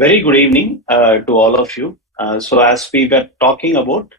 Very good evening to all of you. So as we were talking about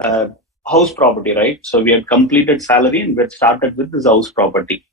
uh, house property, right? So we had completed salary and we had started with this house property.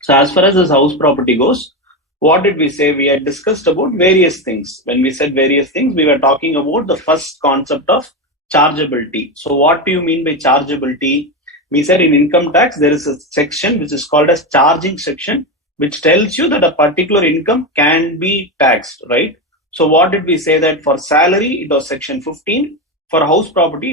So as far as this house property goes, what did we say? We had discussed about various things. When we said various things, we were talking about the first concept of chargeability. So what do you mean by chargeability? We said in income tax, there is a section which is called as charging section, which tells you that a particular income can be taxed, right? So what did we say that for salary, it was section 15. For house property,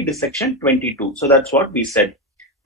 it is section 22. So that's what we said.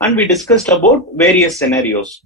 And we discussed about various scenarios.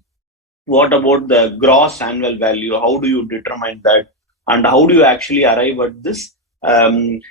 What about the gross annual value? How do you determine that? And how do you actually arrive at this? The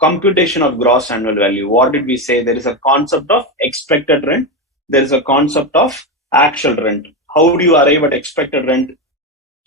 computation of gross annual value. What did we say? There is a concept of expected rent. There is a concept of actual rent. How do you arrive at expected rent?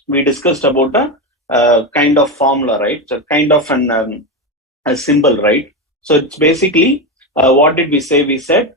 We discussed about a kind of formula, right? So kind of a symbol, right? So it's basically, what did we say? We said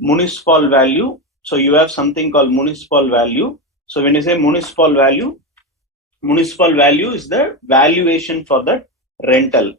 municipal value. So you have something called municipal value. So when you say municipal value is the valuation for the rental.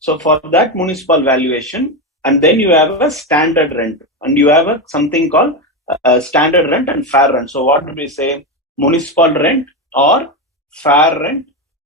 So for that municipal valuation, and then you have a standard rent, and you have something called standard rent and fair rent. So what did we say? Municipal rent or fair rent,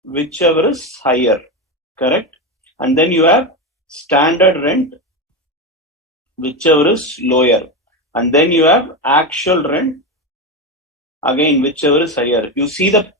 whichever is higher, correct? And then you have standard rent, whichever is lower. And then you have actual rent, again, whichever is higher. You see the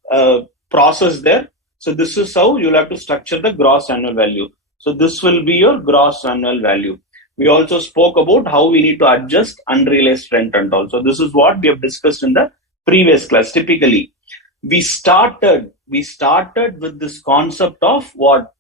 process there. So this is how you'll have to structure the gross annual value. So this will be your gross annual value. We also spoke about how we need to adjust unrealized rent and all. So this is what we have discussed in the previous class. Typically, we started with this concept of what?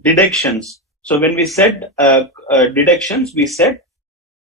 Deductions. So when we said deductions, we said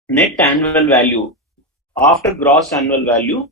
net annual value. After gross annual value,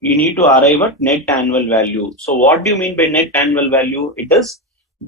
you need to arrive at net annual value. So what do you mean by net annual value? It is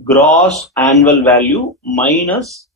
gross annual value minus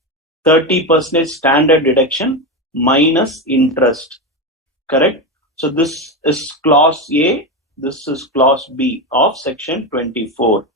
30% standard deduction minus interest, correct? So this is clause A, this is clause B of section 24.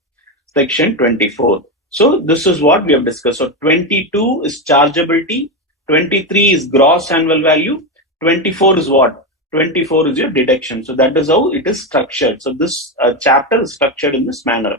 So this is what we have discussed. So 22 is chargeability, 23 is gross annual value, 24 is what? 24 is your deduction. So that is how it is structured. So this chapter is structured in this manner.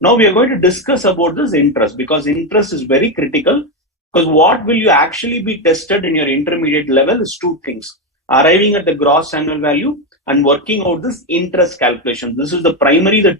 Now we are going to discuss about this interest, because interest is very critical, because what will you actually be tested in your intermediate level is two things: arriving at the gross annual value and working out this interest calculation. This is the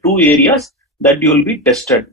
two areas that you will be tested.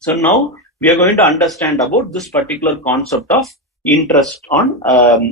So now we are going to understand about this particular concept of interest on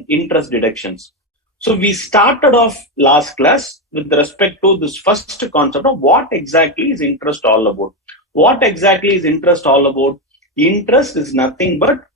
interest deductions. So we started off last class with respect to this first concept of what exactly is interest all about. What exactly is interest all about? Interest is nothing but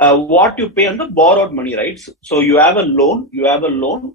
what you pay on the borrowed money, right? So you have a loan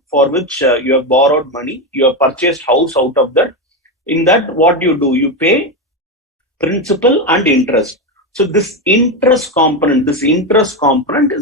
for which you have borrowed money, you have purchased house out of that. In that, what you do? You pay principal and interest. So this interest component is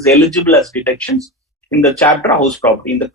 eligible as deductions in the chapter house property, in the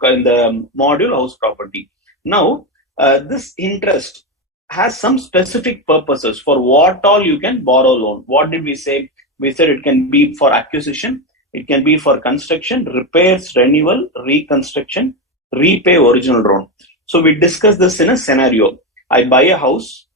module house property. Now, this interest has some specific purposes for what all you can borrow loan. What did we say? We said it can be for acquisition, it can be for construction, repairs, renewal, reconstruction, repay original loan. So we discussed this in a scenario. I buy a house,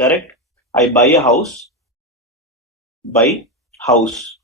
correct? I buy a house,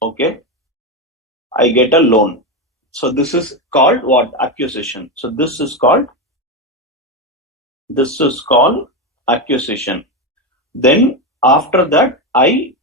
okay? I get a loan. So this is called what? Acquisition. So this is called acquisition. Then after that, I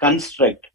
construct.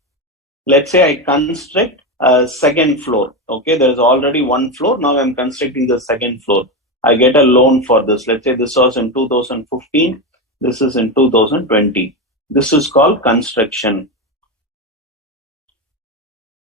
Let's say I construct a second floor. Okay, there is already one floor. Now I'm constructing the second floor. I get a loan for this. Let's say this was in 2015. This is in 2020. This is called construction.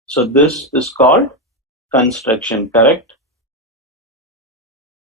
So this is called construction, correct?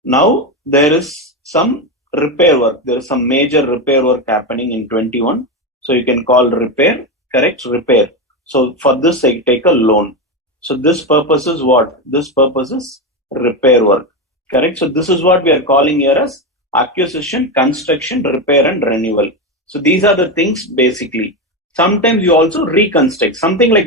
Now there is some repair work. There is some major repair work happening in 21. So you can call repair, correct? Repair. So for this, I take a loan. So this purpose is what? This purpose is repair work, correct? So this is what we are calling here as acquisition, construction, repair, and renewal. So these are the things basically. Sometimes you also reconstruct, something like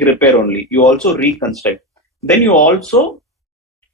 repair only. You also reconstruct. Then you also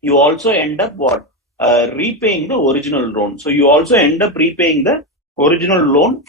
end up what? Repaying the original loan. So you also end up repaying the original loan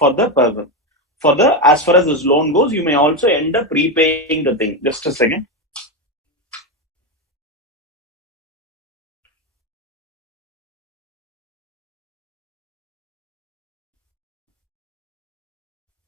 as far as this loan goes, you may also end up repaying the thing. Just a second.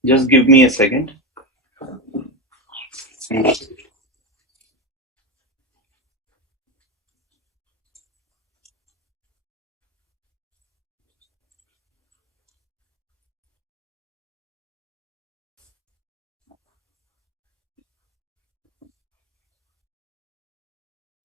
Just give me a second.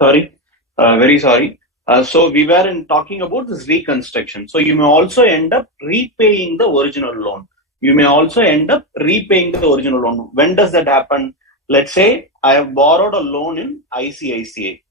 Sorry, very sorry. So we were talking about this reconstruction. So you may also end up repaying the original loan. You may also end up repaying the original loan. When does that happen? Let's say I have borrowed a loan in ICICI.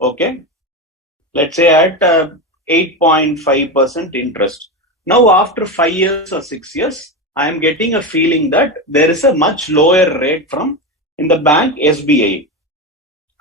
Okay. Let's say at 8.5% interest. Now, after 5 years or 6 years, I am getting a feeling that there is a much lower rate from in the bank SBI.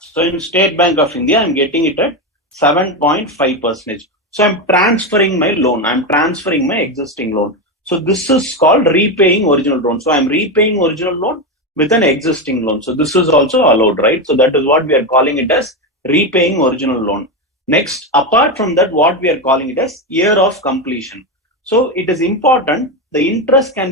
So in State Bank of India, I'm getting it at 7.5%. So I'm transferring my loan. I'm transferring my existing loan. So this is called repaying original loan. So I'm repaying original loan with an existing loan. So this is also allowed, right? So that is what we are calling it as repaying original loan. Next, apart from that, what we are calling it as year of completion. So it is important. The interest can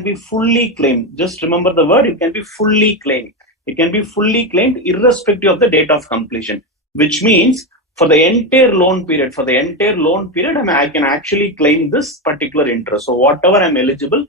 be fully claimed. Just remember the word, it can be fully claimed. It can be fully claimed irrespective of the date of completion, which means for the entire loan period, I can actually claim this particular interest. So whatever I'm eligible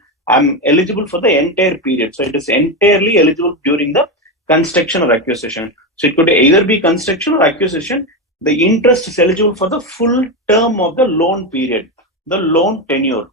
for the entire period. So it is entirely eligible during the construction or acquisition. So it could either be construction or acquisition. The interest is eligible for the full term of the loan period, the loan tenure.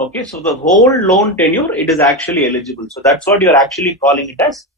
Okay, so the whole loan tenure, it is actually eligible. So that's what you're actually calling it as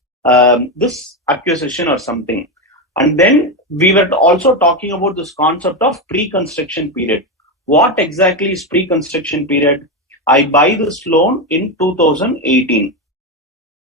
this acquisition or something. And then we were also talking about this concept of pre-construction period. What exactly is pre-construction period? I buy this loan in 2018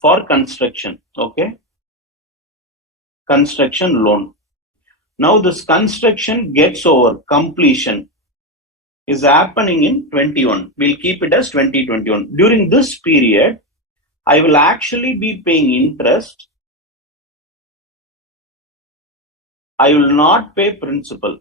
for construction. Okay, construction loan. Now this construction gets over, completion is happening in 21. We'll keep it as 2021. During this period, I will actually be paying interest. I will not pay principal.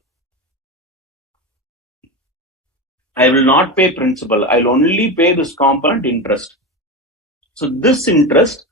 I'll only pay this component interest. So this interest,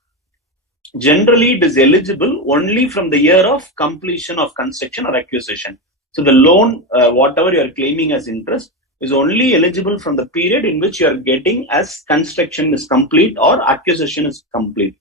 generally it is eligible only from the year of completion of construction or acquisition. So the loan, whatever you are claiming as interest, is only eligible from the period in which you are getting as construction is complete or acquisition is complete.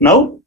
Now,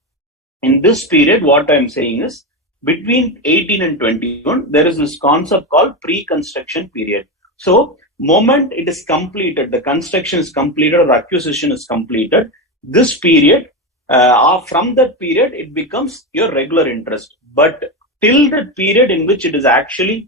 in this period, what I am saying is between 18 and 21, there is this concept called pre-construction period. So, moment it is completed, the construction is completed or acquisition is completed, this period, from that period, it becomes your regular interest. But till the period in which it is actually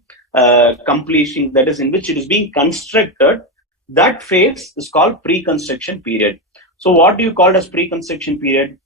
completion, that is in which it is being constructed, that phase is called pre-construction period. So what do you call as pre-construction period?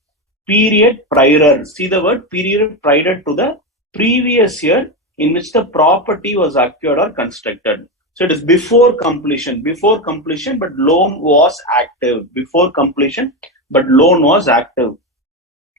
Period prior. See the word period prior to the previous year in which the property was acquired or constructed. So it is before completion, but loan was active. Before completion, but loan was active.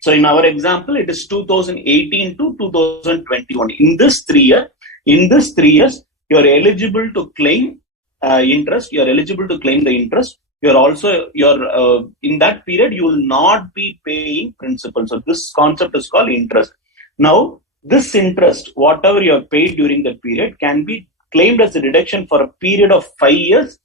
So in our example, it is 2018 to 2021. In this 3 years, you are eligible to claim interest. You are eligible to claim the interest. You're also in that period you will not be paying principal. So this concept is called interest. Now this interest, whatever you have paid during that period, can be claimed as a deduction for a period of 5 years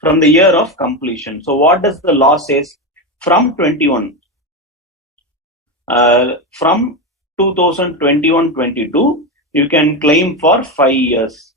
from the year of completion. So what does the law says? From 21, from 2021-22, you can claim for 5 years.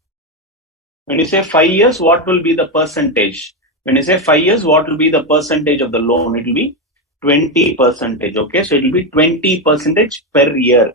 When you say 5 years, what will be the percentage? When you say 5 years, what will be the percentage of the loan? It will be 20%. Okay, so it will be 20% per year.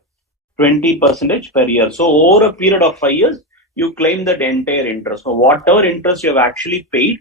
20% per year. So over a period of 5 years, you claim that entire interest. So whatever interest you have actually paid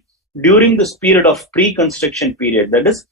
during this period of pre-construction period, that is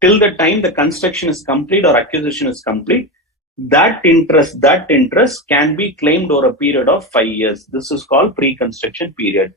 till the time the construction is complete or acquisition is complete, that interest can be claimed over a period of 5 years. This is called pre-construction period.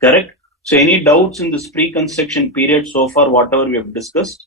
Correct? So any doubts in this pre-construction period so far, whatever we have discussed?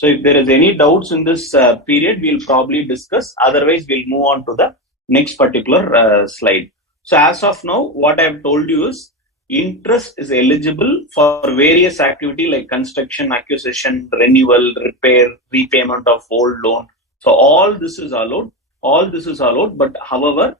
So if there is any doubts in this period, we'll probably discuss. Otherwise, we'll move on to the next particular slide. So as of now, what I have told you is interest is eligible for various activity like construction, acquisition, renewal, repair, repayment of old loan. So all this is allowed. All this is allowed, but however,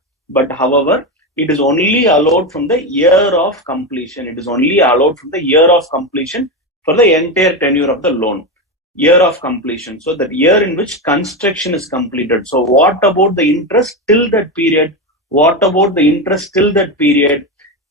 it is only allowed from the year of completion. It is only allowed from the year of completion for the entire tenure of the loan. Year of completion. So the year in which construction is completed. So what about the interest till that period? What about the interest till that period?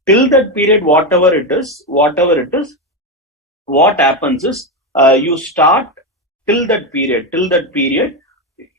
Till that period, whatever it is, what happens is you start till that period,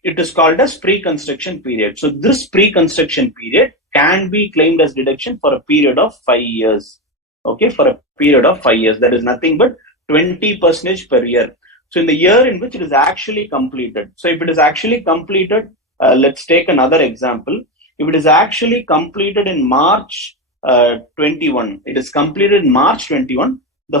it is called as pre-construction period. So this pre-construction period can be claimed as deduction for a period of 5 years. Okay, for a period of 5 years. That is nothing but 20% per year. So in the year in which it is actually completed. So if it is actually completed, let's take another example. If it is actually completed in March 21, it is completed in March 21, the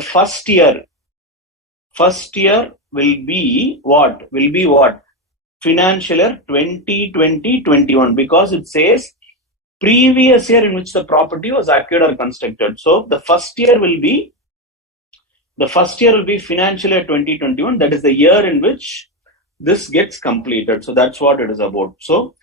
first year will be what? Financial year 2020-21, because it says previous year in which the property was acquired or constructed. So the first year will be financial year 2021. That is the year in which this gets completed. So that's what it is about. So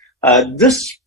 this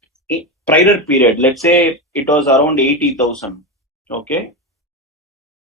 prior period, let's say it was around 80,000. Okay,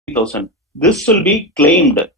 80,000. This will be claimed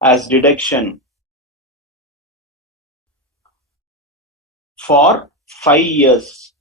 as deduction for 5 years.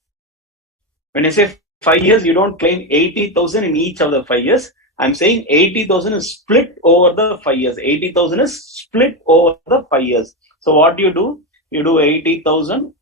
When I say 5 years, you don't claim 80,000 in each of the 5 years. I'm saying 80,000 is split over the 5 years. 80,000 is split over the 5 years. So what do? You do 80,000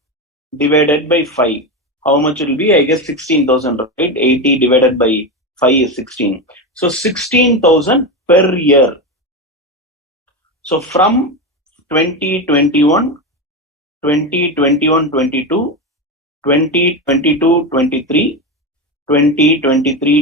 divided by 5. How much it will be? I guess 16,000, right? 80 divided by 5 is 16. So 16,000 per year. So from 2021, 22, 23,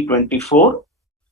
24,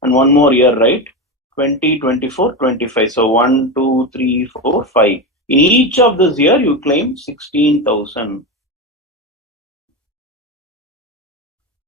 and one more year, right? 24, 25. So 1, 2, 3, 4, 5. In each of this year, you claim 16,000.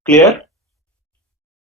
Clear?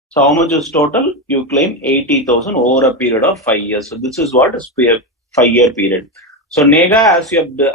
So how much is total? You claim 80,000 over a period of 5 years. So this is what is 5-year period. So Nega,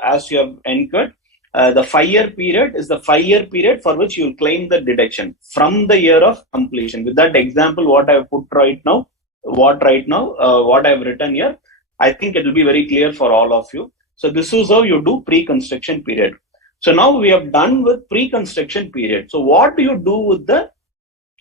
as you have incurred, the 5-year period is the 5-year period for which you will claim the deduction from the year of completion. With that example, what I have put what I have written here, I think it will be very clear for all of you. So this is how you do pre-construction period. So now we have done with pre-construction period. So what do you do with the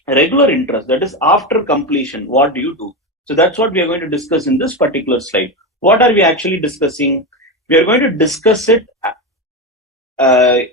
regular interest? That is after completion. What do you do? So that's what we are going to discuss in this particular slide. What are we actually discussing? We are going to discuss it.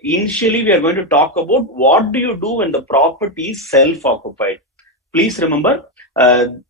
Initially, we are going to talk about what do you do when the property is self-occupied. Please remember,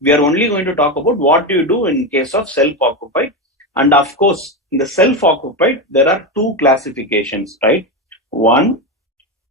we are only going to talk about what do you do in case of self-occupied. And of course, in the self-occupied, there are 2 classifications, right? 1,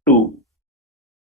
2.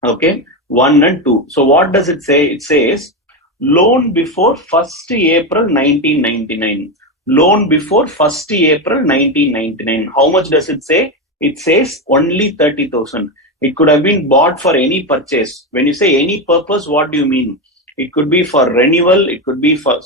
Okay, 1 and 2. So what does it say? It says loan before 1st April 1999. Loan before 1st April 1999. How much does it say? It says only 30,000. It could have been bought for any purchase. When you say any purpose, what do you mean? It could be for renewal. It could be for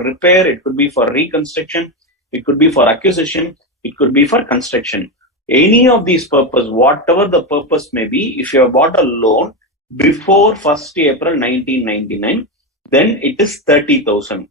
repair. It could be for reconstruction. It could be for acquisition. It could be for construction. Any of these purpose, whatever the purpose may be, if you have bought a loan before 1st April 1999, then it is 30,000.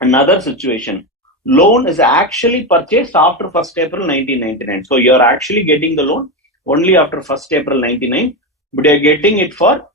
Another situation, loan is actually purchased after 1st April 1999. So you are actually getting the loan only after 1st April 1999, but you are getting it for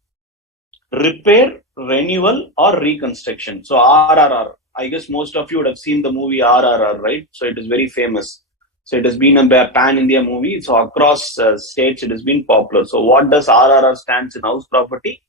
repair, renewal, or reconstruction. So RRR. I guess most of you would have seen the movie RRR, right? So it is very famous. So it has been a pan-India movie. So across states, it has been popular. So what does RRR stands in house property?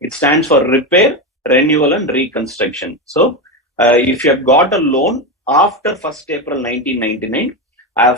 It stands for repair, renewal, and reconstruction. So if you have got a loan after 1st April 1999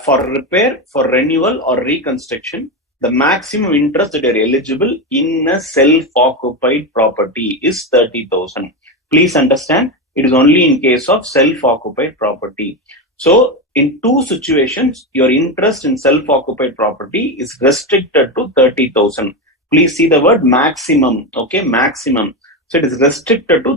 for repair, for renewal, or reconstruction, the maximum interest that you are eligible in a self-occupied property is 30,000. Please understand, it is only in case of self-occupied property. So in two situations, your interest in self-occupied property is restricted to 30,000. Please see the word maximum. Okay, maximum. So it is restricted to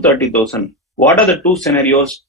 30,000. What are the two scenarios?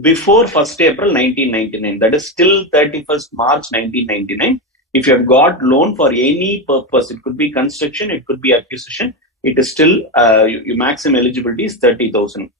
Before 1st April 1999, that is still 31st March 1999. If you have got loan for any purpose, it could be construction, it could be acquisition, it is still your maximum eligibility is 30,000.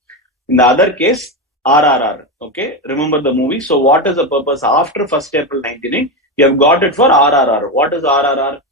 In the other case, RRR. Okay, remember the movie. So what is the purpose after 1st April 1999? You have got it for RRR. What is RRR?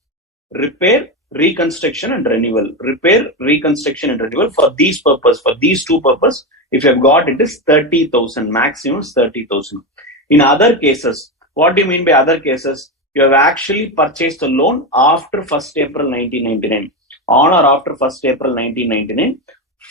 Repair, reconstruction, and renewal. Repair, reconstruction, and renewal for these purpose, for these two purpose. If you have got it is 30,000. Maximum is 30,000. In other cases, what do you mean by other cases? You have actually purchased a loan after 1st April 1999, on or after 1st April 1999,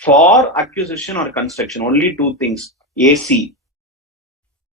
for acquisition or construction. Only two things. AC.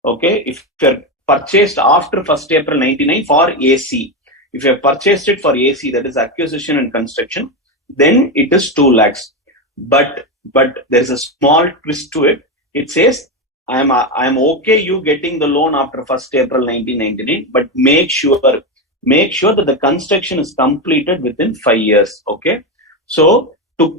Okay, if you have purchased after 1st April 1999 for AC, if you have purchased it for AC, that is acquisition and construction, then it is 2 lakhs. But there is a small twist to it. It says, I am okay you getting the loan after 1st April 1999, but make sure that the construction is completed within 5 years. Okay, so to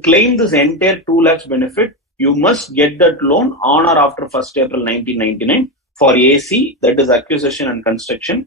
claim this entire 2 lakhs benefit, you must get that loan on or after 1st April 1999 for AC, that is acquisition and construction.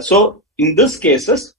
So in this cases,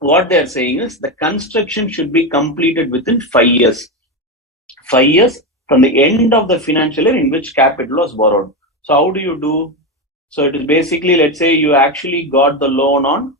what they are saying is the construction should be completed within 5 years. 5 years from the end of the financial year in which capital was borrowed. So how do you do? So it is basically, let's say you actually got the loan on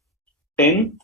10th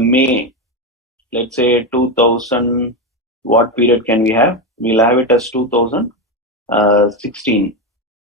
May, let's say 2000, what period can we have? We'll have it as 2016.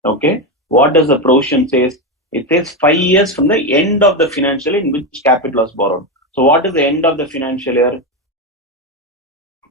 Okay. What does the provision says? It says 5 years from the end of the financial year in which capital was borrowed. So what is the end of the financial year?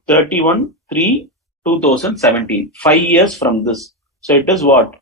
31/3/2017. 5 years from this. So it is what?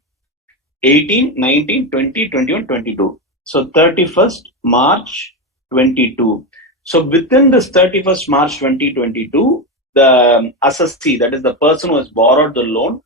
18, 19, 20, 21, 22. So 31st March 22. So within this 31st March 2022, the assessee, that is the person who has borrowed the loan,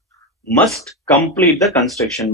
must complete the construction,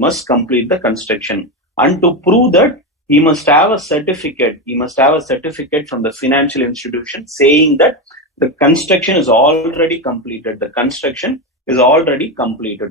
And to prove that, he must have a certificate. From the financial institution saying that the construction is already completed.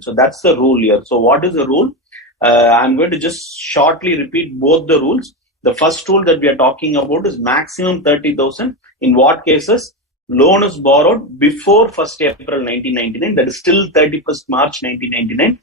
So that's the rule here. So what is the rule? I'm going to just shortly repeat both the rules. The first rule that we are talking about is maximum 30,000. In what cases? Loan is borrowed before 1st April 1999. That is still 31st March 1999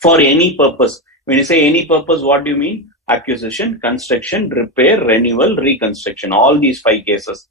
for any purpose. When you say any purpose, what do you mean? Acquisition, construction, repair, renewal, reconstruction. All these 5 cases.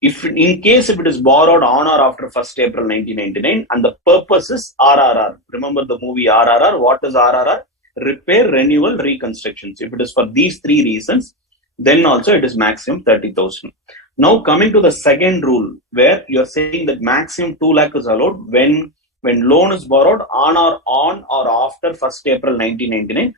If it is borrowed on or after 1st April 1999 and the purpose is RRR. Remember the movie RRR. What is RRR? Repair, renewal, reconstruction. So if it is for these 3 reasons, then also it is maximum 30,000. Now coming to the second rule, where you are saying that maximum 2 lakh is allowed when loan is borrowed on or after 1st April 1999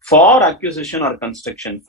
for acquisition or construction.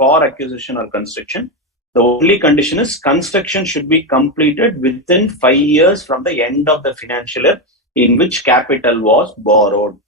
The only condition is construction should be completed within 5 years from the end of the financial year in which capital was borrowed.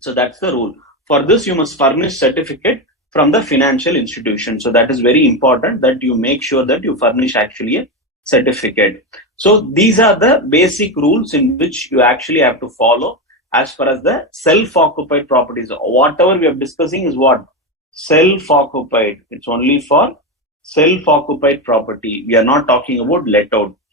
So that's the rule. For this, you must furnish certificate from the financial institution. So that is very important that you make sure that you furnish actually a certificate. So these are the basic rules in which you actually have to follow as far as the self-occupied properties. Whatever we are discussing is what? Self-occupied. It's only for self-occupied property. We are not talking about let out.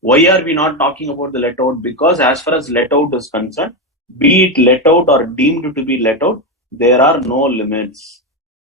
Why are we not talking about the let out? Because as far as let out is concerned, be it let out or deemed to be let out, there are no limits.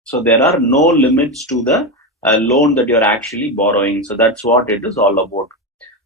So there are no limits to the loan that you are actually borrowing. So that's what it is all about.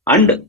And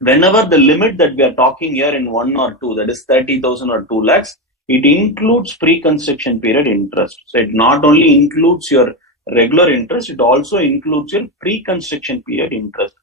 whenever the limit that we are talking here in 1 or 2, that is 30,000 or 2 lakhs, it includes pre-construction period interest. So it not only includes your regular interest, it also includes your pre-construction period interest.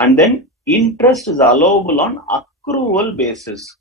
And then interest is allowable on accrual basis.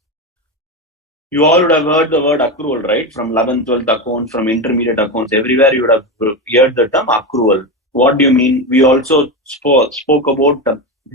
You all would have heard the word accrual, right? From 11th, 12th accounts, from intermediate accounts, everywhere you would have heard the term accrual. What do you mean? We also spoke about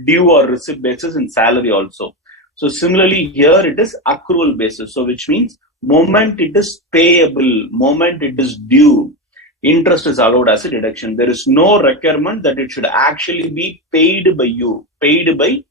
due or receipt basis in salary also. So similarly here it is accrual basis. So which means moment it is payable, moment it is due, interest is allowed as a deduction. There is no requirement that it should actually be paid by you, paid by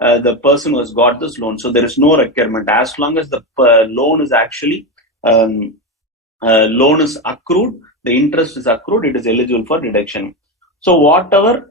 the person who has got this loan. So there is no requirement. As long as the loan is actually loan is accrued, the interest is accrued, it is eligible for deduction. So whatever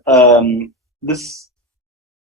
this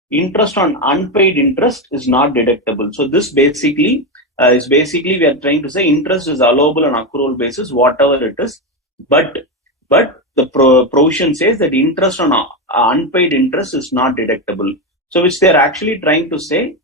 interest on unpaid interest is not deductible. So this basically we are trying to say interest is allowable on accrual basis, whatever it is, but the provision says that interest on unpaid interest is not deductible. So which they are actually trying to say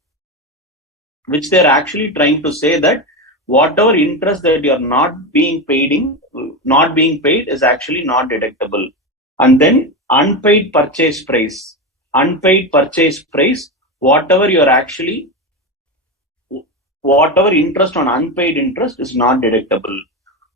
that whatever interest that you are not being paid is actually not deductible. And then unpaid purchase price, whatever interest on unpaid interest is not deductible.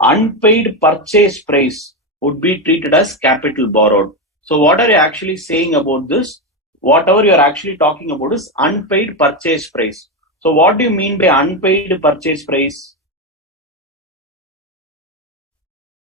Unpaid purchase price would be treated as capital borrowed. So what are you actually saying about this? Whatever you are actually talking about is unpaid purchase price. So what do you mean by unpaid purchase price?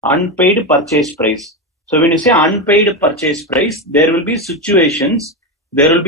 Unpaid purchase price. So when you say unpaid purchase price, there will be situations where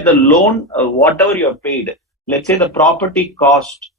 the loan, whatever you have paid, let's say the property cost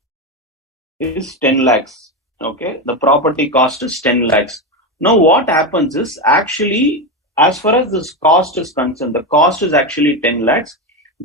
is 10 lakhs. Okay, the property cost is 10 lakhs. Now what happens is actually, as far as this cost is concerned, the cost is actually 10 lakhs,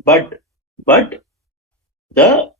but the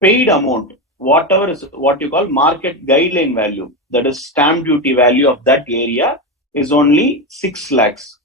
paid amount, whatever is what you call market guideline value, that is stamp duty value of that area, is only 6 lakhs.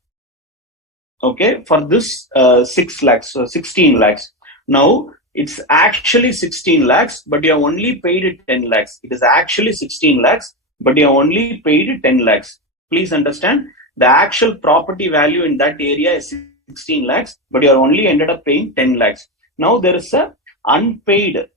Okay, for this 6 lakhs, so 16 lakhs. Now it's actually 16 lakhs, but you have only paid it 10 lakhs. It is actually 16 lakhs, but you have only paid 10 lakhs. Please understand, the actual property value in that area is 16 lakhs, but you are only ended up paying 10 lakhs. Now there is a unpaid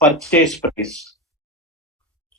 purchase price.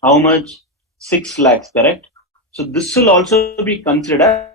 How much? 6 lakhs, correct? So this will also be considered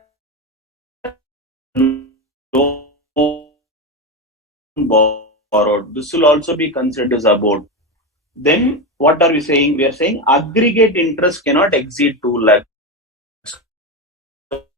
borrowed. This will also be considered as about. Then what are we saying? We are saying aggregate interest cannot exceed 2 lakhs.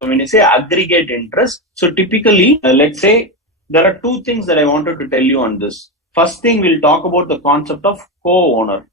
When you say aggregate interest, so typically, let's say there are two things that I wanted to tell you on this. First thing, we'll talk about the concept of co-owner.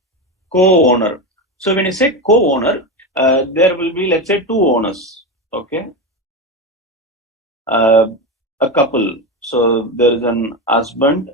So when you say co-owner, there will be, let's say, two owners. Okay, a couple. So there is an husband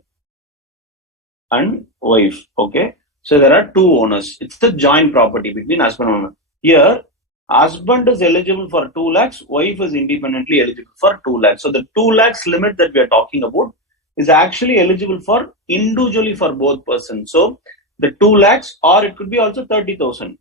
and wife. Okay, so there are two owners. It's the joint property between husband and owner. Here, husband is eligible for 2 lakhs, wife is independently eligible for 2 lakhs. So the 2 lakhs limit that we are talking about is actually eligible for individually for both persons. So the 2 lakhs, or it could be also 30,000.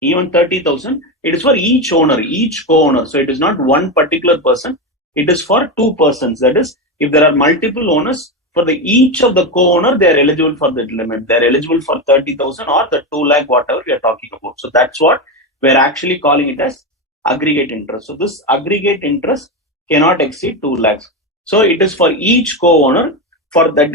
Even 30,000, it is for each owner, each co-owner. So it is not one particular person. It is for two persons. That is, if there are multiple owners, for each of the co-owner, they are eligible for that limit. They are eligible for 30,000 or the 2 lakh, whatever we are talking about. So that's what we are actually calling it as aggregate interest. So this aggregate interest cannot exceed 2 lakhs. So it is for each co-owner. For that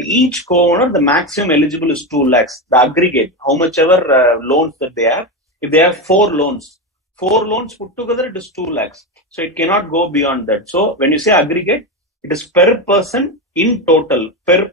each co-owner, the maximum eligible is 2 lakhs. The aggregate, how much ever loans that they have. If they have 4 loans put together, it is 2 lakhs. So it cannot go beyond that. So when you say aggregate, it is per person in total. 2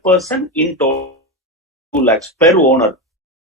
lakhs per owner.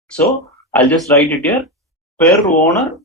So I'll just write it here. Per owner,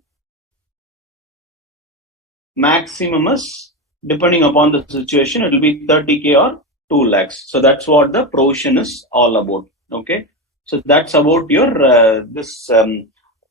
maximum is, depending upon the situation, it will be 30K or 2 lakhs. So that's what the provision is all about. Okay. So that's about your this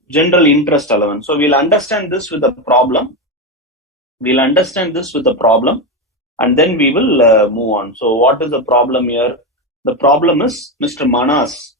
general interest allowance. So we'll understand this with the problem. And then we will move on. So what is the problem here? The problem is Mr. Manas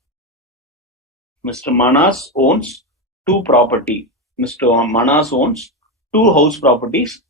owns two property. Mr. Manas owns two house properties,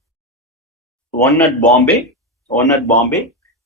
one at Bombay,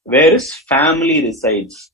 where his family resides.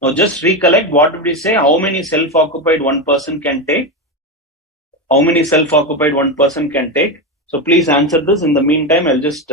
Now just recollect, what did we say? How many self-occupied one person can take? How many self-occupied one person can take? So please answer this. In the meantime, I'll just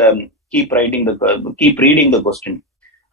keep reading the question.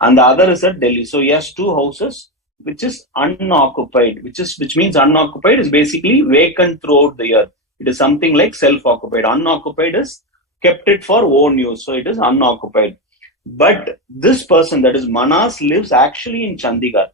And the other is at Delhi. So he has two houses, which is unoccupied, which means unoccupied is basically vacant throughout the year. It is something like self-occupied. Unoccupied is kept it for own use, so it is unoccupied. But this person, that is Manas, lives actually in Chandigarh.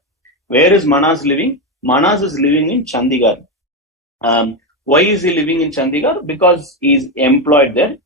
Where is Manas living? Manas is living in Chandigarh. Why is he living in Chandigarh? Because he is employed there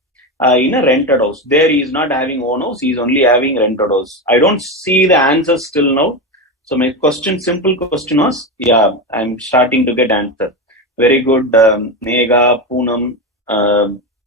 in a rented house. There he is not having own house, he is only having rented house. I don't see the answers still now. So my simple question was, yeah, I'm starting to get answer. Very good, Nega, Poonam,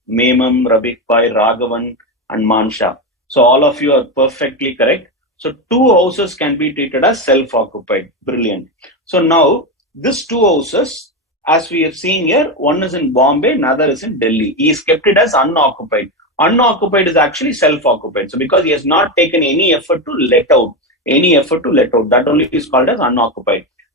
Memam, Rabik Pai, Raghavan, and Mansha. So all of you are perfectly correct. So two houses can be treated as self-occupied. Brilliant. So now, these two houses, as we have seen here, one is in Bombay, another is in Delhi. He is kept it as unoccupied. Unoccupied is actually self-occupied. So because he has not taken any effort to let out, that only is called as unoccupied.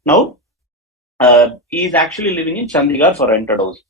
Now, he is actually living in Chandigarh for rented house.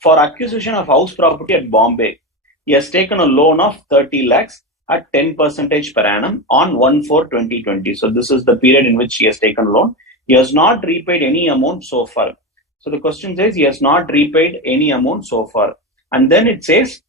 For acquisition of house property at Bombay, he has taken a loan of 30 lakhs at 10% per annum on 1/4/2020. So this is the period in which he has taken loan. He has not repaid any amount so far. So the question says he has not repaid any amount so far. And then it says,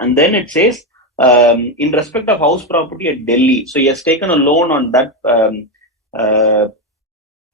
in respect of house property at Delhi, so he has taken a loan on that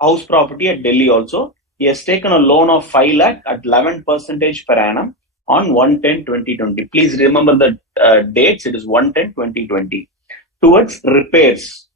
house property at Delhi also. He has taken a loan of 5 lakh at 11% per annum on 1/10/2020. Please remember the dates. It is 1/10/2020. Towards repairs.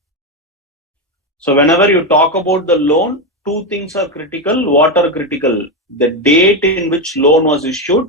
So whenever you talk about the loan, two things are critical. What are critical? The date in which loan was issued,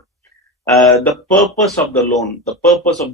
the purpose of the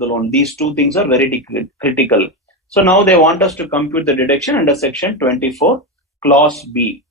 loan. These two things are very critical. So now they want us to compute the deduction under section 24, clause B.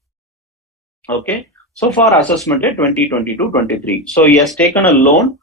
Okay. So for assessment at 2022-23. So he has taken a loan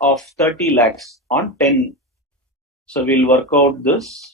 of 30 lakhs on 10. So we'll work out this.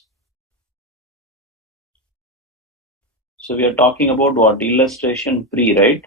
So we are talking about what? Illustration 3, right?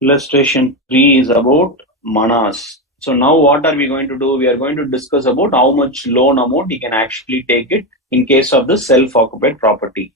Illustration 3 is about Manas. So now what are we going to do? We are going to discuss about how much loan amount he can actually take it in case of the self-occupied property.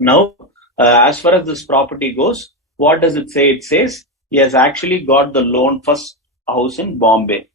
Now, as far as this property goes, what does it say? It says he has actually got the loan first house in Bombay.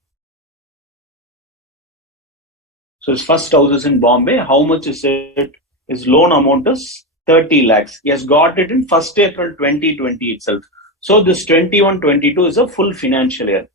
So his first house is in Bombay. How much is it? His loan amount is 30 lakhs. He has got it in 1st April 2020 itself. So this 21-22 is a full financial year.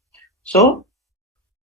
So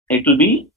it will be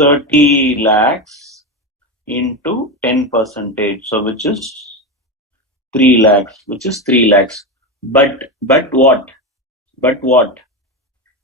30 lakhs into 10%. So which is 3 lakhs. But what?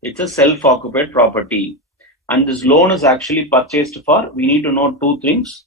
It's a self-occupied property. And this loan is actually purchased for, we need to know two things.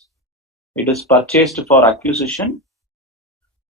It is purchased for acquisition.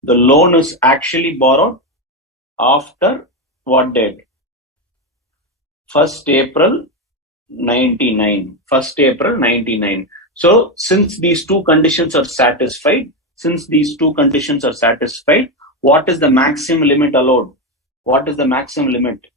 The loan is actually borrowed after what date? 1st April 99. So since these two conditions are satisfied, what is the maximum limit allowed? What is the maximum limit?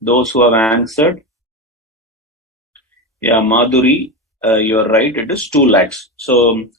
Those who have answered. Yeah, Madhuri, you're right. It is 2 lakhs. So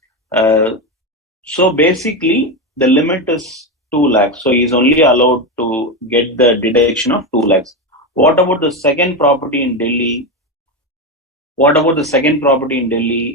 basically the limit is 2 lakhs. So he is only allowed to get the deduction of 2 lakhs. What about the second property in Delhi?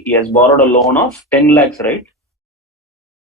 He has borrowed a loan of 10 lakhs, right?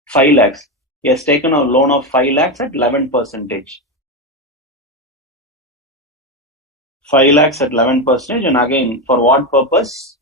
5 lakhs. He has taken a loan of 5 lakhs at 11%. 5 lakhs at 11%. And again, for what purpose?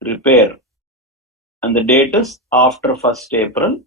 Repair. And the date is after 1st April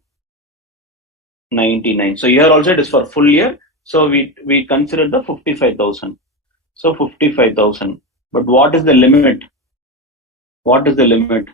99. So here also it is for full year. So we consider the 55,000. So 55,000. But what is the limit? What is the limit?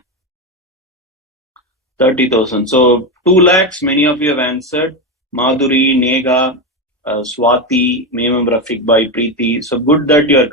30,000. So 2 lakhs, many of you have answered. Madhuri, Nega, Swati, Memem Rafiq Bhai, Preeti. So good that you are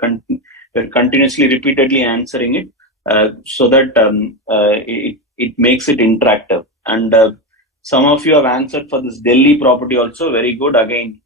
continuously, repeatedly answering it, so that it makes it interactive. And some of you have answered for this Delhi property also. Very good. Again,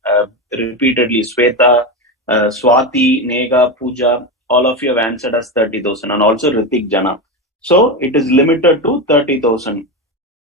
repeatedly, Sweta, Swati, Nega, Pooja, all of you have answered as 30,000, and also Ritik Jana. So it is limited to 30,000.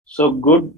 So good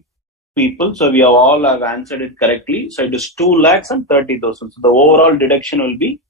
people. So we have answered it correctly. So it is 2 lakhs and 30,000. So the overall deduction will be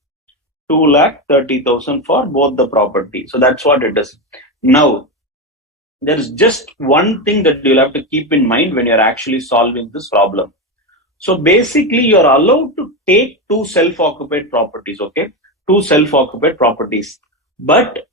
2,30,000 for both the property. So that's what it is. Now, there is just one thing that you'll have to keep in mind when you're actually solving this problem. So basically, you're allowed to take 2 self-occupied properties, okay? 2 self-occupied properties. But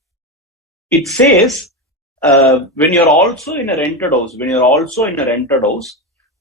it says, when you're also in a rented house,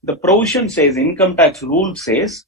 the provision says, income tax rule says,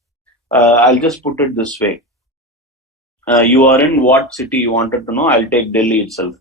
I'll just put it this way. You are in what city you wanted to know? I'll take Delhi itself.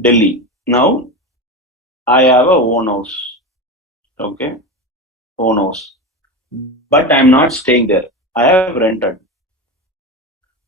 Delhi. Now, I have a own house. Okay? Own house. But I'm not staying there. I have rented.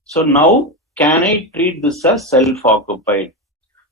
So now, can I treat this as self-occupied?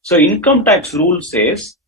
So income tax rule says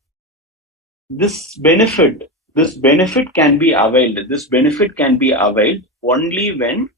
this benefit can be availed. This benefit can be availed only when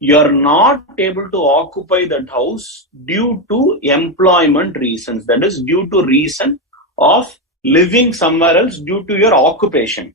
you are not able to occupy that house due to employment reasons. That is due to reason of living somewhere else due to your occupation.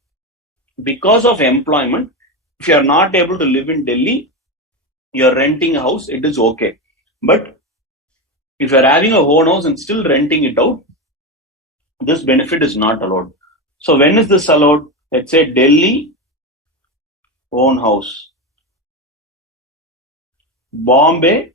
Because of employment, if you are not able to live in Delhi, you are renting a house, it is okay. But if you are having a own house and still renting it out, this benefit is not allowed. So when is this allowed? Let's say Delhi, own house. Bombay,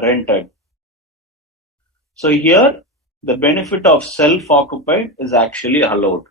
rented. So here, the benefit of self-occupied is actually allowed.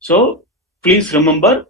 So please remember,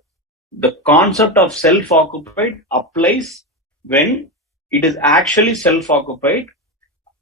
the concept of self-occupied applies when it is actually self-occupied,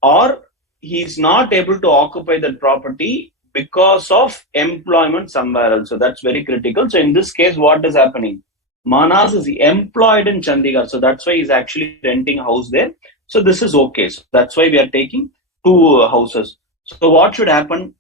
or he is not able to occupy that property because of employment somewhere else. So that's very critical. So in this case, what is happening? Manas is employed in Chandigarh. So that's why he's actually renting a house there. So this is okay. So that's why we are taking 2 houses. So what should happen?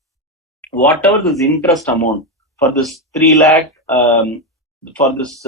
Whatever this interest amount for this 3 lakh, for this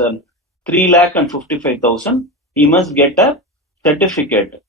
3 lakh and 55,000, he must get a certificate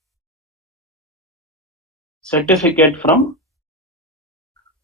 from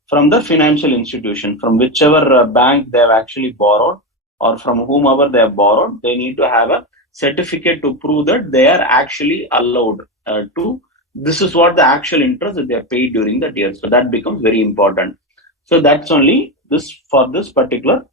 the financial institution, from whichever bank they have actually borrowed, or from whomever they have borrowed. They need to have a certificate to prove that they are actually allowed to. This is what the actual interest that they are paid during that year. So that becomes very important. So that's only this for this particular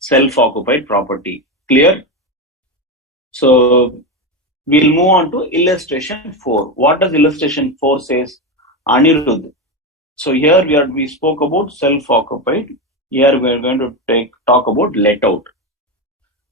self-occupied property. Clear? So we'll move on to illustration 4. What does illustration 4 says? Anirudh. So here we spoke about self-occupied. Here we are going to talk about let out.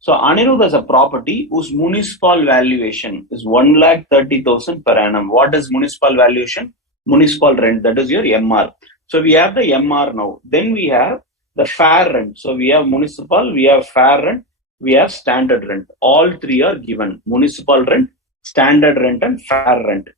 So Anirudh has a property whose municipal valuation is 1,30,000 per annum. What is municipal valuation? Municipal rent, that is your MR. So we have the MR now. Then we have the fair rent. So we have municipal, we have fair rent, we have standard rent. All 3 are given. Municipal rent, standard rent and fair rent.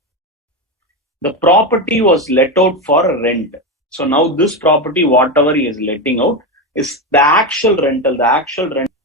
The property was let out for rent. So now this property, whatever he is letting out, is the actual rental.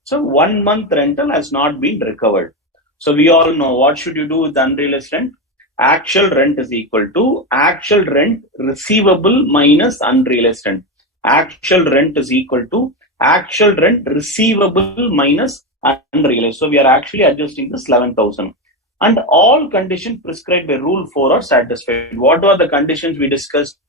So 1 month rental has not been recovered. So we all know what should you do with unrealized rent? Actual rent is equal to actual rent receivable minus unrealized rent. Actual rent is equal to actual rent receivable minus unrealized. So we are actually adjusting this 11,000. And all conditions prescribed by Rule 4 are satisfied. What were the conditions we discussed?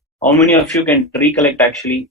How many of you can recollect actually?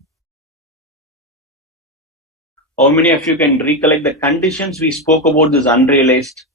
How many of you can recollect the conditions we spoke about this unrealized?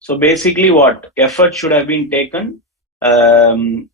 So basically what? Effort should have been taken. The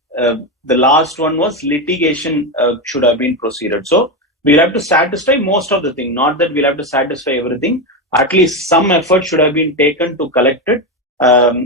last one was litigation should have been proceeded. So we'll have to satisfy most of the thing. Not that we'll have to satisfy everything. At least some effort should have been taken to collect it.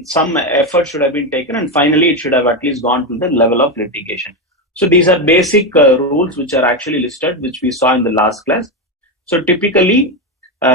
Some effort should have been taken, and finally it should have at least gone to the level of litigation. So these are basic rules which are actually listed, which we saw in the last class. So typically,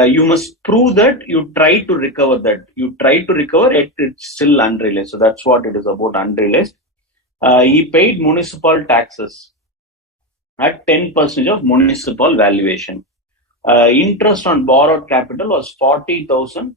you must prove that you try to recover that. You try to recover it, it's still unrealized. So that's what it is about, unrealized. He paid municipal taxes at 10% of municipal valuation. Interest on borrowed capital was 40,000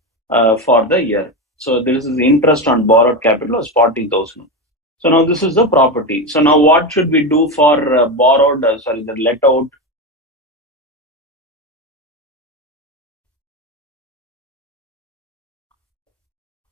for the year. So this is interest on borrowed capital was 40,000. So now this is the property. So now what should we do for borrowed, the let out?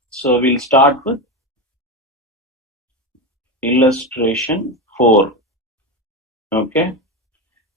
So we'll start with illustration 4. Okay.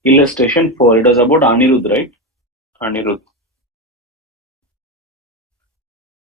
Illustration 4. It was about Anirudh, right? Anirudh.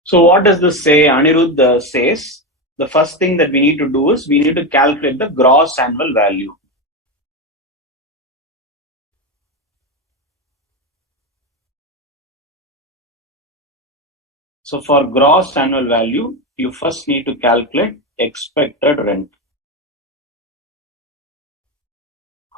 So what does this say? Anirudh says the first thing that we need to do is we need to calculate the gross annual value. So for gross annual value, you first need to calculate expected rent.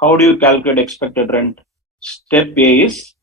How do you calculate expected rent? Step A is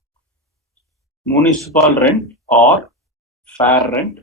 municipal rent or fair rent,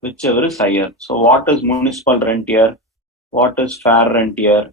whichever is higher. So what is municipal rent here? What is fair rent here?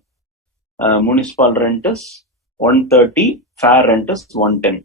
Municipal rent is 130, fair rent is 110.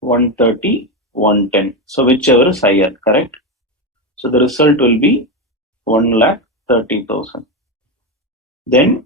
130, 110. So whichever is higher, correct? So the result will be 1,30,000. Then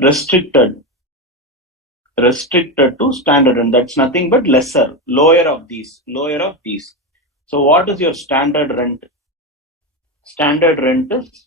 restricted to standard rent. That's nothing but lesser, lower of these. So what is your standard rent? Standard rent is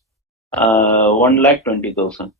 1,20,000.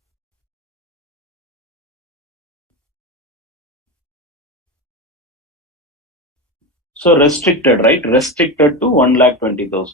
So restricted, right? Restricted to 1,20,000.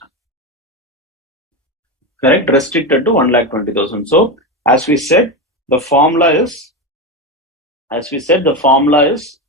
Correct? Restricted to 1,20,000. So as we said, the formula is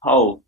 how?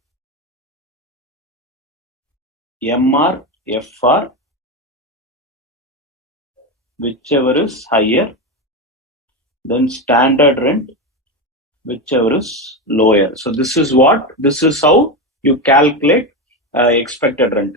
MR, FR, whichever is higher, then standard rent, whichever is lower. So this is how you calculate expected rent.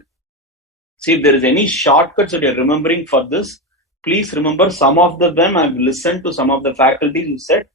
See, if there is any shortcuts that you're remembering for this, please remember some of them. I've listened to some of the faculties who said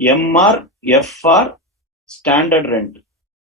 MR, FR, standard rent.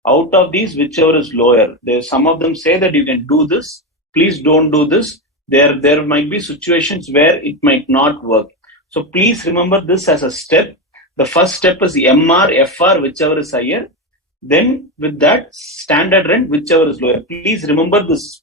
Out of these, whichever is lower. Some of them say that you can do this. Please don't do this. There might be situations where it might not work. So please remember this as a step. The first step is MR, FR, whichever is higher. Then with that, standard rent, whichever is lower. Please remember this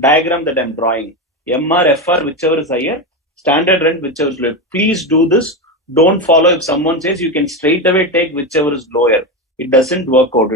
diagram that I'm drawing. MR, FR, whichever is higher. Standard rent, whichever is lower. Please do this. Don't follow if someone says you can straight away take whichever is lower. It doesn't work out.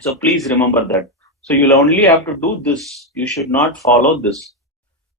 So please remember that. So you'll only have to do this. You should not follow this.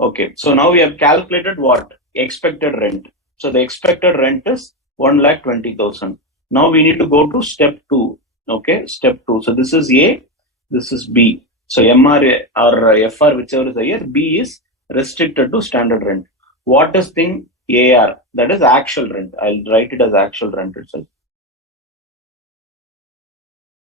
Okay. So now we have calculated what? Expected rent. So the expected rent is 1,20,000. Now we need to go to step 2. Okay. Step 2. So this is A. This is B. So MR or FR, whichever is higher. B is restricted to standard rent. What is thing AR? That is actual rent. I'll write it as actual rent itself.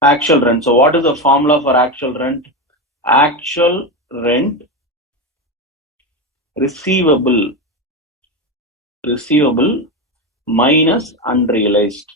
Actual rent. So what is the formula for actual rent? Actual rent receivable minus unrealized.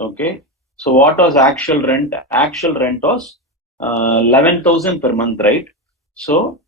Okay. So what was actual rent? Actual rent was 11,000 per month, right? So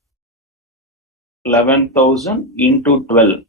11,000 into 12.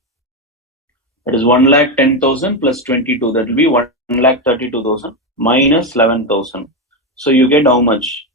That is 1,10,000 plus 22. That will be 1,32,000 minus 11,000. So you get how much?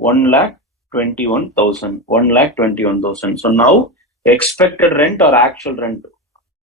1,21,000. 1,21,000. So now expected rent or actual rent?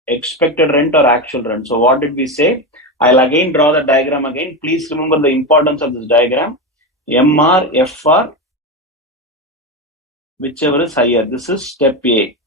Expected rent or actual rent. So what did we say? I'll again draw the diagram again. Please remember the importance of this diagram. MR, FR, whichever is higher. This is step A.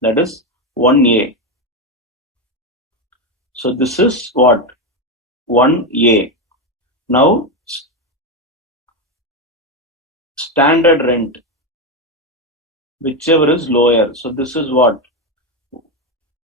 That is 1A. So this is what? 1A. Now, standard rent, whichever is lower. So this is what?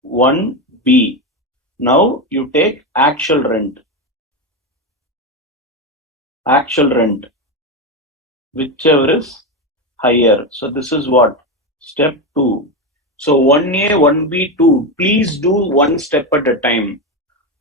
1B. Now you take actual rent. Actual rent, whichever is higher. So this is what? Step 2. So 1A, 1B, 2. Please do one step at a time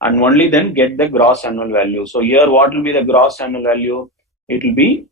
and only then get the gross annual value. So here what will be the gross annual value? It will be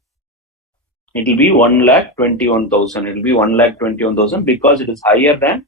1,21,000. It will be 1,21,000 because it is higher than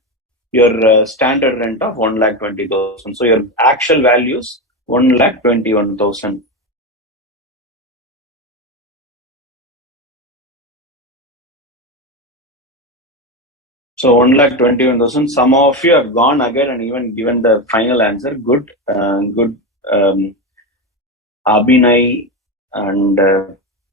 your standard rent of 1,20,000. So your actual value is 1,21,000. So 1,21,000. Some of you have gone again and even given the final answer. Good, good. Abhinay and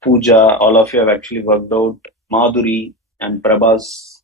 Pooja, all of you have actually worked out. Madhuri and Prabhas,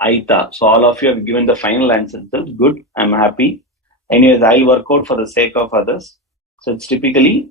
Aita. So all of you have given the final answer. That's good. I'm happy. Anyways, I'll work out for the sake of others. So it's typically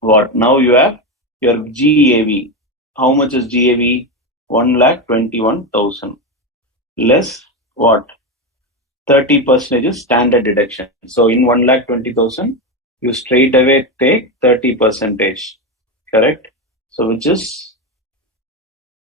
what? Now you have your GAV. How much is GAV? 1,21,000 less what? 30% is standard deduction. So in 1,20,000, you straight away take 30%. Correct? So which is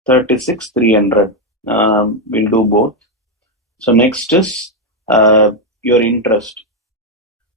36,300. We'll do both. So next is your interest.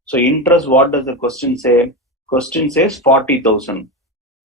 So interest, what does the question say? Question says 40,000.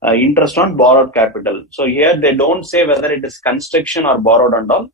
Interest on borrowed capital. So here they don't say whether it is construction or borrowed and all.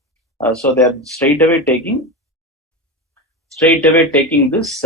So they are straight away taking this,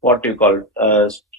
what you call,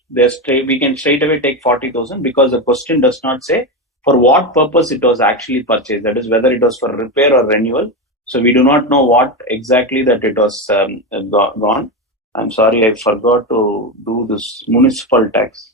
we can straight away take 40,000 because the question does not say for what purpose it was actually purchased. That is whether it was for repair or renewal. So we do not know what exactly that it was gone. I'm sorry, I forgot to do this municipal tax.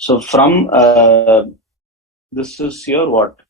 So from this is your what?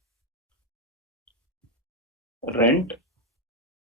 Rent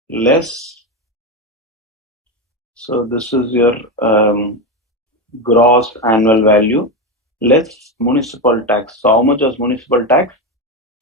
less. So this is your gross annual value less municipal tax. So how much was municipal tax?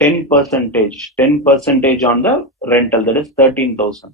10%. 10% on the rental, that is 13,000.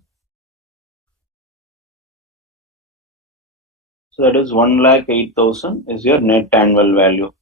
So that is 1,08,000 is your net annual value.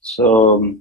So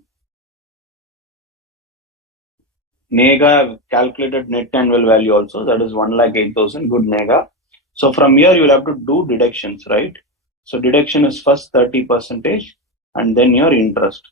Nega calculated net annual value also, that is 1,08,000. Good, Nega. So from here you will have to do deductions, right? So deduction is first 30% and then your interest.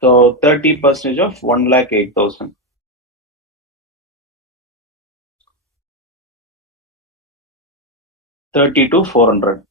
So 30% of 1,08,000. 32,400.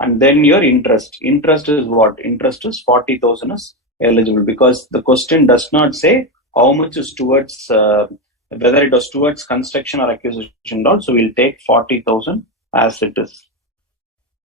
And then your interest. Interest is what? Interest is 40,000 is eligible because the question does not say how much is towards, whether it was towards construction or acquisition. So we'll take 40,000 as it is.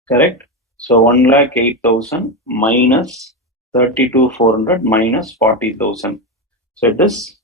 Correct? So 1,08,000 minus 32,400 minus 40,000. So it is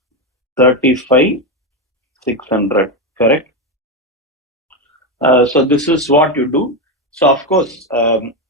35,600. Correct? So this is what you do. So of course,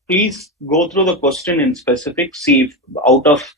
please go through the question in specific. See if out of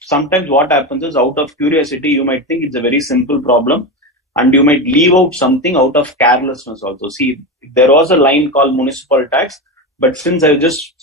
sometimes what happens is out of curiosity, you might think it's a very simple problem and you might leave out something out of carelessness also. See, there was a line called municipal tax, but since I was just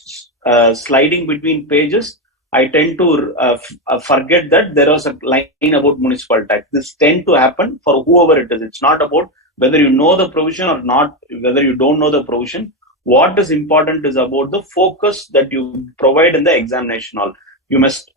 sliding between pages, I tend to forget that there was a line about municipal tax. This tend to happen for whoever it is. It's not about whether you know the provision or not, whether you don't know the provision. What is important is about the focus that you provide in the examination hall. You must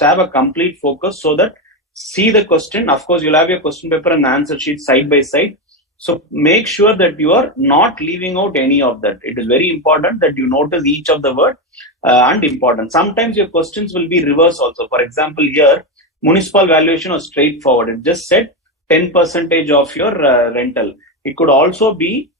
have a complete focus so that see the question. Of course, you'll have your question paper and answer sheet side by side. So make sure that you are not leaving out any of that. It is very important that you notice each of the word and important. Sometimes your questions will be reverse also. For example, here, municipal valuation was straightforward. It just said 10% of your rental. It could also be,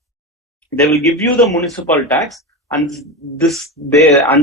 they will give you the municipal tax and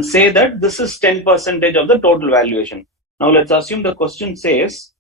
say that this is 10% of the total valuation. Now let's assume the question says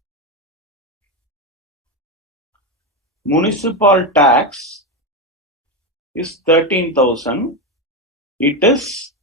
municipal tax is 13,000. It is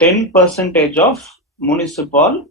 10% of municipal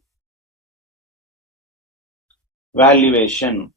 valuation.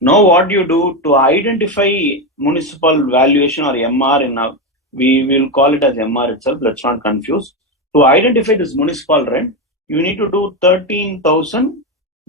Now what you do to identify municipal valuation or MR we will call it as MR itself, let's not confuse. To identify this municipal rent, you need to do 13,000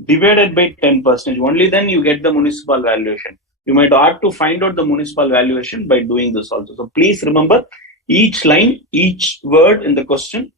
divided by 10%. Only then you get the municipal valuation. You might have to find out the municipal valuation by doing this also. So please remember, each line, each word in the question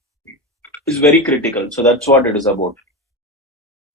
is very critical. So that's what it is about.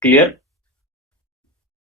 Clear?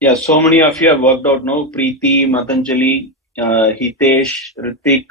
Yeah, so many of you have worked out now. Preeti, Matanjali, Hitesh, Ritik,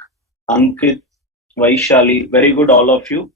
Ankit, Vaishali. Very good, all of you.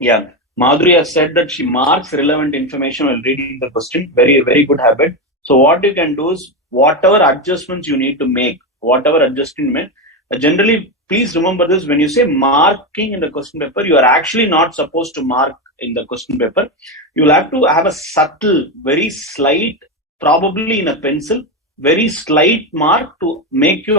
Yeah, Madhuri has said that she marks relevant information while reading the question. Very, very good habit. So what you can do is whatever adjustments you need to make, whatever adjustment made, generally, please remember this, when you say marking in the question paper, you are actually not supposed to mark in the question paper. You will have to have a subtle, very slight, probably in a pencil, very slight mark to make you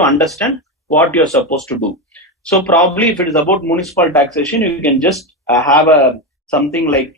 understand what you are supposed to do. So probably if it is about municipal taxation, you can just have something like,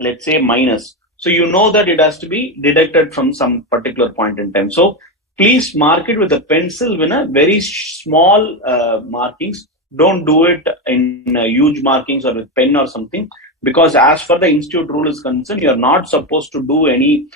let's say, minus. So you know that it has to be deducted from some particular point in time. So please mark it with a pencil with a very small markings. Don't do it in huge markings or with pen or something, because as far the institute rule is concerned, you are not supposed to do any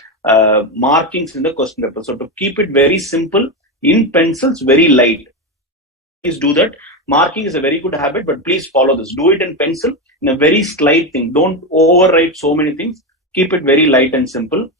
markings in the question paper. So to keep it very simple, in pencils, very light. Please do that. Marking is a very good habit, but please follow this. Do it in pencil in a very slight thing. Don't overwrite so many things. Keep it very light and simple.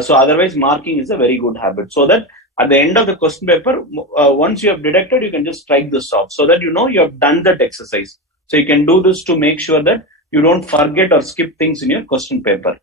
So otherwise, marking is a very good habit. So that at the end of the question paper, once you have deducted, you can just strike this off so that you know you have done that exercise. So you can do this to make sure that you don't forget or skip things in your question paper.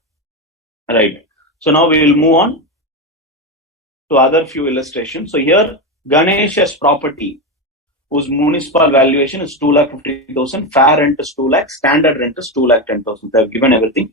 Right. So now we will move on to other few illustrations. So here, Ganesh's property, whose municipal valuation is 2,50,000, fair rent is 2 lakh, standard rent is 2,10,000. They have given everything.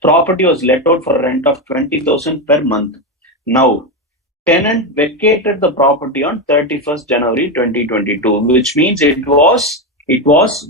Property was let out for rent of 20,000 per month. Now, tenant vacated the property on 31st January 2022, which means it was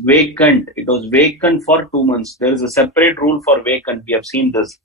vacant. It was vacant for 2 months. There is a separate rule for vacant. We have seen this.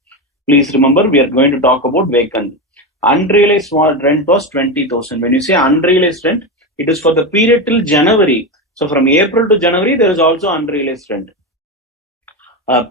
Please remember, we are going to talk about vacant. Unrealized rent was 20,000. When you say unrealized rent, it is for the period till January. So from April to January, there is also unrealized rent.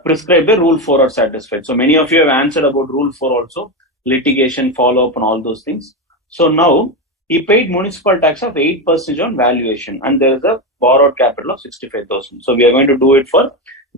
Prescribed by Rule 4 or satisfied. So many of you have answered about Rule 4 also, litigation, follow-up and all those things. So now, he paid municipal tax of 8% on valuation, and there is a borrowed capital of 65,000. So we are going to do it for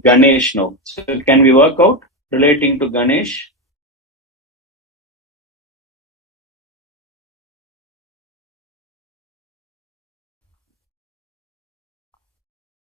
Ganesh now. So can we work out relating to Ganesh?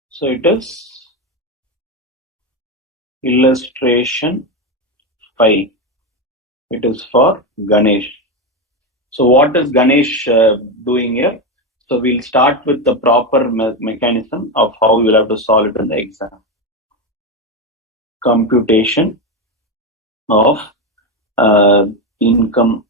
So it is illustration 5. It is for Ganesh. So what is Ganesh doing here? So we'll start with the proper mechanism of how we will have to solve it in the exam. Computation of income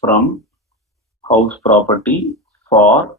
from house property for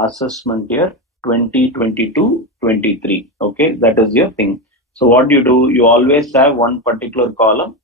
assessment year 2022-23. Okay, that is your thing. So what you do, you always have one particular column,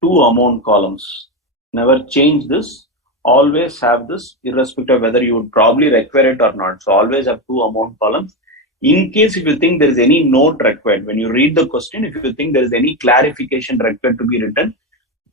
2 amount columns. Never change this. Always have this, irrespective of whether you would probably require it or not. So always have 2 amount columns. In case if you think there is any note required, when you read the question, if you think there is any clarification required to be written,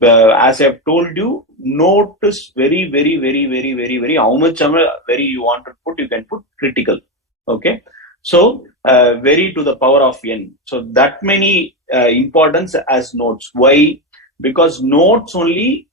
as I have told you, note is very, very, very, very, very, very, how much very you want to put, you can put critical. Okay. So, very to the power of n. So that many importance as notes. Why? Because notes only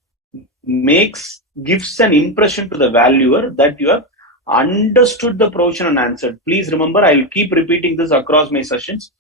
gives an impression to the valuer that you have understood the provision and answered. Please remember, I will keep repeating this across my sessions.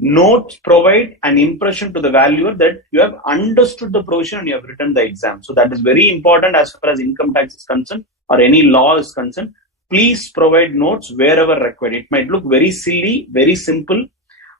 Notes provide an impression to the valuer that you have understood the provision and you have written the exam. So that is very important as far as income tax is concerned or any law is concerned. Please provide notes wherever required. It might look very silly, very simple,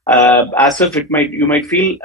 as if you might feel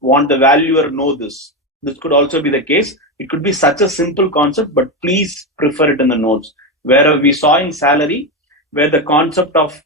want the valuer know this. This could also be the case. It could be such a simple concept, but please prefer it in the notes. Where we saw in salary, where the concept of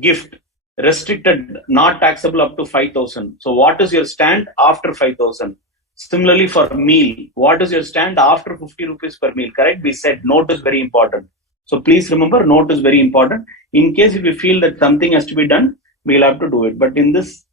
gift restricted, not taxable up to 5,000. So what is your stand after 5,000? Similarly for meal, what is your stand after 50 rupees per meal? Correct? We said note is very important. So please remember, note is very important. In case if you feel that something has to be done, we'll have to do it. But in this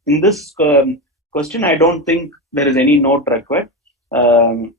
question, I don't think there is any note required. So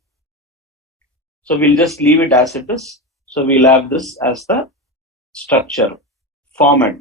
we'll just leave it as it is. So we'll have this as the structure format.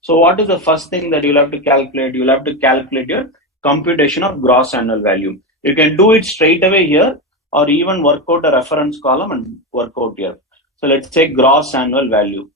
So what is the first thing that you'll have to calculate? You'll have to calculate your computation of gross annual value. You can do it straight away here, or even work out a reference column and work out here. So let's say gross annual value.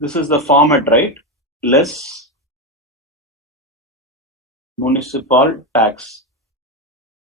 This is the format, right? Less municipal tax.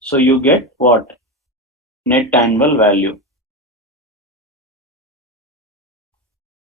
So you get what? Net annual value.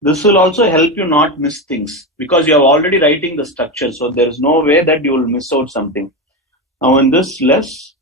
This will also help you not miss things because you are already writing the structure. So there is no way that you will miss out something. Now in this less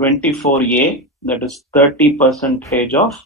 24A, that is 30% of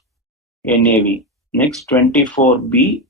NAV. Next 24B,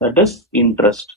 that is interest.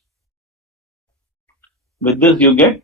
With this you get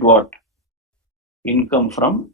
what? Income from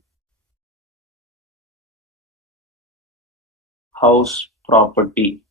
house property.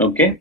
Okay.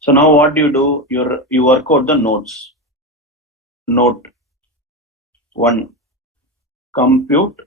So now what do? You work out the notes. Note 1. Compute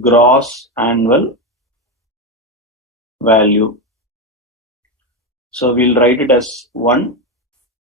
gross annual value. So we'll write it as 1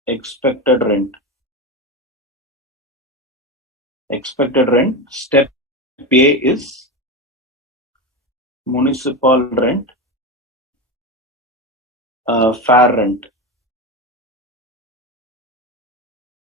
expected rent. Expected rent. Step A is municipal rent, fair rent.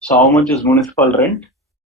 So how much is municipal rent?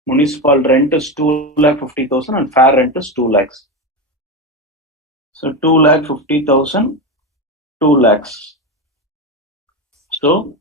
Municipal rent is 2,50,000 and fair rent is 2 lakhs. So 2,50,000, 2 lakhs. So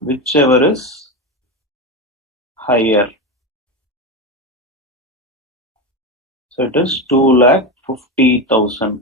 whichever is higher. So it is 2,50,000.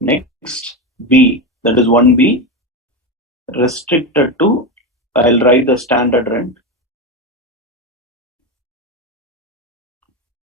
Next B, that is 1B, restricted to, I'll write the standard rent.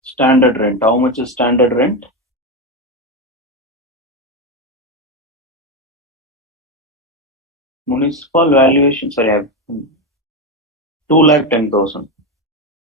Standard rent. How much is standard rent? Municipal valuation, sorry, I have 2,10,000.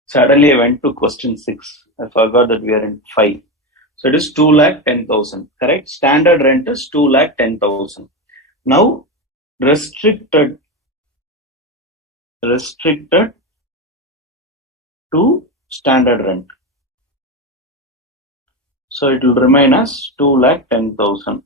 Suddenly I went to question 6. I forgot that we are in 5. So it is 2,10,000. Correct? Standard rent is 2,10,000. Now restricted to standard rent. So it will remain as 2,10,000.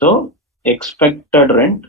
So expected rent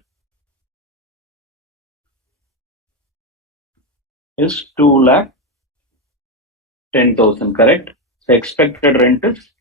is 2,10,000. Correct? So expected rent is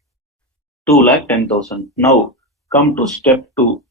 2,10,000. Now come to step 2.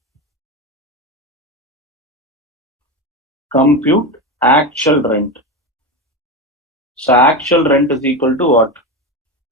Compute actual rent. So actual rent is equal to what?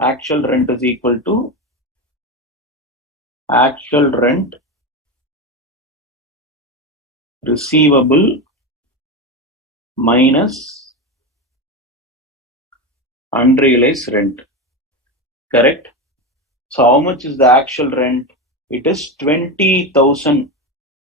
Actual rent is equal to actual rent receivable minus unrealized rent. Correct? So how much is the actual rent? It is 20,000.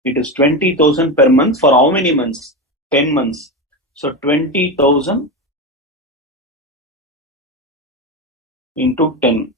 It is 20,000 per month for how many months? 10 months. So 20,000 into 10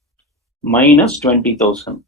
minus 20,000.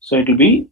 So it will be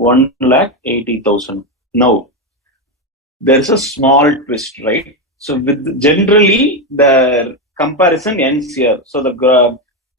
1,80,000. Now there is a small twist, right? So with generally the comparison ends here. So the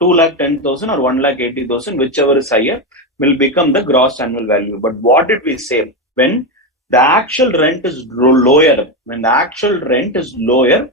2,10,000 or 1,80,000, whichever is higher, will become the gross annual value. But what did we say when the actual rent is lower. When the actual rent is lower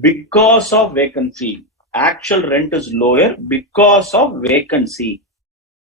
because of vacancy, actual rent is lower because of vacancy.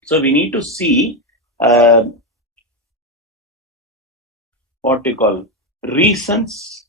So we need to see what you call reasons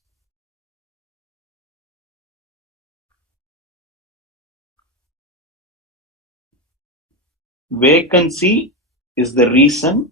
vacancy is the reason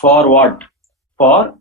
for what? For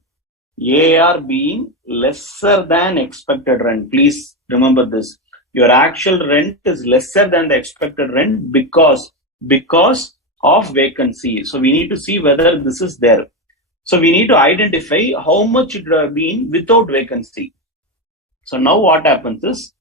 AR being lesser than expected rent. Please remember this. Your actual rent is lesser than the expected rent because of vacancy. So we need to see whether this is there. So we need to identify how much it would have been without vacancy. So now what happens is,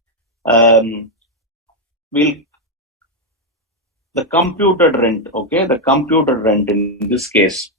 the computed rent, okay, the computed rent in this case,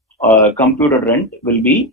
computed rent will be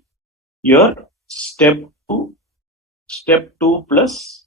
your step 2 plus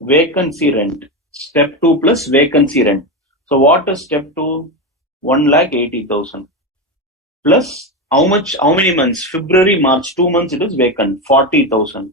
vacancy rent. Step 2 plus vacancy rent. So what is step 2? 1,80,000 plus how much? How many months? February, March, 2 months it is vacant. 40,000.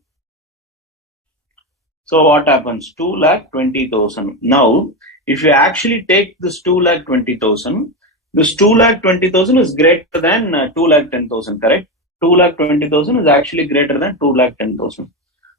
So what happens? 2,20,000. Now, if you actually take this 2,20,000, this 2,20,000 is greater than 2,10,000, correct? 2,20,000 is actually greater than 2,10,000.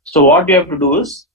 So what you have to do is,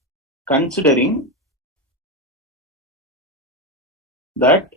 considering that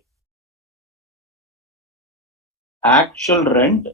actual rent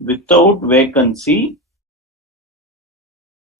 without vacancy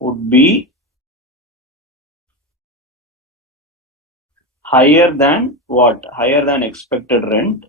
would be higher than what? Higher than expected rent.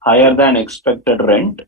Higher than expected rent.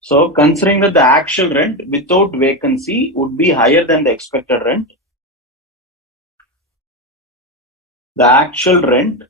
So considering that the actual rent without vacancy would be higher than the expected rent, the actual rent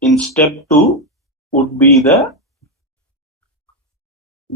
in step 2 would be the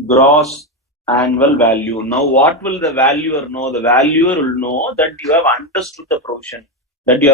gross annual value. Now what will the valuer know? The valuer will know that you have understood the provision, and you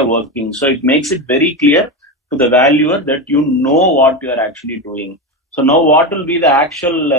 are working. So it makes it very clear to the valuer that you know what you are actually doing. So now what will be the actual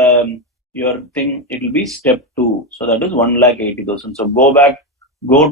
your thing? It will be step 2. So that is 1,80,000. So go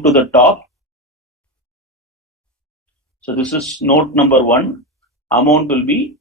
to the top. So this is note number 1. Amount will be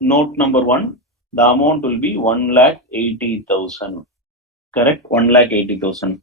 note number 1. The amount will be 1,80,000. Correct? 1,80,000.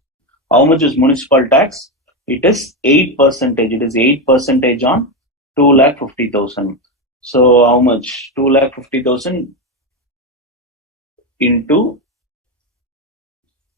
How much is municipal tax? It is 8%. It is 8% on 2,50,000. So how much? 2,50,000 into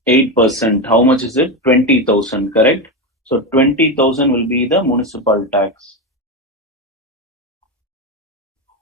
8%. How much is it? 20,000. Correct? So 20,000 will be the municipal tax.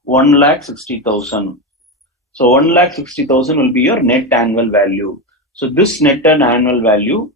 1,60,000. So 1,60,000 will be your net annual value. So this net annual value,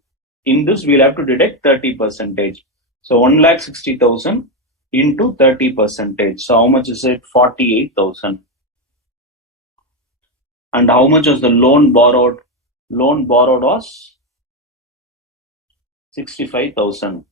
in this we'll have to deduct 30%. So 1,60,000 into 30%. So how much is it? 48,000. And how much was the loan borrowed? Loan borrowed was 65,000.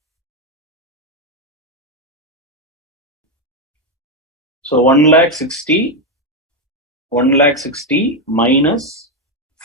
So 1,60,000 minus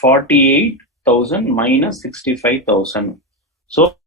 48,000 minus 65,000. So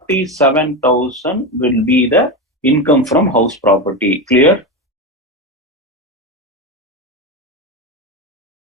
47,000 will be the income from house property. Clear?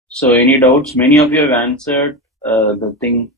So any doubts? Many of you have answered the thing,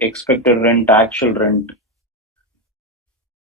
expected rent, actual rent.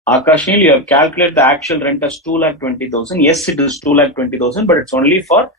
Akashnil, you have calculated the actual rent as 2,20,000. Yes, it is 2,20,000, but it's only for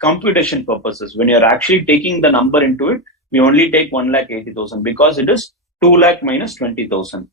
computation purposes. When you're actually taking the number into it, we only take 1,80,000 because it is 2 lakh minus 20,000.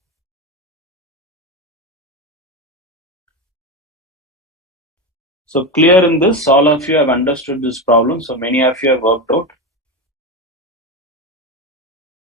So clear in this, all of you have understood this problem. So many of you have worked out.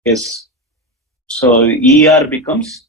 Yes. So ER becomes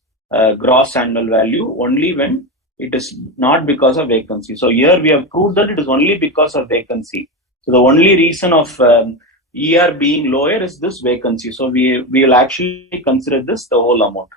gross annual value only when it is not because of vacancy. So here we have proved that it is only because of vacancy. So the only reason of ER being lower is this vacancy. So we will actually consider this the whole amount,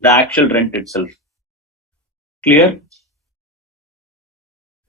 the actual rent itself. Clear?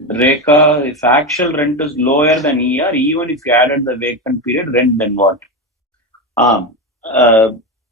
Rekha, if actual rent is lower than ER, even if you added the vacant period rent, then what?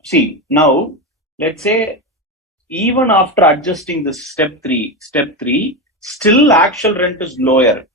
See, now let's say even after adjusting this step three, still actual rent is lower.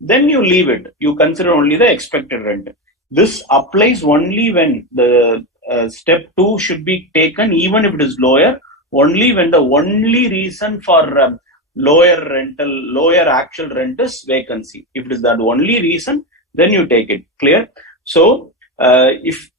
Then you leave it. You consider only the expected rent. This applies only when the step 2 should be taken, even if it is lower, only when the only reason for lower actual rent is vacancy. If it is that only reason, then you take it. Clear? So, if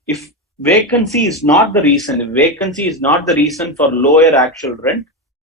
vacancy is not the reason, if vacancy is not the reason for lower actual rent,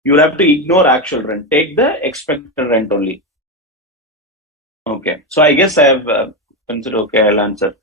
you will have to ignore actual rent. Take the expected rent only. Okay. So I guess I have considered, okay, I'll answer.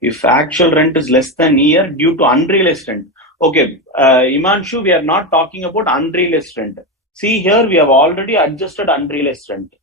If actual rent is less than year due to unrealized rent. Okay, Imanshu, we are not talking about unrealized rent. See here, we have already adjusted unrealized rent.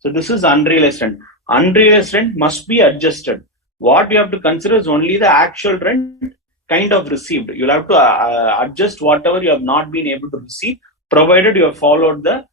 So this is unrealized rent. Unrealized rent must be adjusted. What you have to consider is only the actual rent kind of received. You'll have to adjust whatever you have not been able to receive, provided you have followed the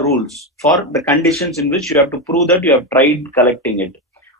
rules for the conditions in which you have to prove that you have tried collecting it.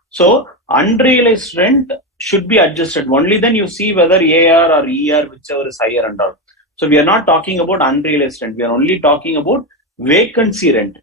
So unrealized rent should be adjusted. Only then you see whether AR or ER, whichever is higher and all. So we are not talking about unrealized rent. We are only talking about vacancy rent.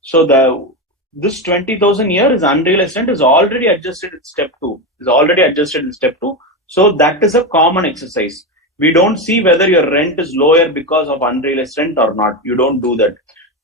So this 20,000 here is unrealized rent is already adjusted in step 2. Is already adjusted in step 2. So that is a common exercise. We don't see whether your rent is lower because of unrealized rent or not. You don't do that.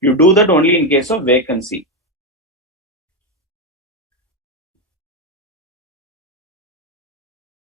You do that only in case of vacancy.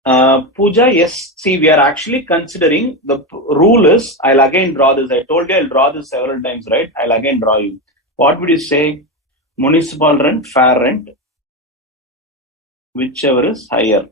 Pooja, yes. See, we are actually considering the rule is, I'll again draw this. I told you I'll draw this several times, right? I'll again draw you. What would you say? Municipal rent, fair rent, whichever is higher.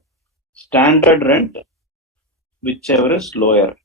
Standard rent, whichever is lower.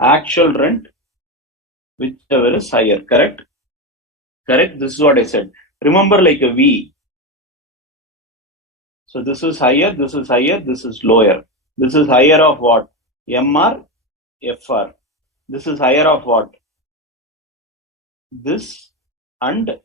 Actual rent, whichever is higher. Correct? Correct? This is what I said. Remember, like a V. So this is higher, this is higher, this is lower. This is higher of what? MR, FR. This is higher of what? This and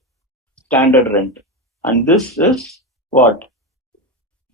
standard rent. And this is what?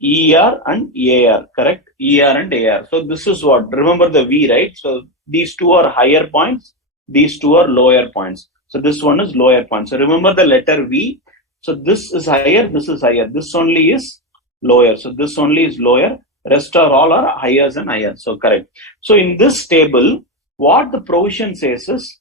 ER and AR, correct? ER and AR. So this is what? Remember the V, right? So these two are higher points, these two are lower points. So this one is lower point. So remember the letter V. So this is higher, this is higher. This only is lower. So this only is lower. Rest are all are higher and higher. So correct. So in this table, what the provision says is,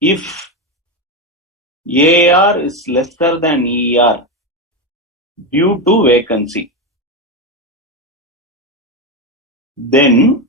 if AR is lesser than ER due to vacancy, then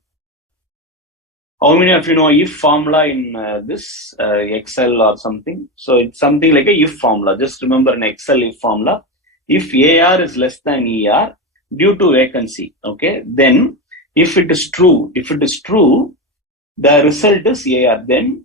how many of you know if formula in this Excel or something? So it's something like a if formula. Just remember an Excel if formula. If AR is less than ER due to vacancy, okay, then if it is true, the result is AR. Then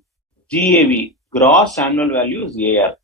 GAV, gross annual value, is AR.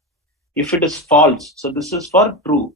If it is false, so this is for true.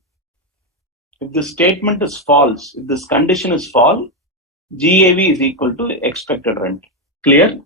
If the statement is false, if this condition is false, GAV is equal to expected rent. Clear?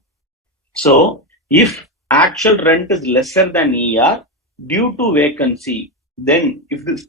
So if actual rent is lesser than ER due to vacancy, then if this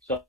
so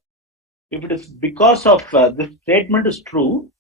if it is because of this statement is true,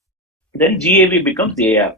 then GAV becomes AR.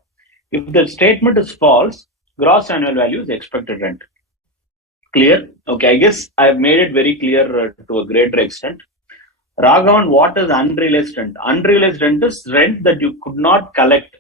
If the statement is false, gross annual value is expected rent. Clear? Okay, I guess I have made it very clear to a greater extent. Raghavan, what is unrealized rent? Unrealized rent is rent that you could not collect.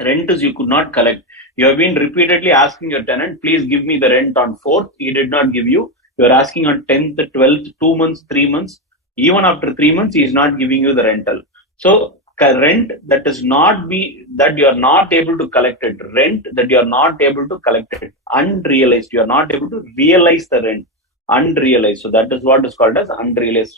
Rent is you could not collect. You have been repeatedly asking your tenant, please give me the rent on 4th. He did not give you. You are asking on 10th, 12th, 2 months, 3 months. Even after 3 months, he is not giving you the rental. So rent that is not that you are not able to collect it. Rent that you are not able to collect it. Unrealized. You are not able to realize the rent. Unrealized. So that is what is called as unrealized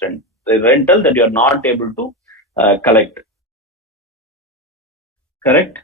rent. The rental that you are not able to collect. Correct?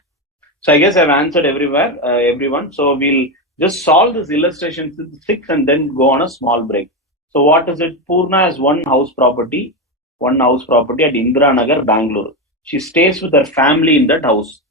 So I guess I've answered everyone. So we'll just solve this illustration 6 and then go on a small break. So what is it? Purna has one house property at Indira Nagar, Bangalore. She stays with her family in that house.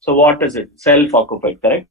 So what is it? Self-occupied, correct?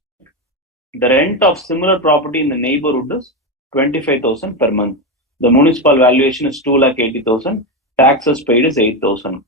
The rent of similar property in the neighborhood is 25,000 per month. The municipal valuation is 2,80,000. Taxes paid is 8,000.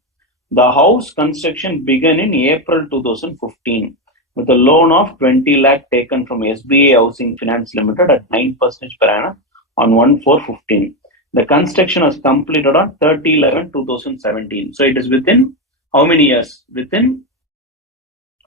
The house construction began in April 2015 with a loan of 20 lakh taken from SBA Housing Finance Limited at 9% per annum on 1/4/15. The construction was completed on 30/11/2017. So it is within how many years? Within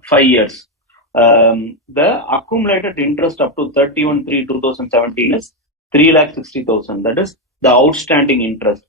5 years. The accumulated interest up to 31/3/2017 is 3,60,000. That is the outstanding interest.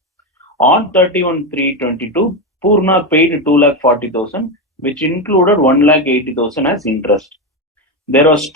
On 31/3/22, Purna paid 2,40,000, which included 1,80,000 as interest. There was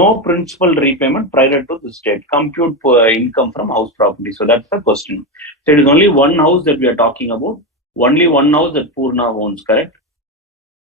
no principal repayment prior to this date. Compute income from house property. So that's the question. So it is only one house that we are talking about. Only one house that Purna owns, correct?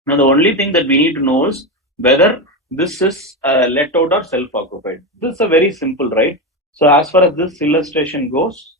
Now the only thing that we need to know is whether this is let out or self-occupied. This is a very simple, right? So as far as this illustration goes,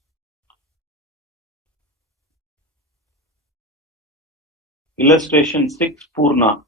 illustration 6, Purna.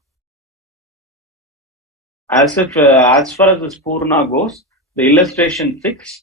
As far as this Purna goes, the illustration 6,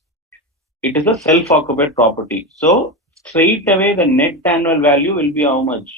it is a self-occupied property. So straight away the net annual value will be how much?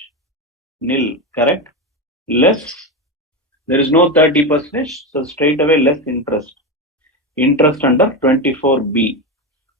Nil, correct? Less, there is no 30%, so straight away less interest. Interest under 24B.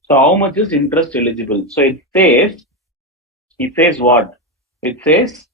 So how much is interest eligible? So it says what? It says,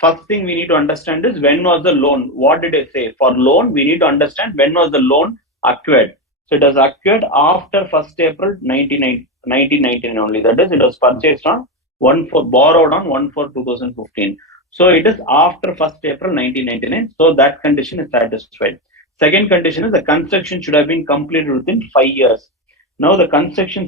first thing we need to understand is when was the loan? What did I say? For loan, we need to understand when was the loan acquired. So it was acquired after 1st April 1999 only. That is, it was purchased on borrowed on 1/4/2015. So it is after 1st April 1999. So that condition is satisfied. Second condition is the construction should have been completed within 5 years. Now the construction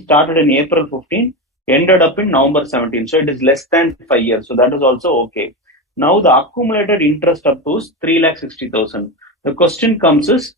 started in April 15, ended up in November 17. So it is less than 5 years. So that is also okay. Now the accumulated interest up to is 3,60,000. The question comes is,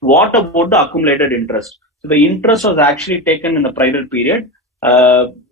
what about the accumulated interest? So the interest was actually taken in the prior period.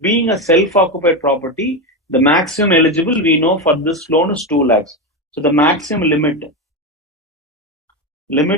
Being a self-occupied property, the maximum eligible we know for this loan is 2 lakhs. So the maximum limit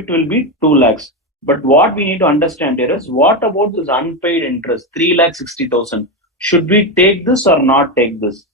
will be 2 lakhs. But what we need to understand here is, what about this unpaid interest, 3,60,000? Should we take this or not take this?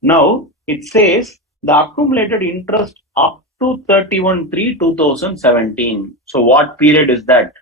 Now, it says the accumulated interest up to 31/3/2017. So what period is that?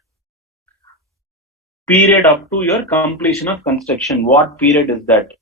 Period up to your completion of construction. What period is that?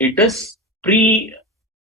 It is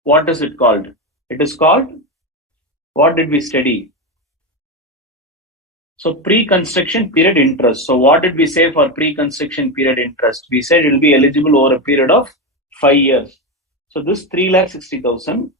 what is it called? It is called, what did we study? So pre-construction period interest. So what did we say for pre-construction period interest? We said it will be eligible over a period of 5 years. So this 3,60,000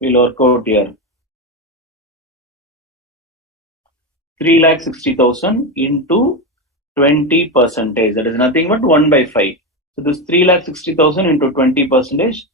will work out here. 3,60,000 into 20%. That is nothing but 1/5. So this 3,60,000 into 20%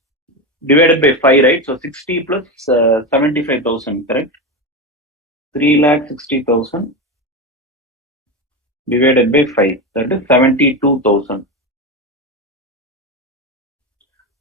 divided by 5, right? So 60 plus 75,000, correct? 3,60,000 divided by 5. That is 72,000.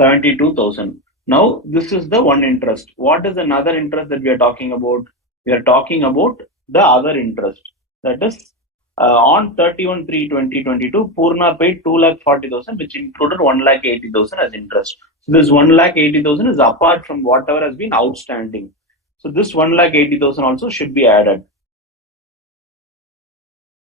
72,000. Now this is the one interest. What is another interest that we are talking about? We are talking about the other interest. That is on 31/3/2022, Purna paid 2,40,000, which included 1,80,000 as interest. So this 1,80,000 is apart from whatever has been outstanding. So this 1,80,000 also should be added.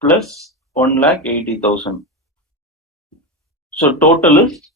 Plus 1,80,000. So total is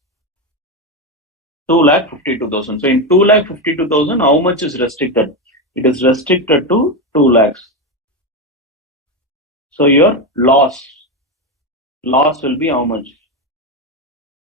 2,52,000. So in 2,52,000, how much is restricted? It is restricted to 2 lakhs. So your loss will be how much?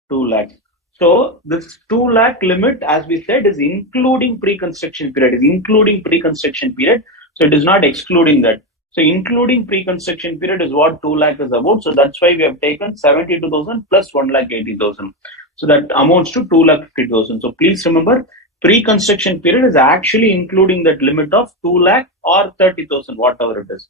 2 lakhs. So this 2 lakh limit, as we said, is including pre-construction period. So it is not excluding that. So including pre-construction period is what 2 lakh is about. So that's why we have taken 72,000 plus 1,80,000. So that amounts to 2,50,000. So please remember, Pre-construction period is actually including that limit of 2 lakh or 30,000, whatever it is.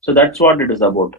So that's what it is about.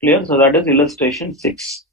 Clear? So that is illustration 6.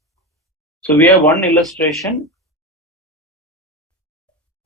So we have one illustration,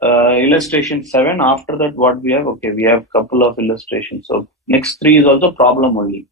illustration 7. After that, what we have? Okay, we have couple of illustrations. So next 3 is also problem only.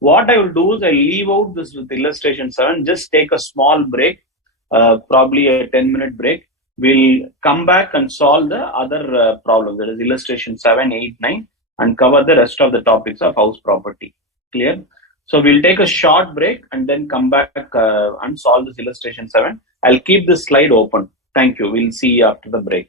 What I will do is I leave out this with illustration 7. Just take a small break, probably a 10-minute break. We'll come back and solve the other problems. That is illustration 7, 8, 9, and cover the rest of the topics of house property. Clear? So we'll take a short break and then come back and solve this illustration 7. I'll keep this slide open. Thank you. We'll see you after the break.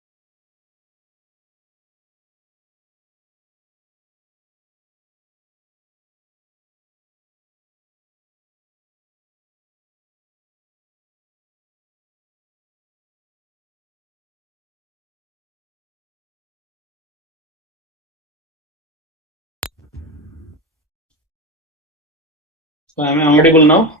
So am I audible now?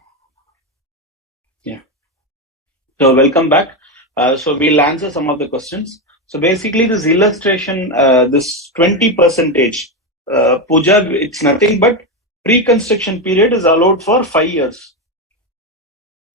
Yeah. So welcome back. So we'll answer some of the questions. So basically this illustration, this 20 percentage, Puja, it's nothing but pre-construction period is allowed for 5 years.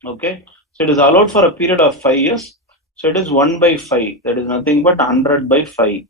Okay. So it is allowed for a period of 5 years. So it is 1 by 5. That is nothing but 100 by 5.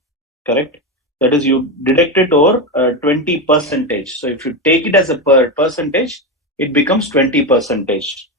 Correct. That is you deduct it over 20 percentage. So if you take it as a percentage, it becomes 20 percentage.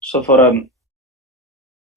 So for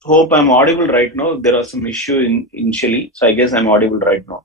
hope I'm audible right now. There was some issue initially, so I guess I'm audible right now.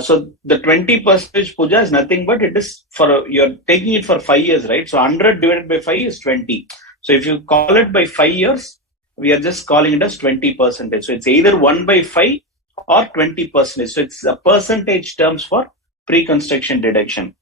So the 20% puja is nothing but it is for you're taking it for 5 years, right? So 100 divided by 5 is 20. So if you call it by 5 years, we are just calling it as 20%. So it's either 1 by 5 or 20%. So it's a percentage terms for pre-construction deduction.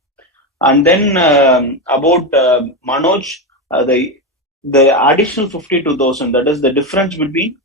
And then about Manoj, the additional 52,000, that is the difference between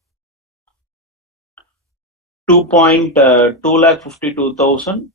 2.2 lakh 52,000,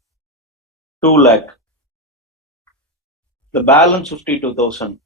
2 lakh. The balance 52,000.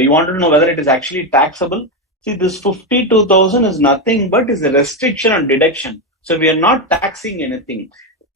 You want to know whether it is actually taxable? See, this 52,000 is nothing but is a restriction on deduction. So we are not taxing anything.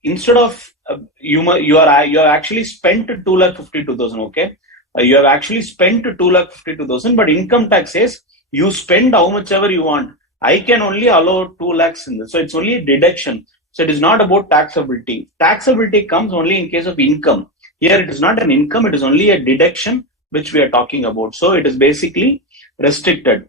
Instead of you have actually spent 2,52,000. Okay, you have actually spent 2,52,000, but income tax says you spend how much ever you want. I can only allow 2 lakhs in this. So it's only a deduction. So it is not about taxability. Taxability comes only in case of income. Here it is not an income, it is only a deduction which we are talking about. So it is basically restricted.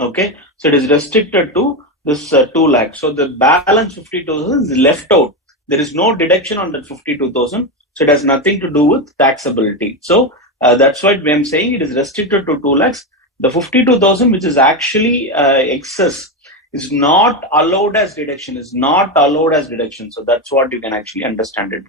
Okay, so it is restricted to this 2 lakhs. So the balance 50,000 is left out. There is no deduction on that 52,000. So it has nothing to do with taxability. So that's why I am saying it is restricted to 2 lakhs. The 52,000, which is actually excess, is not allowed as deduction. Is not allowed as deduction. So that's what you can actually understand it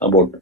about.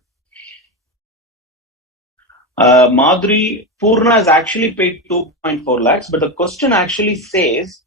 Madhuri, Purna has actually paid 2.4 lakhs, but the question actually says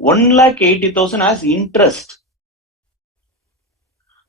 1,80,000 as interest.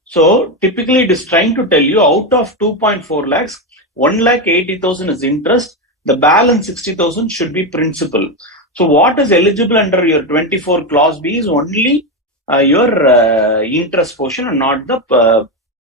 So typically it is trying to tell you out of 2.4 lakhs, 1,80,000 is interest. The balance 60,000 should be principal. So what is eligible under your 24 clause B is only your interest portion and not the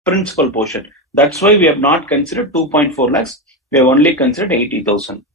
principal portion. That's why we have not considered 2.4 lakhs. We have only considered 80,000.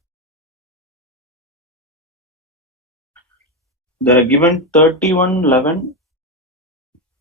There are given 3111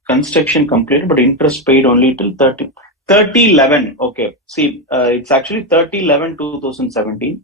construction completed, but interest paid only till 3011. Okay. See, it's actually 30/11/2017.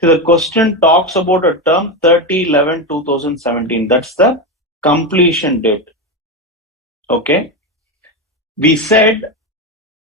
So the question talks about a term 30/11/2017. That's the completion date. Okay. We said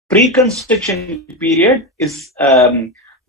pre-construction period is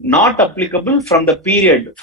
not applicable from the period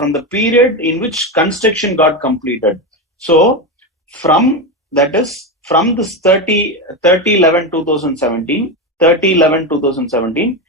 in which construction got completed. So from this 30/11/2017,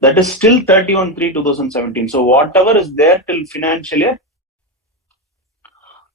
that is still 31/3/2017. So whatever is there till financial year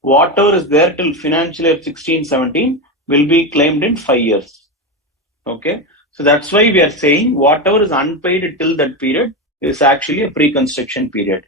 16-17 will be claimed in 5 years. Okay. So that's why we are saying whatever is unpaid till that period is actually a pre-construction period.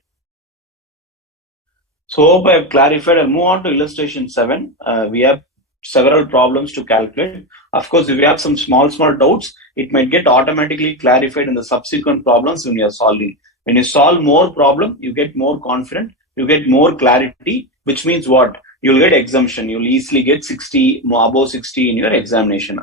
So hope I have clarified. I'll move on to illustration 7. We have several problems to calculate. Of course, if you have some small doubts, it might get automatically clarified in the subsequent problems when you are solving. When you solve more problem, you get more confident, you get more clarity, which means what? You'll get exemption. You'll easily get 60, above 60 in your examination,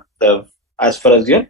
as far as your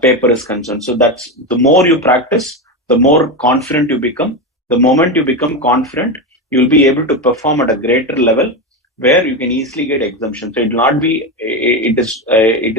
paper is concerned. So that's the more you practice, the more confident you become. The moment you become confident, you'll be able to perform at a greater level where you can easily get exemption. So it will not be, it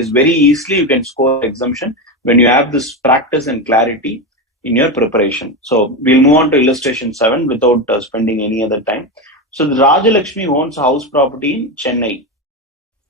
is very easily you can score exemption when you have this practice and clarity in your preparation. So we'll move on to illustration 7 without spending any other time. So the Rajalakshmi owns a house property in Chennai.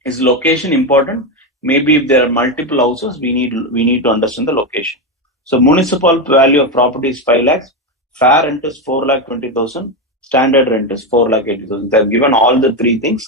Is location important? Maybe if there are multiple houses, we need to understand the location. So municipal value of property is 5 lakhs. Fair rent is 4,20,000. Standard rent is 4,80,000. They have given all the three things.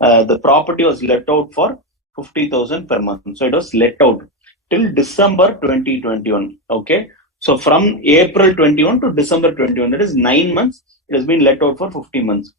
The property was let out for 50,000 per month. So it was let out. till December 2021. Okay. So from April 21 to December 21, that is 9 months. It has been let out for 50 months.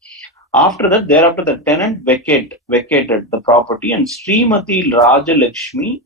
After that, thereafter, the tenant vacated the property, and Srimati Rajalakshmi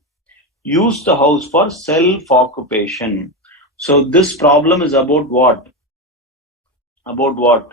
used the house for self-occupation. So this problem is about what? About what?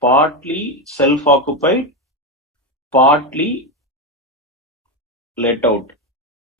Partly self-occupied, partly let out.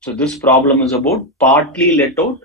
So this problem is about partly let out,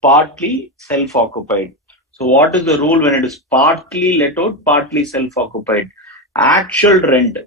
partly self-occupied. So what is the rule when it is partly let out, partly self-occupied? Actual rent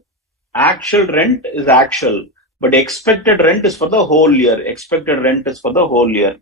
is actual, but expected rent is for the whole year. Expected rent is for the whole year.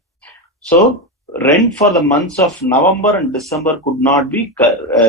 So rent for the months of November and December could not be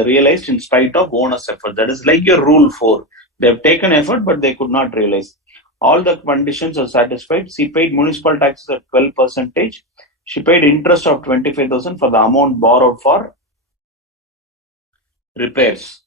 realized in spite of owner's effort. That is like your rule 4. They have taken effort, but they could not realize. All the conditions are satisfied. She paid municipal taxes at 12%. She paid interest of 25,000 for the amount borrowed for repairs.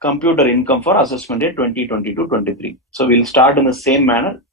Computer income for assessment year 2022-23. So we'll start in the same manner.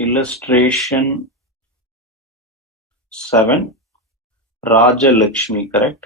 Illustration 7. Raja Lakshmi, correct?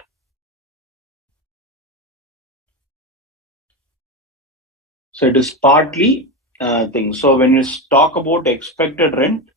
So it is partly thing. So when you talk about expected rent,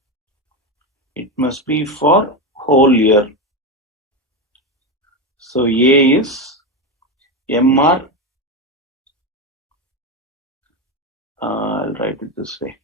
it must be for whole year. So A is MR. I'll write it this way.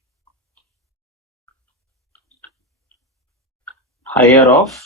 Higher of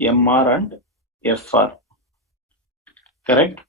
MR and FR. Correct?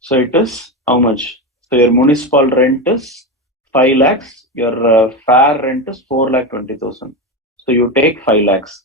So it is how much? So your municipal rent is 5 lakhs. Your fair rent is 4,20,000. So you take 5 lakhs.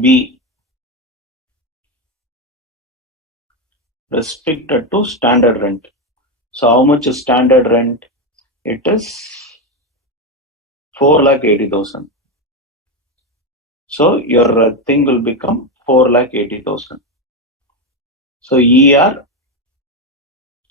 B. Restricted to standard rent. So how much is standard rent? It is 4,80,000. So your thing will become 4,80,000. So ER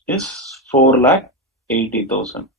is 4,80,000.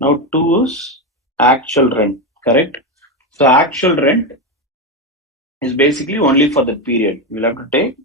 Now 2 is actual rent, correct? So actual rent is basically only for the period. We'll have to take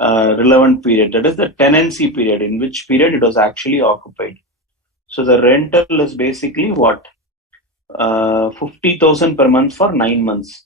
relevant period. That is the tenancy period, in which period it was actually occupied. So the rental is basically what? 50,000 per month for 9 months.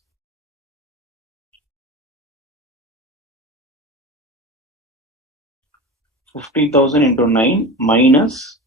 50,000 into 9 minus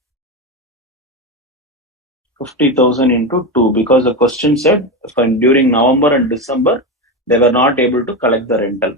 50,000 into 2, because the question said during November and December, they were not able to collect the rental.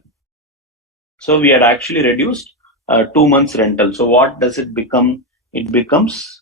So we had actually reduced 2 months rental. So what does it become? It becomes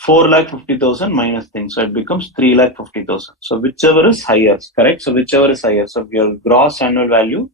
4,50,000 minus thing. So it becomes 3,50,000. So whichever is higher, correct? So whichever is higher. So your gross annual value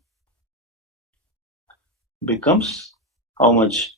becomes how much?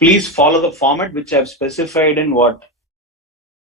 Please follow the format which I have specified in what?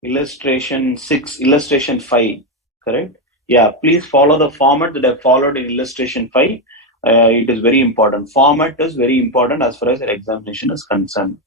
Illustration 6, illustration 5, correct? Yeah, please follow the format that I followed in illustration 5. It is very important. Format is very important as far as your examination is concerned.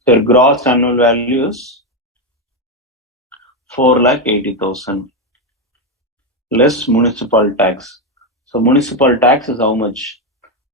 So your gross annual value is 4,80,000 less municipal tax. So municipal tax is how much?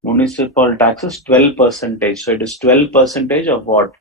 Municipal tax is 12%. So it is 12% of what?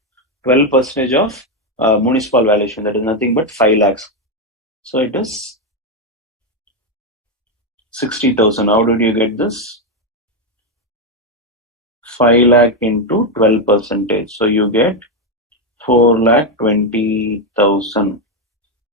12% of municipal valuation. That is nothing but 5 lakhs. So it is 60,000. How did you get this? 5 lakh into 12%. So you get 4,20,000.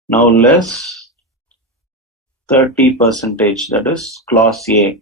Now less 30%. That is clause A.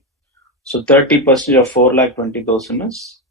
So 30% of 4,20,000 is,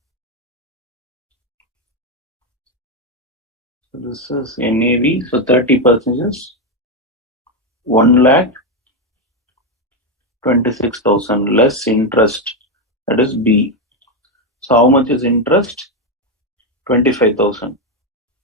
so this is NAV. So 30% is 1,26,000 less interest. That is B. So how much is interest? 25,000.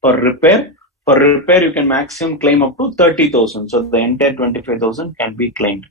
For repair, you can maximum claim up to 30,000. So the entire 25,000 can be claimed.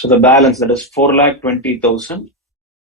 So the balance, that is 4,20,000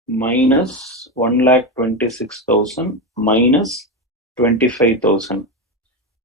minus 1,26,000 minus 25,000.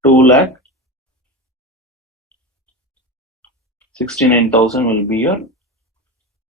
2,69,000 will be your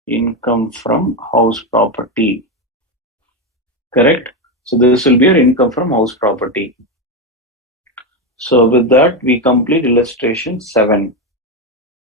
income from house property. Correct? So this will be your income from house property. So with that, we complete illustration 7.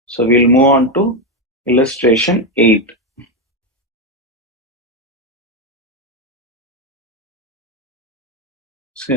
So we'll move on to illustration 8.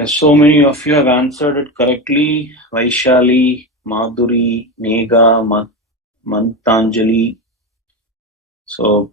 So many of you have answered it correctly. Vaishali, Madhuri, Nega, Mantanjali, so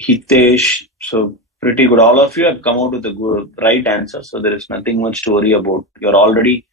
Hitesh. So pretty good. All of you have come out with the good, right answer. So there is nothing much to worry about. You have already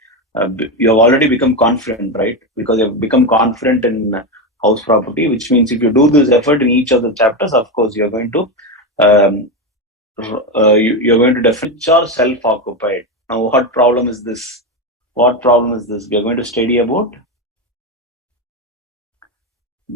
become confident, right? Because you have become confident in house property, which means if you do this effort in each of the chapters, of course, you're going to you're going to definitely self-occupied. Now, what problem is this? What problem is this? We are going to study about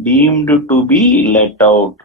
deemed to be let out,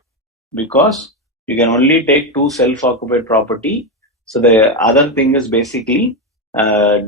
because you can only take 2 self-occupied property. So the other thing is basically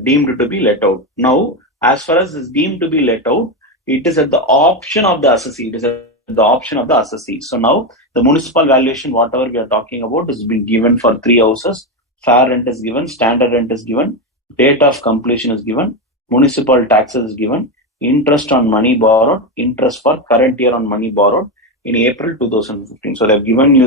deemed to be let out. Now, as far as is deemed to be let out, it is at the option of the assessee. It is at the option of the assessee. So now the municipal valuation, whatever we are talking about, has been given for 3 houses. Fair rent is given, standard rent is given, date of completion is given, municipal taxes is given, interest on money borrowed, interest for current year on money borrowed in April 2015. So they've given you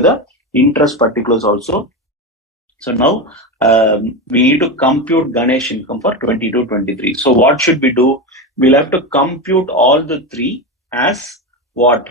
the interest particulars also. So now we need to compute Ganesh income for 22-23. So what should we do? We'll have to compute all the 3 as what?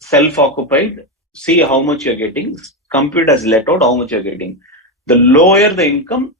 Self-occupied. See how much you're getting. Compute as let out, how much you're getting. The lower the income,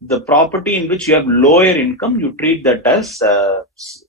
the property in which you have lower income, you treat that as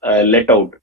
let out.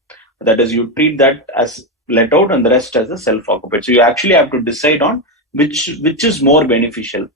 That is, you treat that as let out and the rest as a self-occupied. So you actually have to decide on which is more beneficial.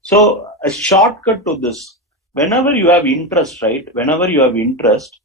So a shortcut to this, whenever you have interest, right? Whenever you have interest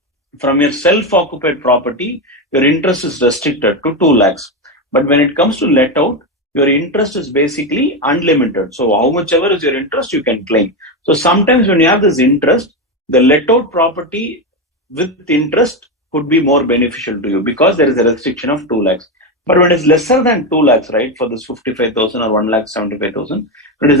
from your self-occupied property, your interest is restricted to 2 lakhs. But when it comes to let out, your interest is basically unlimited. So how much ever is your interest, you can claim. So sometimes when you have this interest, the let out property with interest could be more beneficial to you because there is a restriction of 2 lakhs. But when it is lesser than 2 lakhs, right, for this 55,000 or 1,75,000, when it is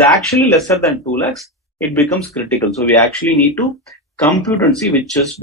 actually lesser than 2 lakhs, it becomes critical. So we actually need to compute and see which is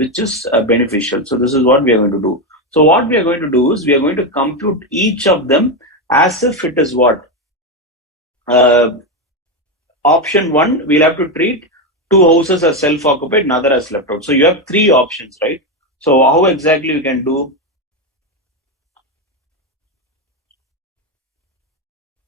beneficial. So this is what we are going to do. So what we are going to do is we are going to compute each of them as if it is what? Option 1, we'll have to treat 2 houses as self-occupied, another as left out. So you have 3 options, right? So how exactly you can do?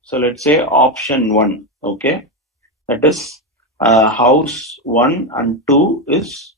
So let's say option 1, okay? That is house 1 and 2 is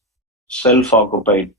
self-occupied.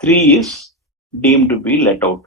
3 is deemed to be let out.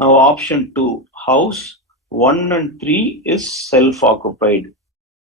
Now option 2, house 1 and 3 is self-occupied.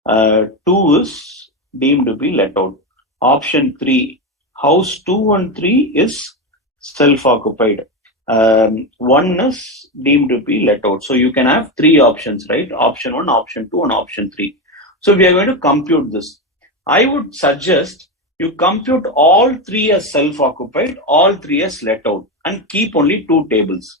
2 is deemed to be let out. Option 3, house 2 and 3 is self-occupied. 1 is deemed to be let out. So you can have 3 options, right? Option 1, option 2 and option 3. So we are going to compute this. I would suggest you compute all 3 as self-occupied, all 3 as let out, and keep only 2 tables.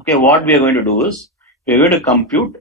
Okay, what we are going to do is we are going to compute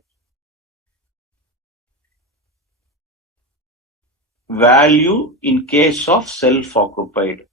value in case of self-occupied.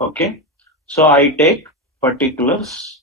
Okay, so I take particulars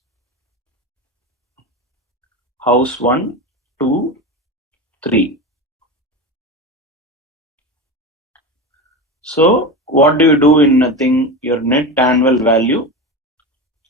house 1, 2, 3. So what do you do in nothing? Your net annual value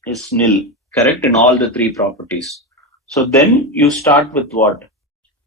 is nil, correct, in all the 3 properties. So then you start with what?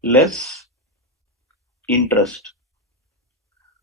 Less interest.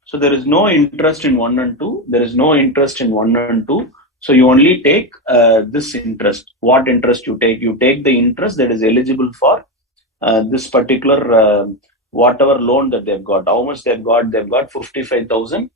So there is no interest in 1 and 2. There is no interest in 1 and 2. So you only take this interest. What interest you take? You take the interest that is eligible for this particular whatever loan that they've got. How much they've got? They've got 55,000.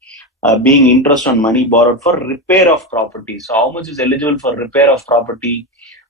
being interest on money borrowed for repair of property. So how much is eligible for repair of property?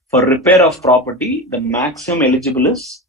For repair of property, the maximum eligible is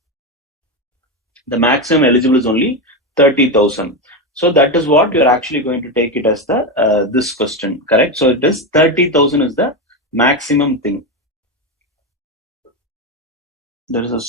only 30,000. So that is what you're actually going to take it as the this question, correct? So it is 30,000 is the maximum thing. There is a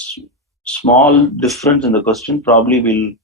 small difference in the question. Probably will.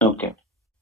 Okay.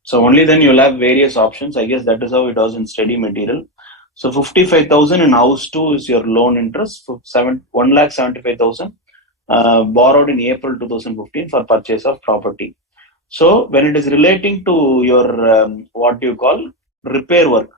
So only then you'll have various options. I guess that is how it was in study material. So 55,000 in house 2 is your loan interest for 1,75,000 borrowed in April 2015 for purchase of property. So when it is relating to your what do you call repair work,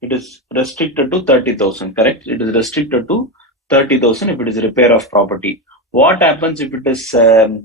it is restricted to 30,000, correct? It is restricted to 30,000 if it is repair of property. What happens if it is the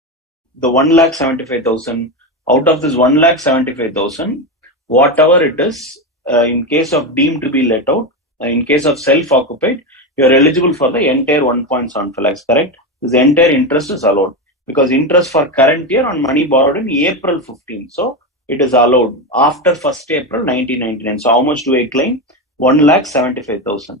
1,75,000? Out of this 1,75,000, whatever it is, in case of deemed to be let out, in case of self-occupied, you are eligible for the entire 1.75 lakhs, correct? This entire interest is allowed because interest for current year on money borrowed in April 15. So it is allowed after 1st April 1999. So how much do I claim? 1,75,000.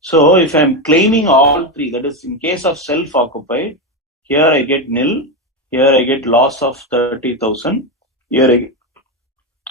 So if I am claiming all three, that is in case of self-occupied, here I get nil, here I get loss of 30,000, here I get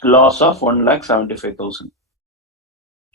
loss of 1,75,000.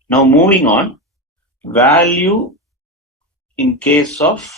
Now moving on, value in case of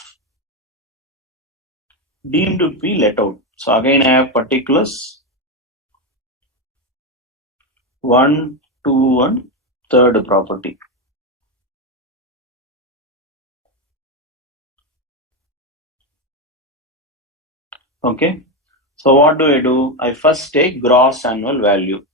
deemed to be let out. So again I have particulars 1, 2, and third property. Okay. So what do? I first take gross annual value.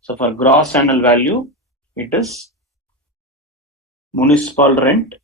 So for gross annual value, it is municipal rent,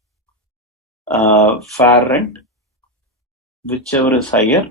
fair rent, whichever is higher,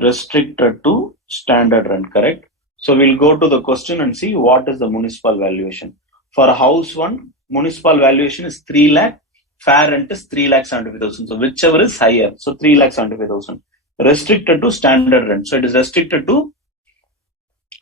restricted to standard rent, correct? So we'll go to the question and see what is the municipal valuation. For house 1, municipal valuation is 3 lakh, fair rent is 3,75,000. So whichever is higher, so 3,75,000. Restricted to standard rent. So it is restricted to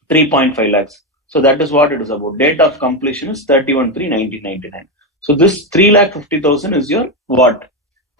3.5 lakhs. So that is what it is about. Date of completion is 31/3/1999. So this 3,50,000 is your what?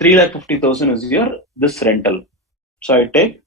3,50,000 is your this rental. So I take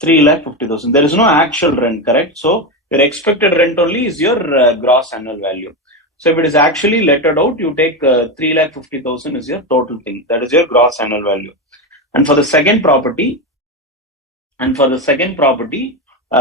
3,50,000. There is no actual rent, correct? So your expected rent only is your gross annual value. So if it is actually lettered out, you take 3,50,000 is your total thing. That is your gross annual value. And for the second property,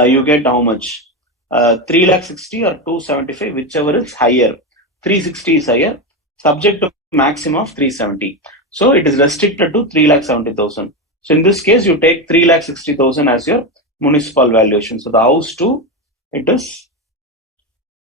you get how much? 3,60,000 or 275, whichever is higher. 360 is higher, subject to maximum of 370. So it is restricted to 3,70,000. So in this case, you take 3,60,000 as your municipal valuation. So the house 2, it is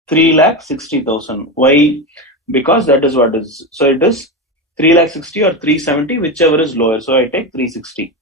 3,60,000. Why? Because that is what is. So it is 3,60,000 or 370, whichever is lower. So I take 360.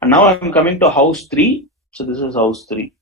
And now I am coming to house 3. So this is house 3.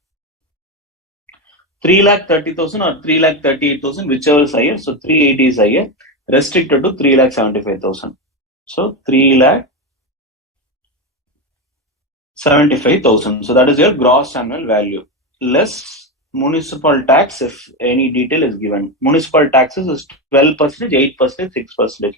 3,30,000 or 3,38,000, whichever is higher. So 380 is higher, restricted to 3,75,000. So 3,75,000. So that is your gross annual value. Less municipal tax if any detail is given. Municipal taxes is 12%, 8%, 6%.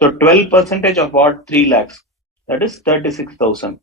So 12% of what? 3 lakhs. That is 36,000.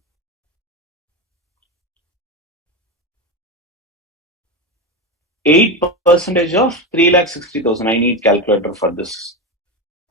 8% of 3,60,000. I need calculator for this.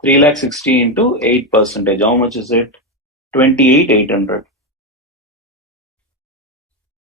3,60,000 into 8%. How much is it? 28,800.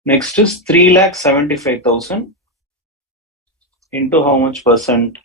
Next is 3,75,000 into how much percent?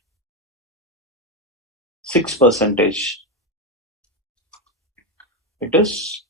6%. It is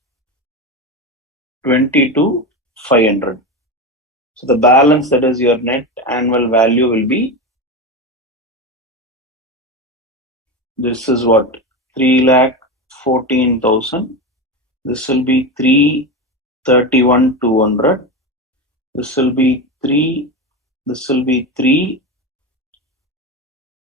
22,500. So the balance, that is your net annual value, will be, this is what? 3,14,000. This will be 3,31,200. This will be 3. This will be 3.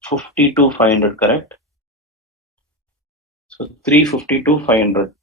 352,500, correct? So 352,500.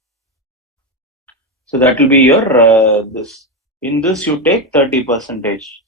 So that will be your this. In this you take 30%.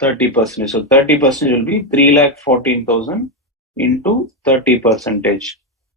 30%. So 30% will be 3,14,000 into 30%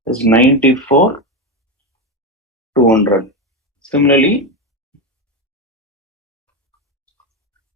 is 94,200. Similarly,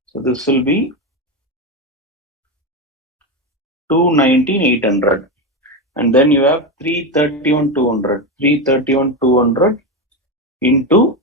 so this will be 219,800. And then you have 331,200. 331,200 into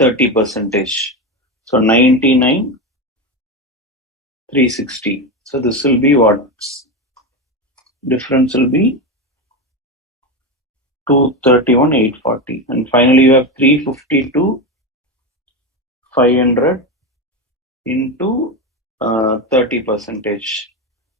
30%. So 99,360. So this will be what? Difference will be 231,840. And finally you have 352,500 into 30%.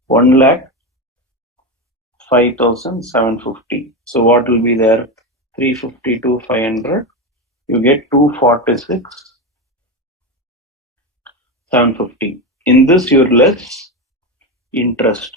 1,05,750. So what will be there? 352,500. You get 246,750. In this, you're less interest.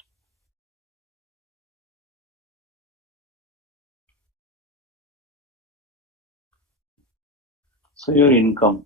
So your income.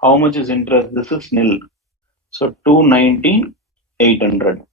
How much is interest? This is nil. So 219,800.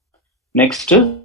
Next is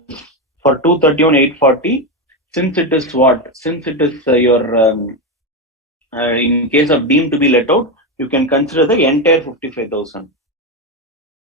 for 231,840. Since it is what? Since it is in case of deemed to be let out, you can consider the entire 55,000.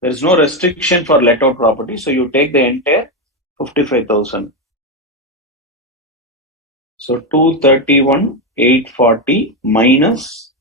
There is no restriction for let out property, so you take the entire 55,000. So 231,840 minus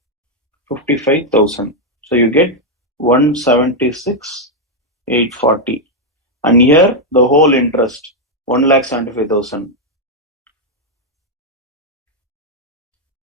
55,000. So you get 176,840. And here the whole interest 1,75,000.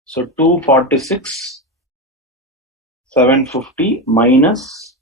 So 246,750 minus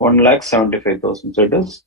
1,75,000. So it is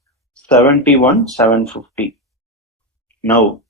71,750. Now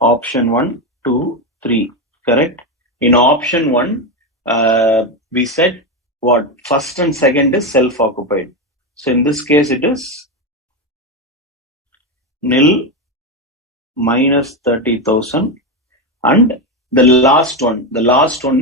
option 1, 2, 3, correct? In option 1, we said what? First and second is self-occupied. So in this case, it is nil minus 30,000. And the last one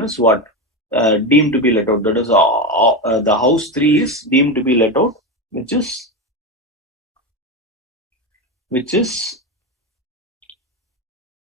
is what? Deemed to be let out. That is the house 3 is deemed to be let out, which is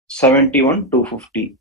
71,250.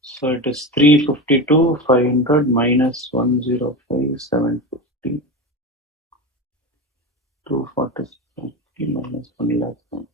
So it is 352,500 minus 105,750. 246,750 minus 1,00,000.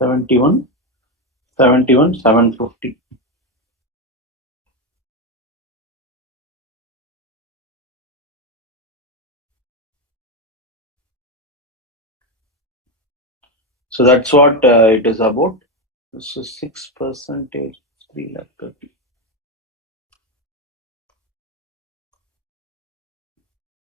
71,750. So that's what it is about. This is 6%, 3,30,000.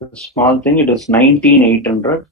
The small thing, it is 19,800.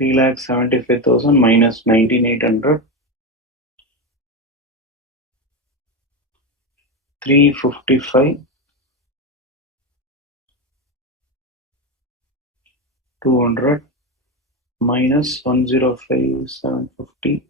$3,75,000 minus 19,800. 355,200 minus 105,750.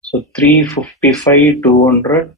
So 355,200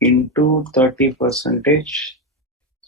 into 30%,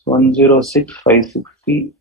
106,560.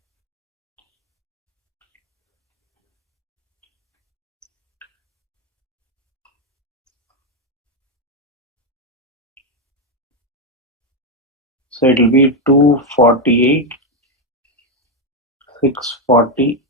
So it will be 248,640.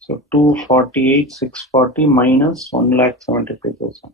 So 248,640 minus 1,75,000.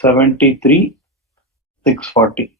73,640.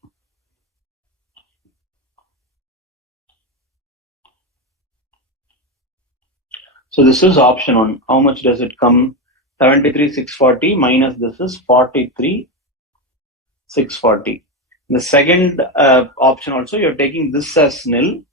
So this is option 1. How much does it come? 73,640 minus this is 43,640. The second option also, you're taking this as nil,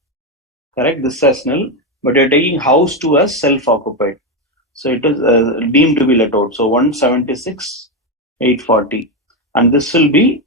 correct? This as nil, but you're taking house 2 as self-occupied. So it is deemed to be let out. So 176,840. And this will be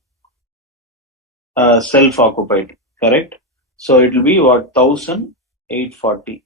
self-occupied, correct? So it will be what? 1,840.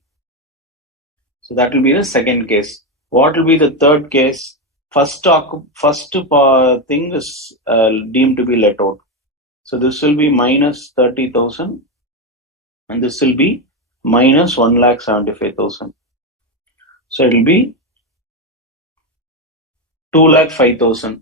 So that will be the second case. What will be the third case? First thing is deemed to be let out. So this will be minus 30,000 and this will be minus 1,75,000. So it will be 2,05,000.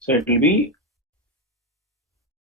So it will be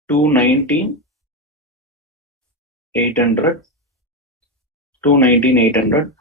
219,800. 219,800.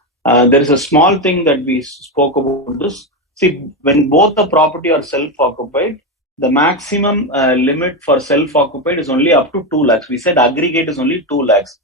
There is a small thing that we spoke about this. See, when both the property are self-occupied, the maximum limit for self-occupied is only up to 2 lakhs. We said aggregate is only 2 lakhs.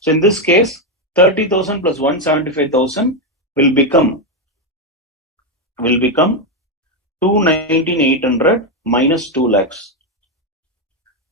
So in this case, 30,000 plus 175,000 will become 219,800 minus 2 lakhs.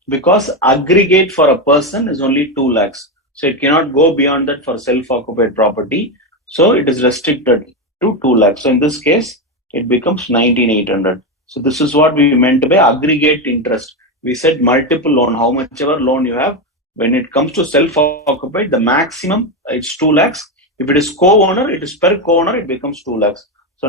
Because aggregate for a person is only 2 lakhs. So it cannot go beyond that for self-occupied property. So it is restricted to 2 lakhs. So in this case, it becomes 19,800. So this is what we meant by aggregate interest. We said multiple loan, how much ever loan you have. When it comes to self-occupied, the maximum it's 2 lakhs. If it is co-owner, it is per co-owner, it becomes 2 lakhs. So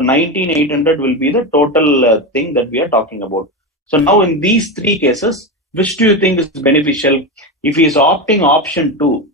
19,800 will be the total thing that we are talking about. So now in these three cases, which do you think is beneficial? If he is opting option 2,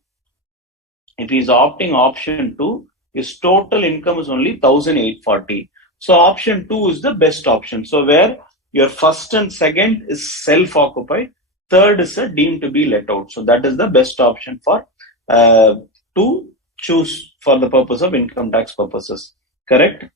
his total income is only 1,840. So option 2 is the best option. So where your first and second is self-occupied, third is deemed to be let out. So that is the best option for to choose for the purpose of income tax purposes. Correct?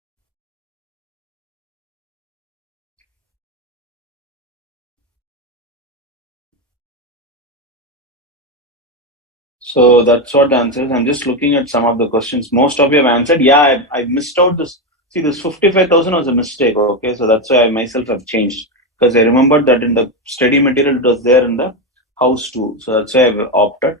So that's what the answer is. I'm just looking at some of the questions. Most of you have answered. Yeah, I missed out this. See, this 55,000 was a mistake. Okay, so that's why I myself have changed. Because I remembered that in the study material, it was there in the house too. So that's why I've opted.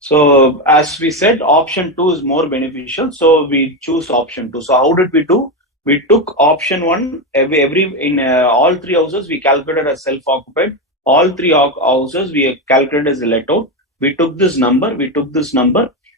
So as we said, option 2 is more beneficial. So we choose option 2. So how did we do? We took option 1, in all three houses, we calculated as self-occupied. All three houses, we calculated as let out. We took this number.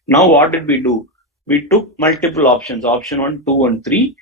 Now what did we do? We took multiple options, option 1, 2, and 3.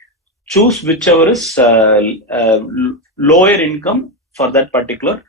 Choose whichever is lower income for that particular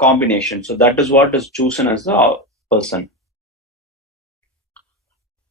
combination. So that is what is chosen as the person.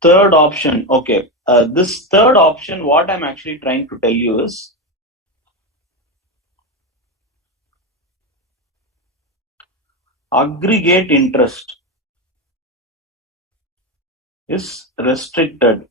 Third option, okay. This third option, what I'm actually trying to tell you is, aggregate interest is restricted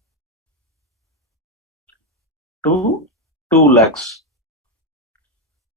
to 2 lakhs.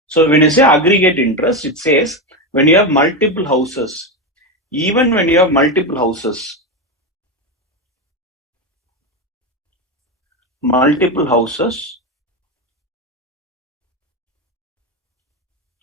So when you say aggregate interest, it says when you have multiple houses, even when you have multiple houses,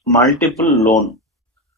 multiple loan.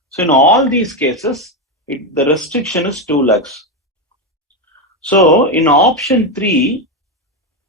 So in all these cases, the restriction is 2 lakhs. So in option 3,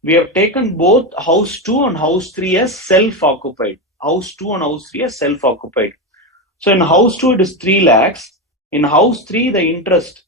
we have taken both house 2 and house 3 as self-occupied. House 2 and house 3 as self-occupied. So in house 2, it is 3 lakhs. In house 3, the interest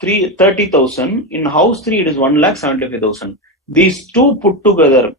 30,000. In house 3, it is 1,75,000. These two put together,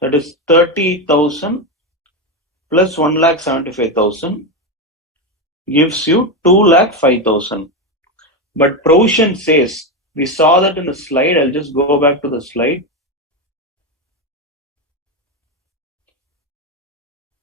that is 30,000 plus 1,75,000 gives you 2,05,000. But provision says, we saw that in the slide. I'll just go back to the slide.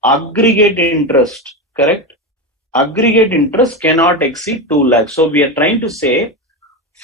Aggregate interest, correct? Aggregate interest cannot exceed 2 lakhs. So we are trying to say,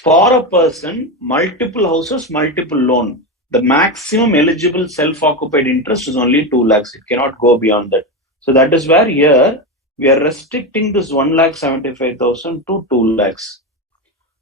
for a person, multiple houses, multiple loan. the maximum eligible self-occupied interest is only 2 lakhs. It cannot go beyond that. So that is where here we are restricting this 1,75,000 to 2 lakhs.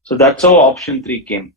So that's how option 3 came.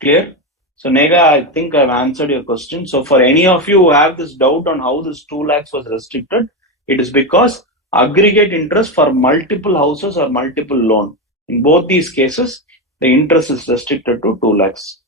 Clear? So Nega, I think I've answered your question. So for any of you who have this doubt on how this 2 lakhs was restricted, it is because aggregate interest for multiple houses or multiple loan. In both these cases, the interest is restricted to 2 lakhs.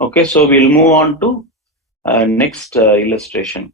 Okay, so we'll move on to next illustration.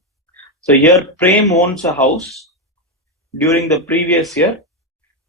So here Prem owns a house during the previous year,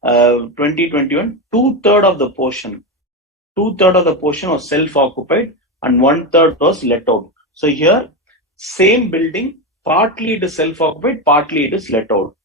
2021, two-thirds of the portion was self-occupied and one-third was let out. So here, same building, partly it is self-occupied, partly it is let out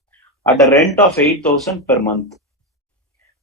at a rent of 8,000 per month.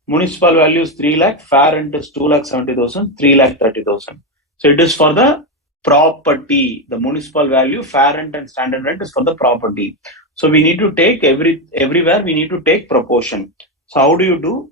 Municipal value is 3 lakh, fair rent is 2,70,000, 3,30,000. So it is for the property. The municipal value, fair rent and standard rent is for the property. So we need to take everywhere we need to take proportion. So how do you do?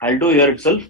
I'll do here itself.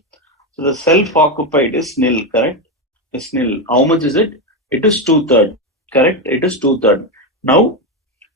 So the self-occupied is nil, correct? Is nil. How much is it? It is 2/3, correct? It is 2/3. Now,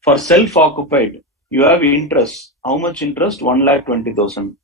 for self-occupied, you have interest. How much interest? 1,20,000.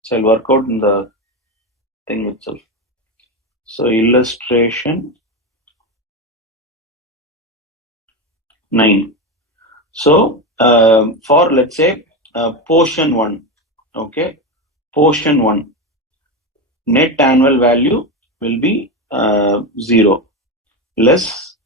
So I'll work out in the thing itself. So illustration 9. So for let's say portion 1, okay, portion 1, net annual value will be 0 less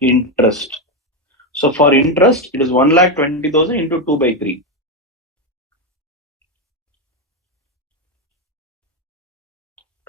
interest. So for interest, it is 1,20,000 into 2/3.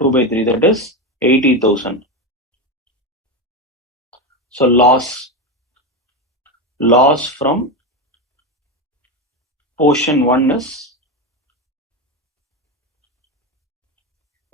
2/3, that is 80,000. So loss from portion 1 is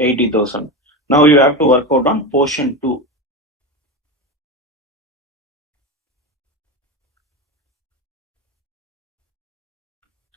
80,000. Now you have to work out on portion 2.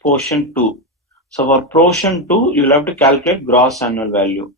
Portion 2. So for portion 2, you will have to calculate gross annual value.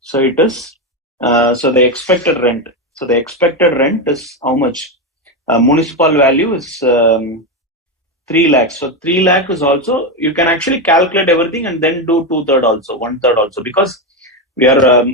So it is, so the expected rent. So the expected rent is how much? Municipal value is 3 lakhs. So 3 lakh is also, you can actually calculate everything and then do 2/3 also, 1/3 also, because we are,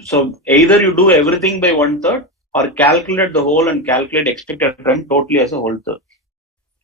so either you do everything by 1/3 or calculate the whole and calculate expected rent totally as a whole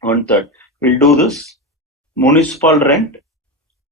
1/3. We'll do this. Municipal rent,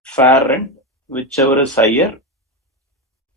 fair rent, whichever is higher,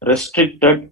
restricted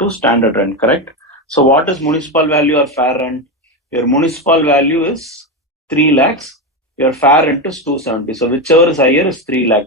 to standard rent, correct? So what is municipal value or fair rent? Your municipal value is 3 lakhs, your fair rent is 270. So whichever is higher is 3 lakh,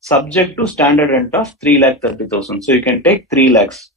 subject to standard rent of 3,30,000. So you can take 3 lakhs.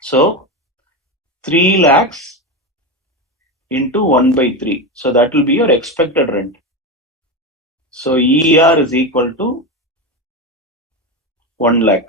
So 3 lakhs into 1/3. So that will be your expected rent. So ER is equal to 1 lakh.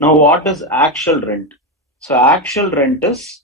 Now what is actual rent? So actual rent is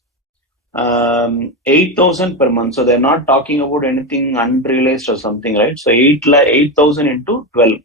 8,000 per month. So they're not talking about anything unrealized or something, right? So 8,000 into 12,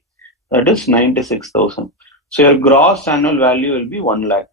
that is 96,000. So your gross annual value will be 1 lakh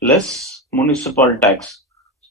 less municipal tax.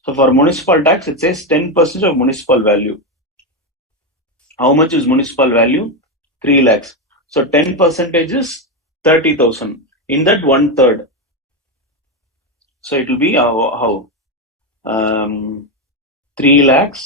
So for municipal tax, it says 10% of municipal value. How much is municipal value? 3 lakhs. So 10% is 30,000. In that 1/3. So it will be how? 3 lakhs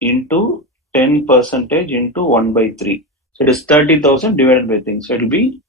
into 10% into 1/3. So it is 30,000 divided by things. So it will be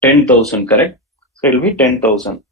10,000, correct? So it will be 10,000.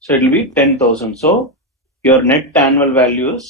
So it will be 10,000. So your net annual value is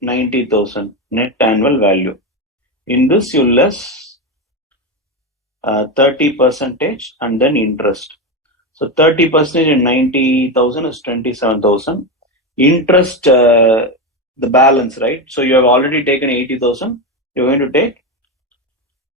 90,000. Net annual value. In this, you less 30% and then interest. So 30% in 90,000 is 27,000. Interest, the balance, right? So you have already taken 80,000. You're going to take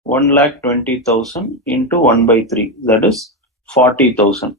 1,20,000 into 1/3. That is 40,000.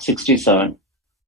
67.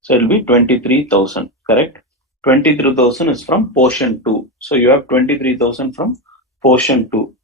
So it will be 23,000, correct? 23,000 is from portion 2. So you have 23,000 from portion 2.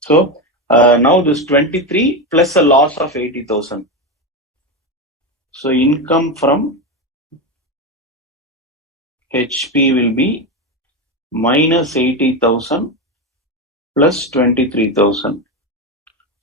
So now this 23 plus a loss of 80,000. So income from HP will be minus 80,000 plus 23,000.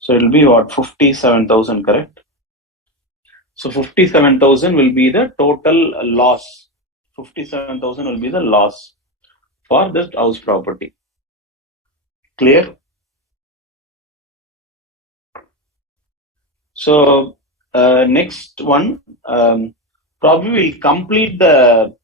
So it will be what? 57,000, correct? So 57,000 will be the total loss. 57,000 will be the loss for this house property. Clear? So next one, probably we'll complete the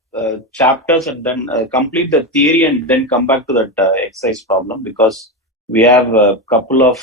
chapters and then complete the theory and then come back to that exercise problem, because we have a couple of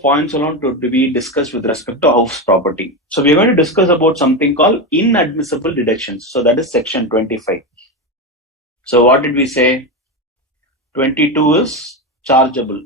points alone to be discussed with respect to house property. So we're going to discuss about something called inadmissible deductions. So that is section 25. So what did we say? 22 is chargeable.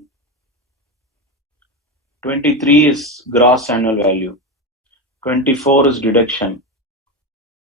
23 is gross annual value. 24 is deduction.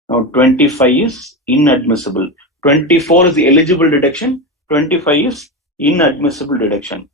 Now 25 is inadmissible. 24 is the eligible deduction. 25 is inadmissible deduction.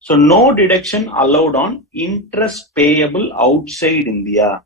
So no deduction allowed on interest payable outside India.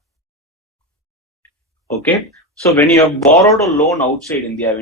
Okay. So when you have borrowed a loan outside India,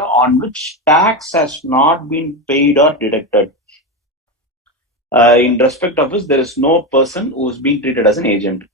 on which tax has not been paid or deducted, in respect of this, there is no person who is being treated as an agent.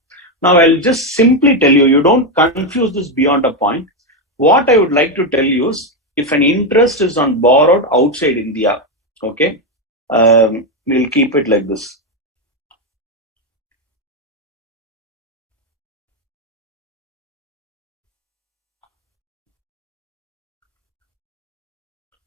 Now I'll just simply tell you, you don't confuse this beyond a point. What I would like to tell you is, if an interest is on borrowed outside India, okay, we'll keep it like this.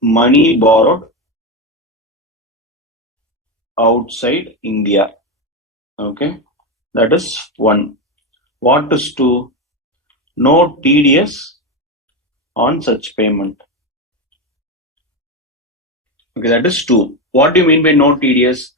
Money borrowed outside India. Okay, that is 1. What is 2? No TDS on such payment. Okay, that is 2. What do you mean by no TDS?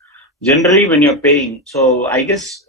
Generally, when you're paying, so I guess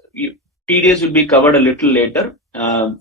TDS will be covered a little later.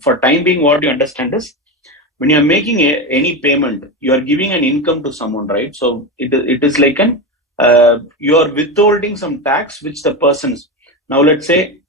For time being, what you understand is, when you're making any payment, you are giving an income to someone, right? So it is like you are withholding some tax which the person's. Now let's say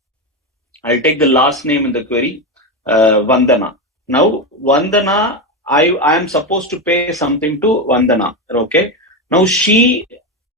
I'll take the last name in the query, Vandana. Now Vandana, I am supposed to pay something to Vandana. Okay. Now she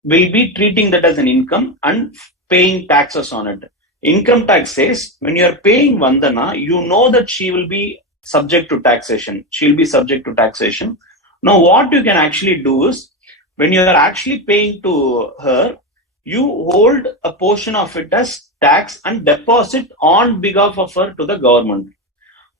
will be treating that as an income and paying taxes on it. Income tax says, when you are paying Vandana, you know that she will be subject to taxation. She'll be subject to taxation. Now, what you can actually do is, when you are actually paying to her, you hold a portion of it as tax and deposit on behalf of her to the government.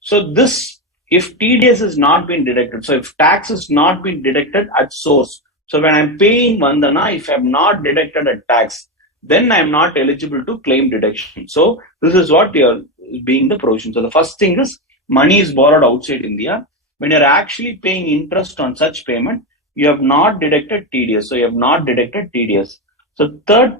So this, if TDS has not been deducted, so if tax has not been deducted at source, so when I'm paying Vandana, if I have not deducted a tax, then I am not eligible to claim deduction. So this is what you are being the provision. So the first thing is, money is borrowed outside India. When you're actually paying interest on such payment, you have not deducted TDS. So you have not deducted TDS. So third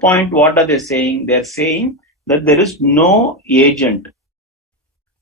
point, what are they saying? They're saying that there is no agent,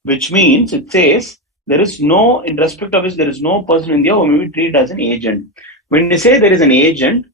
which means it says there is no, in respect of which there is no person in India who may be treated as an agent. When they say there is an agent,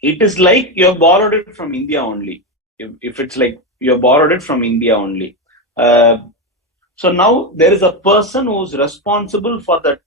it is like you have borrowed it from India only. If it's like you have borrowed it from India only. So now there is a person who is responsible for that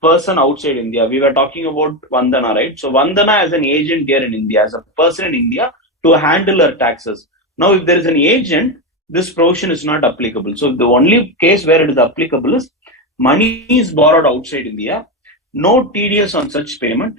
person outside India. We were talking about Vandana, right? So Vandana as an agent here in India, as a person in India to handle her taxes. Now, if there is an agent, this provision is not applicable. So the only case where it is applicable is money is borrowed outside India, no TDS on such payment,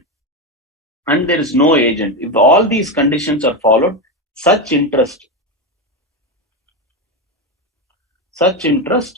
and there is no agent. If all these conditions are followed, such interest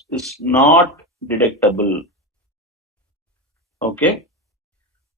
is not deductible. Okay.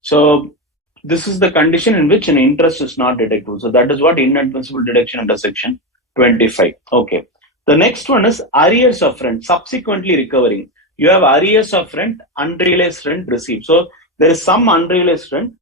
So this is the condition in which an interest is not deductible. So that is what inadmissible deduction under section 25. Okay. The next one is arrears of rent, subsequently recovering. You have arrears of rent, unrealized rent received. So there is some unrealized rent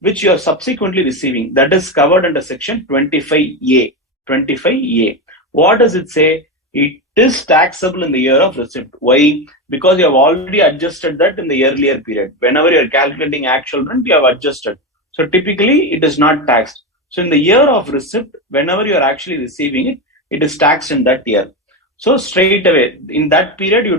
which you are subsequently receiving. That is covered under section 25A. 25A. What does it say? It is taxable in the year of receipt. Why? because you have already adjusted that in the earlier period. Whenever you are calculating actual rent, you have adjusted. So typically it is not taxed. So in the year of receipt, whenever you are actually receiving it, it is taxed in that year. So straight away, in that period, you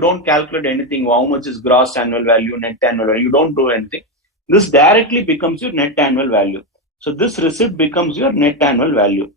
don't calculate anything. How much is gross annual value, net annual value. You don't do anything. This directly becomes your net annual value. So this receipt becomes your net annual value.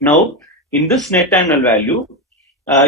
Now, in this net annual value,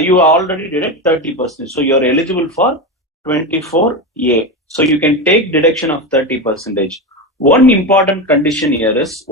you already deduct 30%. So you're eligible for 24A. So you can take deduction of 30%. One important condition here is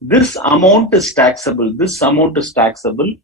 this amount is taxable. This amount is taxable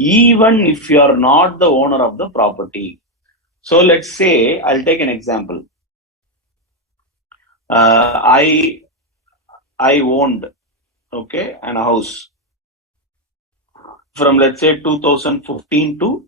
even if you are not the owner of the property. So let's say, I'll take an example. I owned, okay, an house from, let's say, 2015 to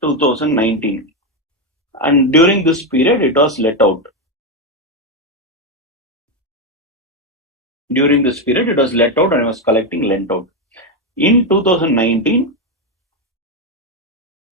2019. And during this period, it was let out. During this period, it was let out and I was collecting rent out. In 2019,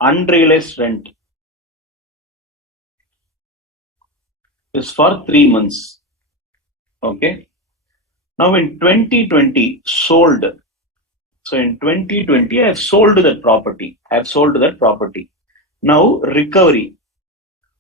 unrealized rent is for 3 months. Okay. Now in 2020, sold. So in 2020, I have sold that property. Now recovery.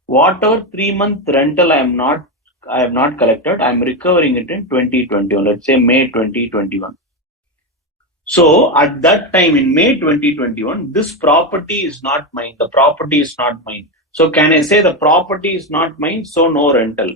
Whatever 3-month rental I have not collected, I am recovering it in 2021. Let's say May 2021. So at that time in May 2021, this property is not mine. The property is not mine. So can I say the property is not mine, so no rental?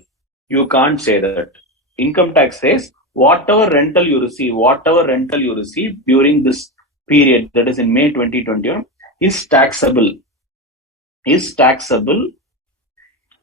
You can't say that. Income tax says whatever rental you receive during this period, that is in May 2021, is taxable.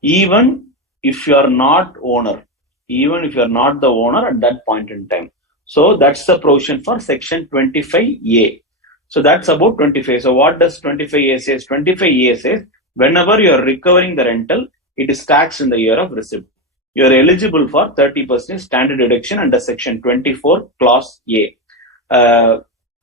Even if you are not the owner at that point in time. So that's the provision for section 25A. So that's about 25. So what does 25A says? 25A says whenever you are recovering the rental, it is taxed in the year of receipt. You are eligible for 30% standard deduction under section 24 clause A.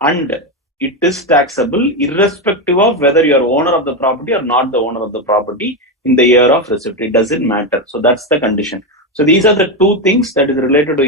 And it is taxable irrespective of whether you are owner of the property or not the owner of the property in the year of receipt. It doesn't matter. So that's the condition. So these are the two things that is related to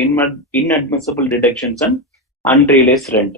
inadmissible deductions and unrealized rent.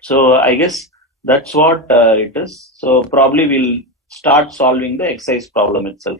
So I guess that's what it is. So probably we'll start solving the exercise problem itself.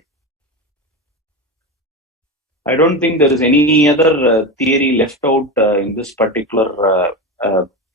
I don't think there is any other theory left out in this particular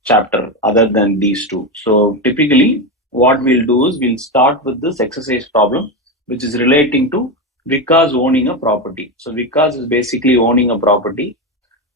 chapter other than these two. So typically what we'll do is we'll start with this exercise problem, which is relating to Vikas owning a property. So Vikas is basically owning a property.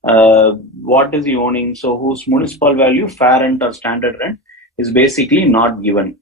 What is he owning? So whose municipal value, fair rent or standard rent, is basically not given.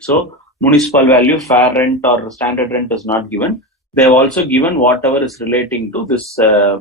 So municipal value, fair rent or standard rent is not given. They have also given whatever is relating to this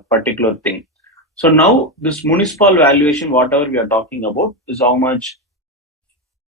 particular thing. So now this municipal valuation, whatever we are talking about, is how much?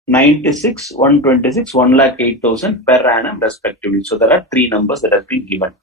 96, 126, 1,08,000 per annum respectively. So there are three numbers that have been given.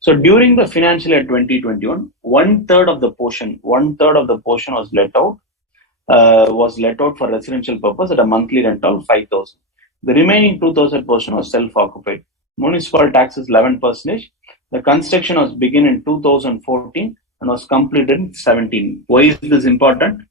So during the financial year 2021, one third of the portion was let out for residential purpose at a monthly rental of 5,000. The remaining 2,000 portion was self-occupied. Municipal tax is 11%. The construction was begun in 2014 and was completed in 2017. Why is this important?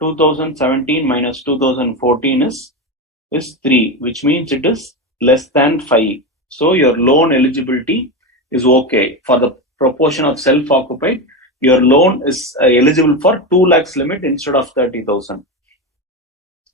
2017 minus 2014 is 3, which means it is less than 5. So your loan eligibility is okay. For the proportion of self-occupied, your loan is eligible for 2 lakhs limit instead of 30,000.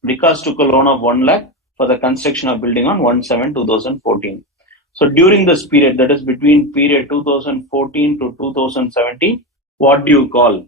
Vikas took a loan of 1 lakh for the construction of building on 1/7/2014. So during this period, that is between period 2014 to 2017, what do you call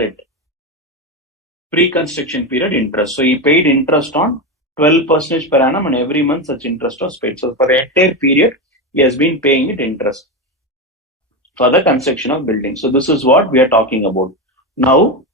it? Pre-construction period interest. So he paid interest on 12% per annum, and every month such interest was paid. So for the entire period, he has been paying it interest for the construction of buildings. So this is what we are talking about. Now,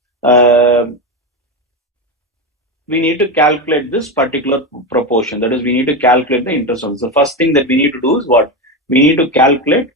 we need to calculate this particular proportion. That is, we need to calculate the interest. So the first thing that we need to do is what? We need to calculate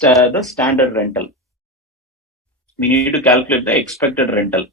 the standard rental. We need to calculate the expected rental.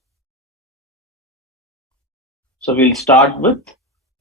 So we'll start with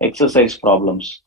exercise problems.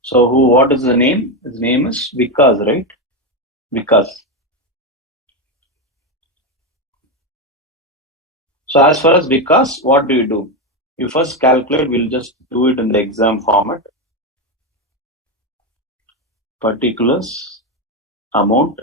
So what is the name? His name is Vikas, right? Vikas. So as far as Vikas, what do? You first calculate, we'll just do it in the exam format. Particulars, amount,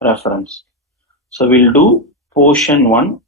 reference. So we'll do portion 1.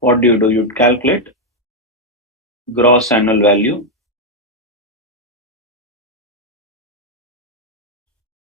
What do? You'd calculate gross annual value.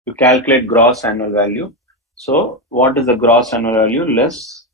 You calculate gross annual value. So what is the gross annual value? Less.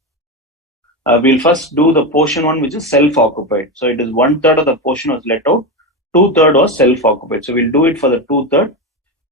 We'll first do the portion 1, which is self-occupied. So it is 1/3 of the portion was let out, 2/3 was self-occupied. So we'll do it for the 2/3.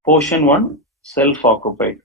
Portion 1, self-occupied.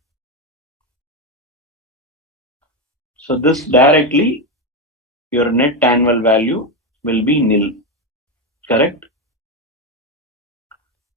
So this directly, your net annual value will be nil, correct?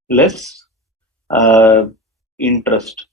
Less interest.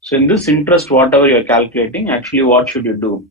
So in this interest, whatever you're calculating, actually what should you do?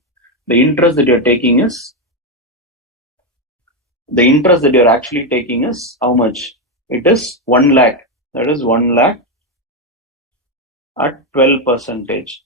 The interest that you're taking is, how much? It is 1 lakh. That is 1 lakh at 12%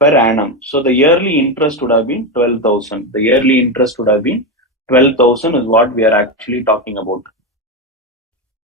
per annum. So the yearly interest would have been 12,000. The yearly interest would have been 12,000 is what we are actually talking about.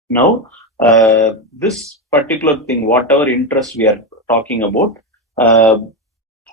Now, this particular thing, whatever interest we are talking about,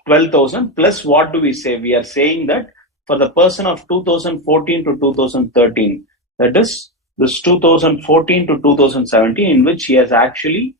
12,000 plus what do we say? We are saying that for the person of 2014 to 2013, that is this 2014 to 2017, in which he has actually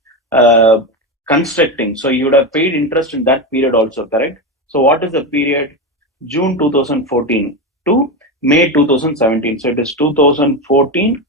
constructing. So you would have paid interest in that period also, correct? So what is the period? June 2014 to May 2017. So it is 2014,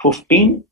15,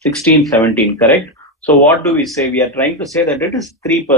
16, 17, correct? So what do we say? We are trying to say that it is 3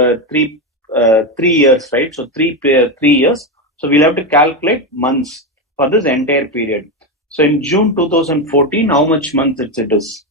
years, right? So 3 years. So we'll have to calculate months for this entire period. So in June 2014, how much months it is?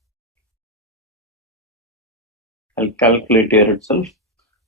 I'll calculate here itself.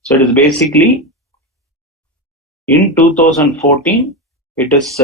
So it is basically in 2014, it is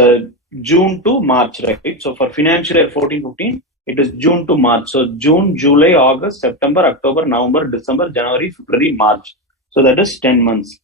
June to March, right? So for financial year 14-15, it is June to March. So June, July, August, September, October, November, December, January, February, March. So that is 10 months.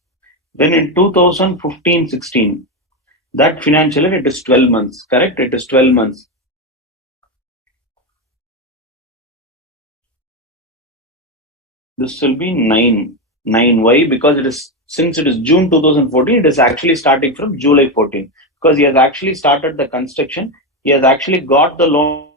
Then in 2015-16, that financial year, it is 12 months, correct? It is 12 months. This will be 9. Why? Because it is, since it is June 2014, it is actually starting from July 14. Because he has actually started the construction. He has actually got the loan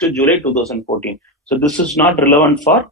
to July 2014. So this is not relevant for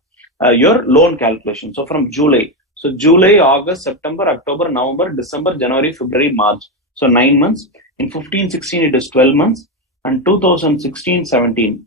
your loan calculation. So from July. So July, August, September, October, November, December, January, February, March. So 9 months. In 15-16, it is 12 months. And 2016-17,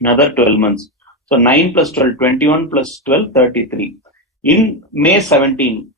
another 12 months. So 9 plus 12, 21 plus 12, 33. In May 17,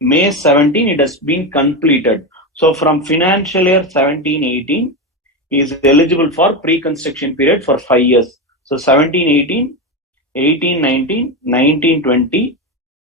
it has been completed. So from financial year 17-18, he is eligible for pre-construction period for 5 years. So 17-18, 18-19, 19-20,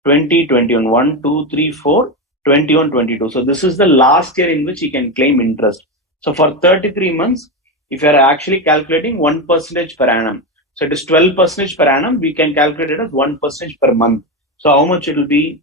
20-21, 1, 2, 3, 4, 21-22. So this is the last year in which he can claim interest. So for 33 months, if you are actually calculating 1% per annum, so it is 12% per annum, we can calculate it as 1% per month. So how much it will be?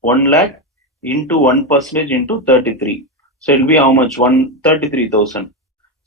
1 lakh into 1% into 33. So it will be how much? 33,000.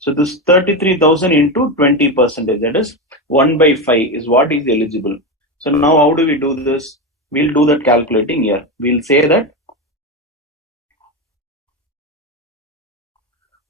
So this 33,000 into 20%, that is 1/5 is what is eligible. So now how do we do this? We'll do that calculating here. We'll say that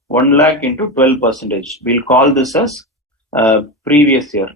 1 lakh into 12%. We'll call this as previous year.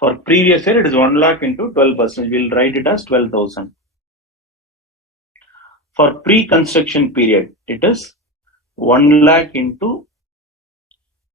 For previous year, it is 1 lakh into 12%. We'll write it as 12,000. For pre-construction period, it is 1 lakh into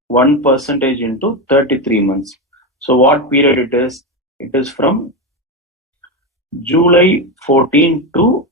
1% into 33 months. So what period it is? It is from July 14 to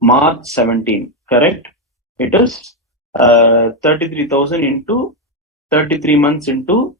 March 17, correct? It is 33,000 into 33 months into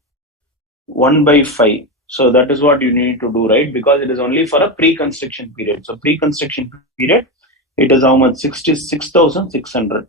1 by 5. So that is what you need to do, right? Because it is only for a pre-construction period. So pre-construction period, it is how much? 66,600.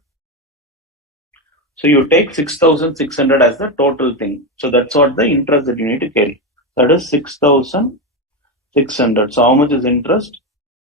So you take 6,600 as the total thing. So that's what the interest that you need to carry. That is 6,600. So how much is interest?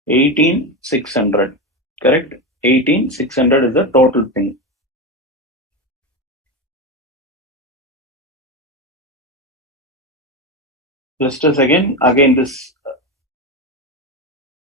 18,600. Correct? 18,600 is the total thing. Just a second. Again, this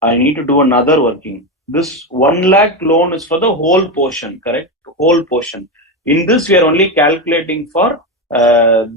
I need to do another working. This 1 lakh loan is for the whole portion, correct? Whole portion. In this, we are only calculating for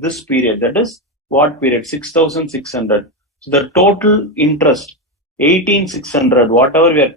this period. That is what period? 6,600. So the total interest, 18,600. Whatever we are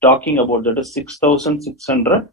talking about, that is 6,600.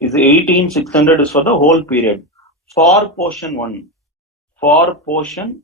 Is 18,600 is for the whole period. For portion 1. For portion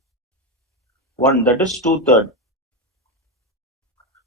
1, that is 2/3.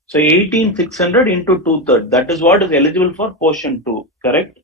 So 18,600 into 2/3, that is what is eligible for portion 2, correct?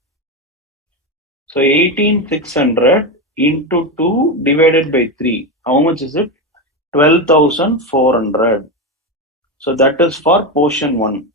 So 18,600 into 2 divided by 3, how much is it? 12,400. So that is for portion 1,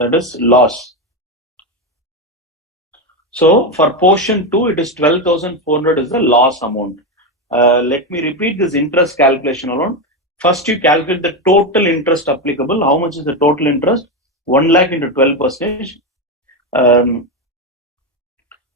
that is loss. So for portion 2, it is 12,400 is the loss amount. Let me repeat this interest calculation alone. First, you calculate the total interest applicable. How much is the total interest? 1 lakh into 12%.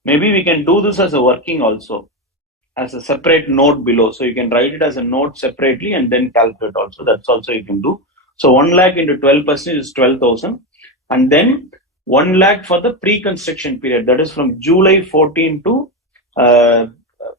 Maybe we can do this as a working also, as a separate note below. So you can write it as a note separately and then calculate also. That's also you can do. So 1 lakh into 12% is 12,000. And then 1 lakh for the pre-construction period. That is from July 14 to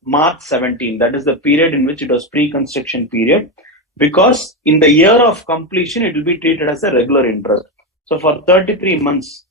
March 17. That is the period in which it was pre-construction period. Because in the year of completion, it will be treated as a regular interest. So for 33 months,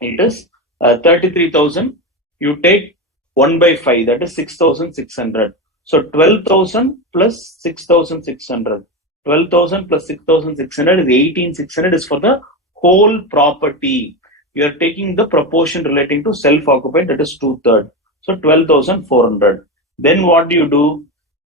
it is 33,000. You take 1 by 5, that is 6,600. So 12,000 plus 6,600. 12,000 plus 6,600 is 18,600 is for the whole property. You are taking the proportion relating to self-occupied, that is 2/3. So 12,400. Then what do?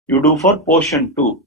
You do for portion 2.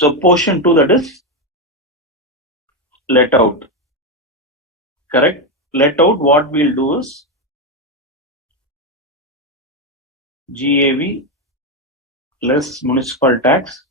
So portion 2, that is let out. Correct? Let out, what we'll do is GAV less municipal tax.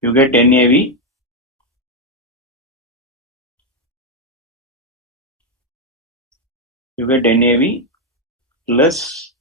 You get NAV. You get NAV less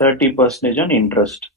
30% on interest.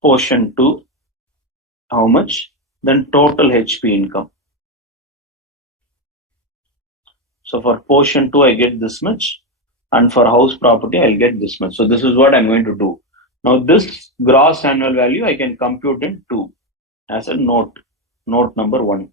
Portion 2, how much? Then total HP income. So for portion 2, I get this much. And for house property, I'll get this much. So this is what I'm going to do. Now this gross annual value, I can compute in 2 as a note number 1.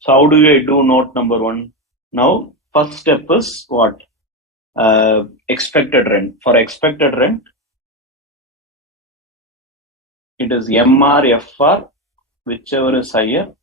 So how do I do note number 1? Now, first step is what? Expected rent. For expected rent, it is MR, FR, whichever is higher,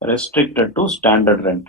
restricted to standard rent.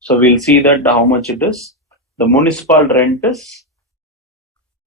So we'll see that how much it is. The municipal rent is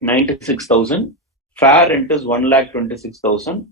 96,000. Fair rent is 1,26,000.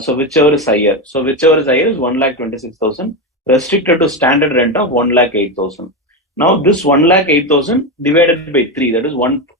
So whichever is higher. So whichever is higher is 1,26,000. Restricted to standard rent of 1,08,000. Now this 1,08,000 divided by 3, that is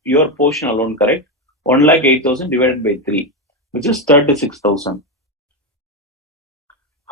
your portion alone, correct? 1,08,000 divided by 3, which is 36,000.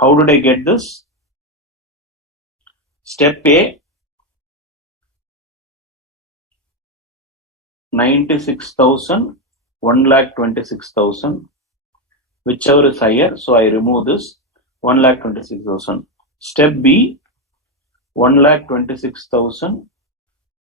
How did I get this? Step A, 96,000, 1,26,000, whichever is higher. So I remove this 1,26,000. Step B, 1,26,000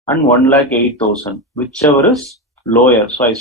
and 1,08,000, whichever is lower. So I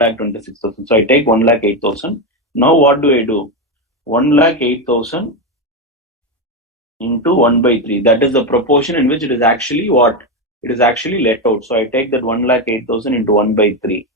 1,26,000. So I take 1,08,000. Now what do? 1,08,000 into 1 by 3. That is the proportion in which it is actually what? It is actually let out. So I take that 1,08,000 into 1 by 3.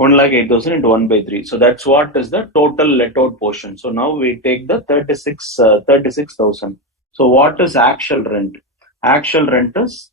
1,08,000 into 1 by 3. So that's what is the total let out portion. So now we take the 36,000. So what is actual rent? Actual rent is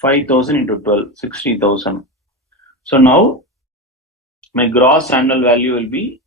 5,000 into 12, 60,000. So now my gross annual value will be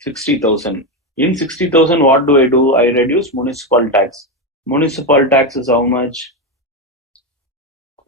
60,000. In 60,000, what do? I reduce municipal tax. Municipal tax is how much?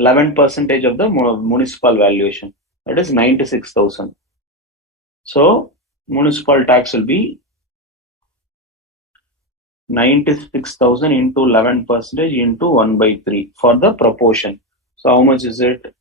11% of the municipal valuation. That is 96,000. So municipal tax will be 96,000 into 11% into 1 by 3 for the proportion. So how much is it?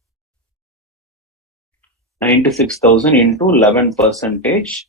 96,000 into 11%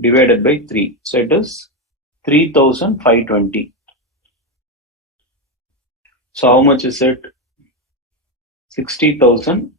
divided by 3. So it is 3,520. So how much is it? 60,000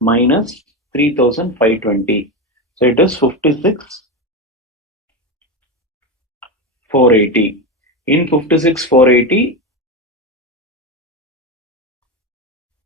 minus 3,520. So it is 56,480. In 56,480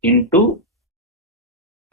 into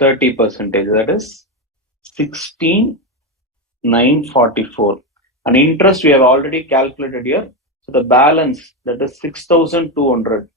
30%, that is 16,944. And interest we have already calculated here. So the balance, that is 6,200.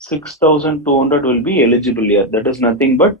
6,200 will be eligible here. That is nothing but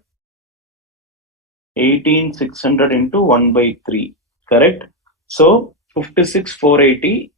18,600 into 1 by 3. Correct? So 56,480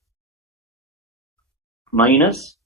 minus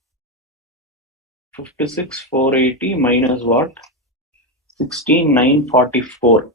56,480 minus what? 16,944.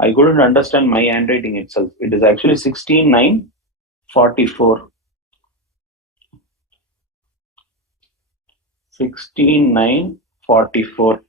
I couldn't understand my handwriting itself. It is actually 16,944. 16,944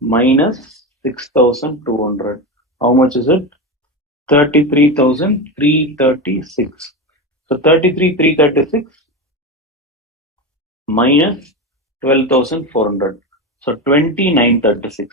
minus 6,200. How much is it? 33,336. So 33,336 minus 12,400. So 29,36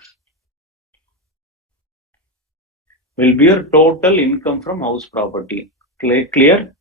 will be your total income from house property. Clear?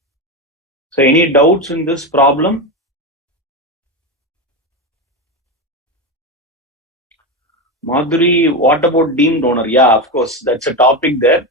So any doubts in this problem? Madhuri, what about deemed owner? Yeah, of course, that's a topic there.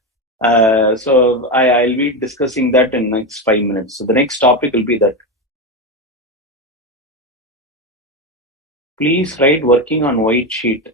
So I'll be discussing that in next 5 minutes. So the next topic will be that. Please write working on white sheet.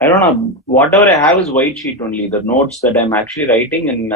I don't know, whatever I have is white sheet only. The notes that I'm actually writing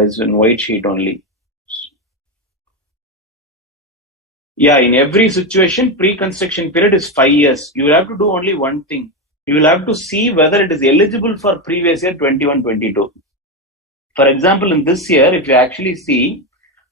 is in white sheet only. Yeah, in every situation, pre-construction period is 5 years. You will have to do only one thing. You will have to see whether it is eligible for previous year 21-22. For example, in this year, if you actually see,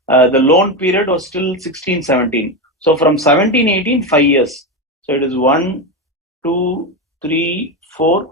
the loan period was still 16-17. So from 17-18, 5 years. So it is 1, 2, 3, 4.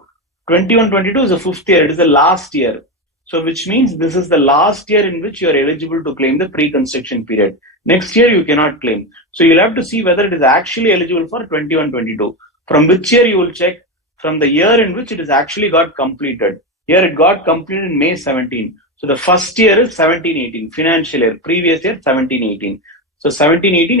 21-22 is the 5th year. It is the last year. So which means this is the last year in which you are eligible to claim the pre-construction period. Next year you cannot claim. So you'll have to see whether it is actually eligible for 21-22. From which year you will check? From the year in which it is actually got completed. Here it got completed in May 17. So the first year is 17-18, financial year. Previous year 17-18. So 17-18,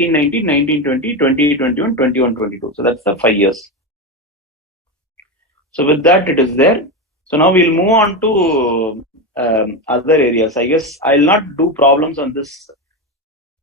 18-19, 19-20, 20-21, 21-22. So that's the 5 years. So with that it is there. So now we'll move on to other areas. I guess I'll not do problems on this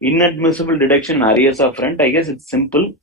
inadmissible deduction and arrears of rent. I guess it's simple.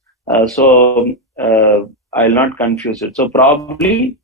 So I'll not confuse it. So probably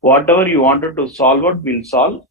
whatever you wanted to solve out, we'll solve.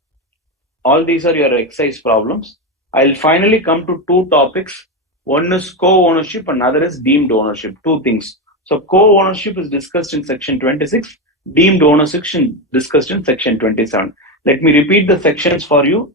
All these are your exercise problems. I'll finally come to two topics. One is co-ownership and another is deemed ownership. Two things. So co-ownership is discussed in section 26. Deemed ownership discussed in section 27. Let me repeat the sections for you.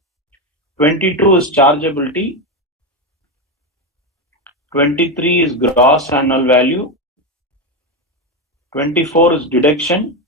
22 is chargeability. 23 is gross annual value. 24 is deduction.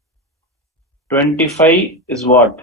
25 is what?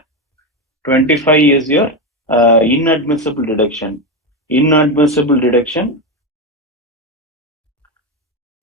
25 is your inadmissible deduction. Inadmissible deduction.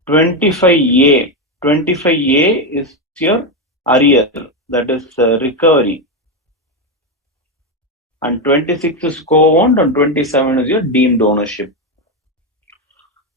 25A. 25A is your arrear, that is recovery. and 26 is co-owned, and 27 is your deemed ownership.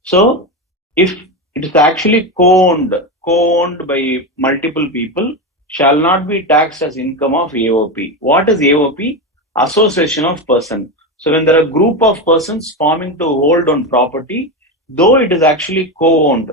So if it is actually co-owned by multiple people, shall not be taxed as income of AOP. What is AOP? Association of person. So when there are a group of persons forming to hold on property, though it is actually co-owned,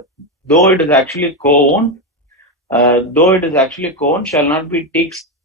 shall not be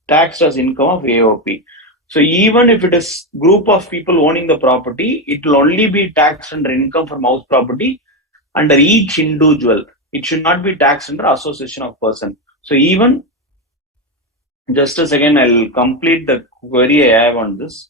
taxed as income of AOP. So even if it is group of people owning the property, it will only be taxed under income from house property under each individual. It should not be taxed under association of person. So even, just a second, I'll complete the query I have on this.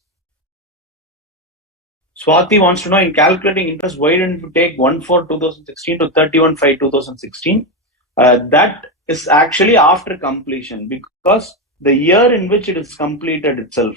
Swati wants to know, in calculating interest, why didn't you take 1/4/2016 to 31/5/2016? That is actually after completion, because the year in which it is completed itself.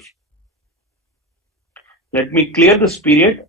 Let me clear this period.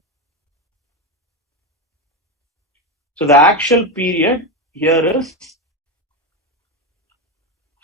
So the actual period here is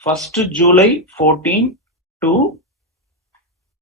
1st July 14 to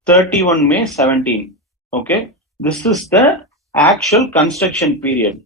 31 May 17. Okay, this is the actual construction period.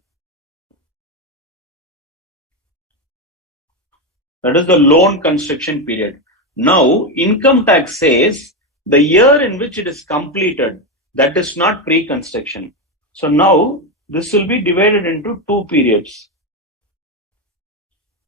That is the loan construction period. Now, income tax says the year in which it is completed, that is not pre-construction. So now this will be divided into two periods.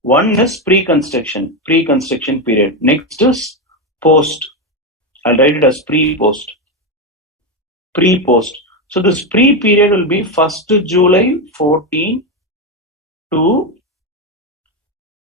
One is pre-construction period. Next is post. I'll write it as pre-post. So this pre-period will be 1st July 14 to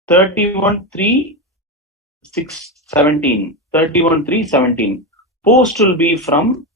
31/3/17. Post will be from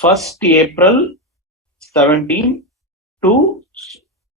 1st April 17 to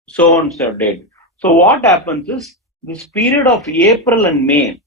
so on so date. So what happens is, this period of April and May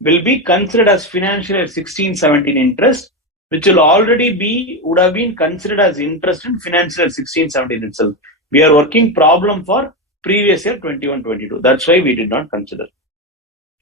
will be considered as financial year 16-17 interest, which would have been considered as interest in financial year 16-17 itself. We are working problem for previous year 21-22. That's why we did not consider.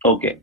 Okay.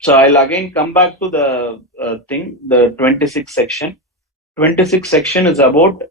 So I'll again come back to the the 26 section. 26 section is about,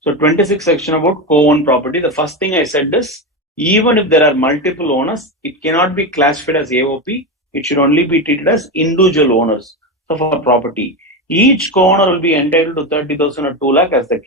so 26 section about co-owned property. The first thing I said is, even if there are multiple owners, it cannot be classified as AOP. It should only be treated as individual owners of a property. Each co-owner will be entitled to 30,000 or 2 lakh as the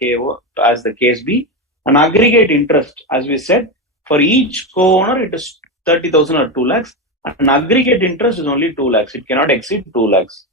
case be. An aggregate interest, as we said, for each co-owner it is 30,000 or 2 lakhs. An aggregate interest is only 2 lakhs. It cannot exceed 2 lakhs.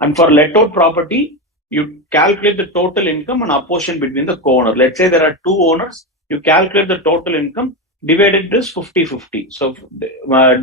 And for let out property, you calculate the total income and apportion between the co-owner. Let's say there are two owners. You calculate the total income, divided as 50-50. So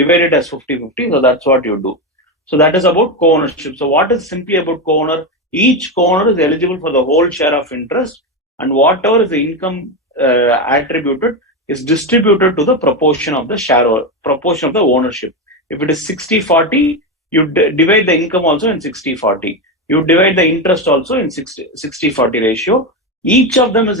divided as 50-50. So that's what you do. So that is about co-ownership. So what is simply about co-owner? Each co-owner is eligible for the whole share of interest, and whatever is the income attributed is distributed to the proportion of the share or proportion of the ownership. If it is 60-40, you divide the income also in 60-40. You divide the interest also in 60-40 ratio. Each of them is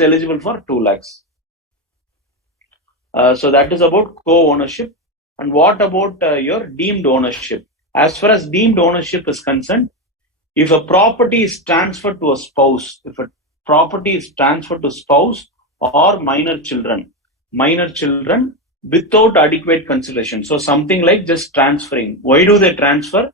eligible for 2 lakhs. So that is about co-ownership. And what about your deemed ownership? As far as deemed ownership is concerned, if a property is transferred to a spouse, or minor children without adequate consideration. So something like just transferring. Why do they transfer?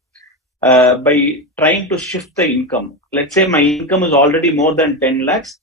By trying to shift the income. Let's say my income is already more than 10 lakhs.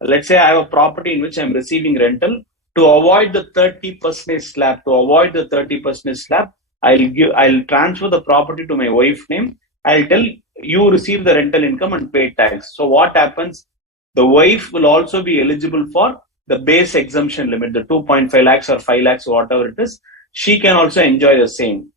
Let's say I have a property in which I'm receiving rental. To avoid the 30% slab, I'll transfer the property to my wife's name. I'll tell you receive the rental income and pay tax. So what happens? The wife will also be eligible for the base exemption limit, the 2.5 lakhs or 5 lakhs, whatever it is. She can also enjoy the same.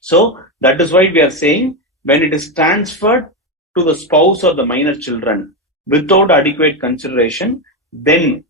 So that is why we are saying, when it is transferred to the spouse or the minor children without adequate consideration, then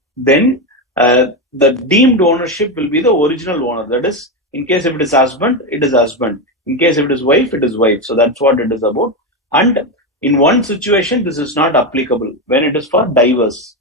the deemed ownership will be the original owner. That is, in case if it is husband, it is husband. In case if it is wife, it is wife. So that's what it is about. And in one situation, this is not applicable when it is for divorce.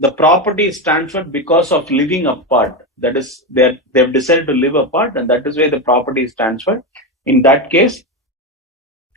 the property is transferred because of living apart. That is, they've decided to live apart, and that is why the property is transferred. In that case,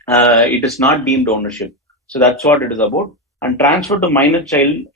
it is not deemed ownership. So that's what it is about. And transfer to minor child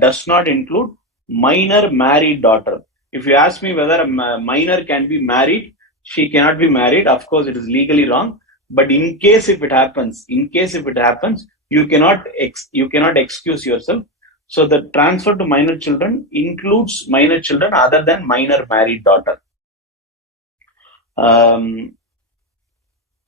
does not include minor married daughter. If you ask me whether a minor can be married, she cannot be married. Of course, it is legally wrong. But in case if it happens, you cannot excuse yourself. So the transfer to minor children includes minor children other than minor married daughter.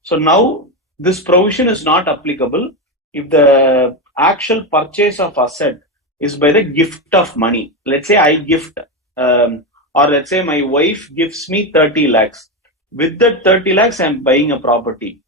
So now this provision is not applicable if the actual purchase of asset is by the gift of money. Let's say I gift, or let's say my wife gives me 30 lakhs. With that 30 lakhs, I'm buying a property.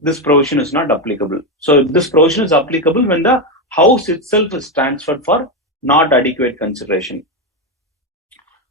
This provision is not applicable. So this provision is applicable when the house itself is transferred for not adequate consideration.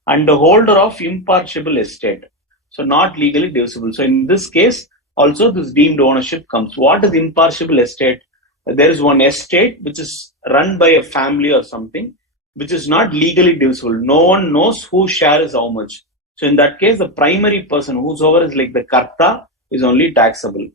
And the holder of impartible estate. So not legally divisible. So in this case, also this deemed ownership comes. What is impartible estate? There is one estate which is run by a family or something, which is not legally divisible. No one knows whose share is how much. So in that case, the primary person, whosoever is like the karta, is only taxable.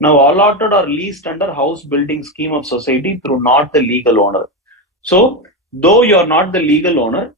Now allotted or leased under house building scheme of society through not the legal owner. So though you are not the legal owner,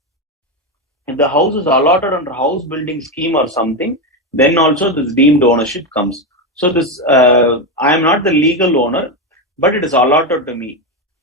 if the house is allotted under house building scheme or something, then also this deemed ownership comes. So this, I am not the legal owner, but it is allotted to me.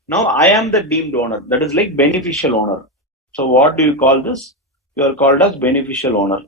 Now I am the deemed owner. That is like beneficial owner. So what do you call this? You are called as beneficial owner.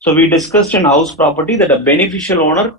So we discussed in house property that a beneficial owner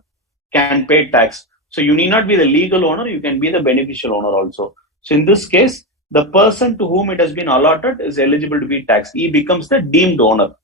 can pay tax. So you need not be the legal owner, you can be the beneficial owner also. So in this case, the person to whom it has been allotted is eligible to be taxed. He becomes the deemed owner.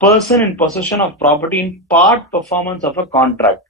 Person in possession of property in part performance of a contract.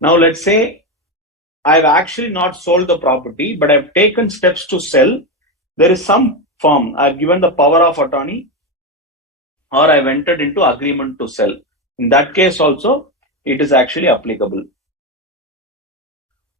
Now let's say I've actually not sold the property, but I've taken steps to sell. There is some form. I've given the power of attorney, or I've entered into agreement to sell. In that case also, it is actually applicable.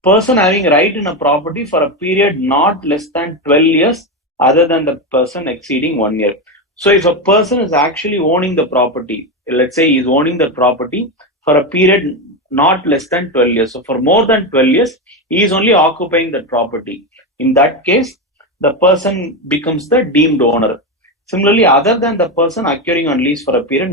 Person having right in a property for a period not less than 12 years other than the person exceeding 1 year. So if a person is actually owning the property, let's say he is owning the property for a period not less than 12 years. So for more than 12 years, he is only occupying the property. In that case, the person becomes the deemed owner. Similarly, other than the person acquiring on lease for a period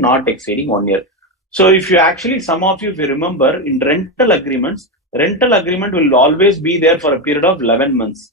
not exceeding 1 year. So if you actually, some of you, if you remember, in rental agreements, rental agreement will always be there for a period of 11 months.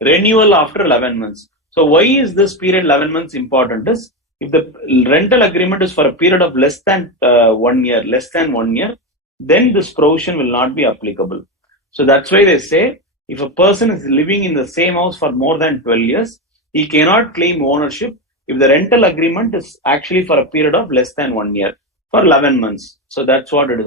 Renewal after 11 months. So why is this period 11 months important? Is if the rental agreement is for a period of less than 1 year, then this provision will not be applicable. So that's why they say if a person is living in the same house for more than 12 years, he cannot claim ownership if the rental agreement is actually for a period of less than 1 year, for 11 months. So that's what it is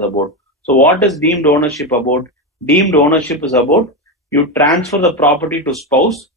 about. So what is deemed ownership about? Deemed ownership is about you transfer the property to spouse,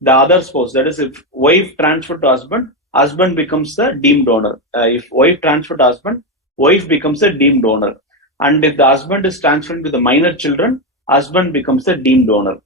the other spouse. That is, if wife transferred to husband, husband becomes the deemed owner. If wife transferred to husband, wife becomes the deemed owner. And if the husband is transferring to the minor children, husband becomes the deemed owner.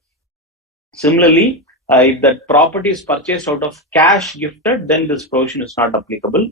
Similarly, if that property is purchased out of cash gifted, then this provision is not applicable.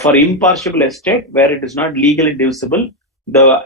For impartial estate, where it is not legally divisible, the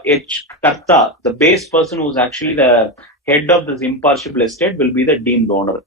karta, the base person who is actually the head of this impartial estate, will be the deemed owner.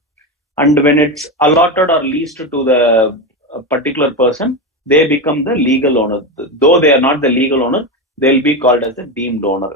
And when it's allotted or leased to the particular person, they become the legal owner. Though they are not the legal owner, they'll be called as the deemed owner.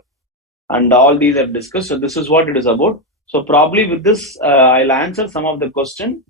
And all these are discussed. So this is what it is about. So probably with this, I'll answer some of the question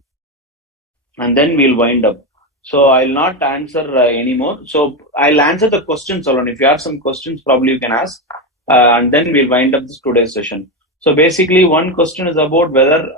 and then we'll wind up. So I'll not answer anymore. So I'll answer the questions alone. If you have some questions, probably you can ask, and then we'll wind up this today's session. So basically, one question is about whether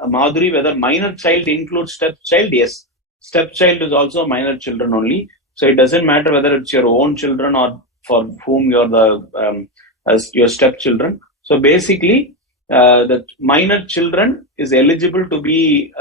minor child includes stepchild. Yes, stepchild is also minor children only. So it doesn't matter whether it's your own children or for whom you're the as your stepchildren. So basically, the minor children is eligible to be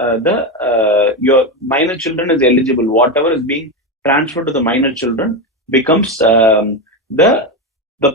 your minor children is eligible. Whatever is being transferred to the minor children becomes the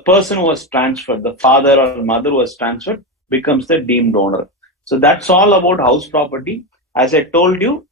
person who was transferred, the father or mother who was transferred becomes the deemed owner. So that's all about house property. As I told you,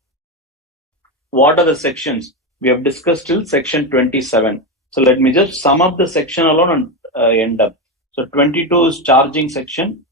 what are the sections? We have discussed till section 27. So let me just sum up the section alone and end up. So 22 is charging section.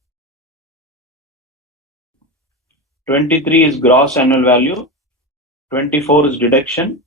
23 is gross annual value. 24 is deduction.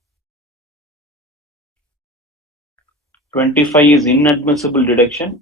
25 is inadmissible deduction.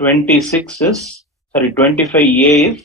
25A is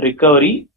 recovery.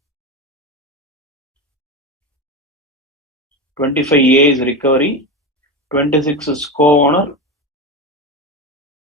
25A is recovery. 26 is co-owner.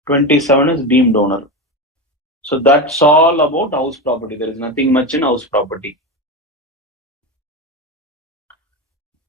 27 is deemed owner. So that's all about house property. There is nothing much in house property.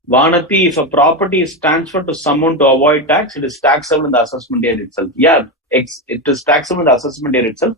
Vanati, if a property is transferred to someone to avoid tax, it is taxable in the assessment year itself. Yeah, it is taxable in the assessment year itself.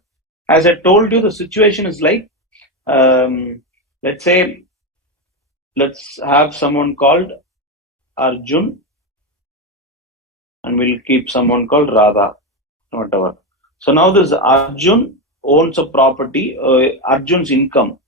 As I told you, the situation is like, let's say, let's have someone called Arjun, and we'll keep someone called Radha, whatever. So now this Arjun owns a property. Arjun's income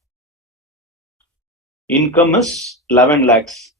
is 11 lakhs.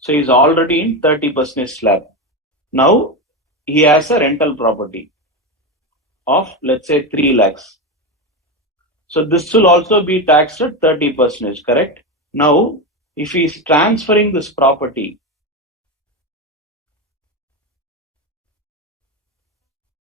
So he's already in 30% slab. Now he has a rental property of, let's say, 3 lakhs. So this will also be taxed at 30%, correct? Now, if he is transferring this property,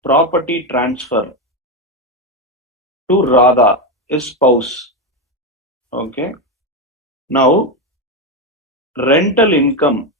property transfer to Radha, his spouse. Okay. Now, rental income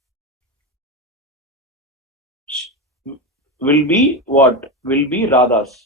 will be what? Will be Radha's.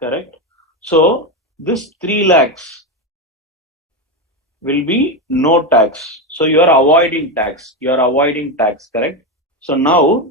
Correct? So, this 3 lakhs will be no tax. So, you are avoiding tax. You are avoiding tax, correct? So, now,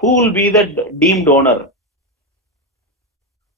who will be the deemed owner?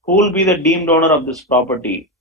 Who will be the deemed owner of this property?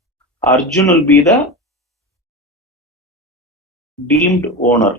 Arjun will be the deemed owner.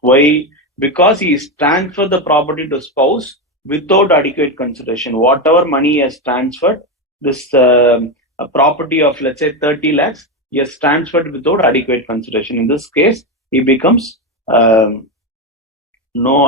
Why? Because he is transferred the property to spouse without adequate consideration. Whatever money he has transferred, this a property of, let's say, 30 lakhs, he has transferred without adequate consideration. In this case, he becomes no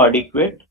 adequate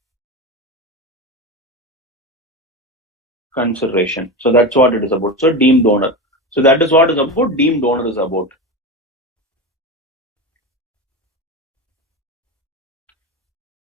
consideration. So that's what it is about. So deemed owner. So that is what is about. Deemed owner is about.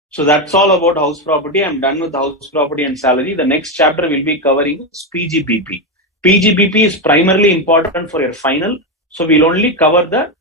So that's all about house property. I'm done with house property and salary. The next chapter will be covering PGBP. PGBP is primarily important for your final. So we'll only cover the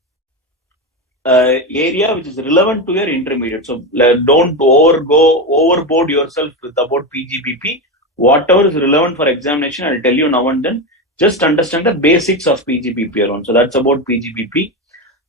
area which is relevant to your intermediate. So don't overboard yourself with about PGBP. Whatever is relevant for examination, I'll tell you now and then. Just understand the basics of PGBP alone. So that's about PGBP.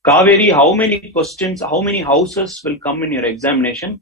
Kaveri, how many questions, how many houses will come in your examination?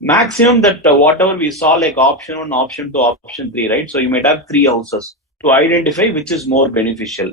Maximum that whatever we saw, like option 1, option 2, option 3, right? So you might have 3 houses to identify which is more beneficial.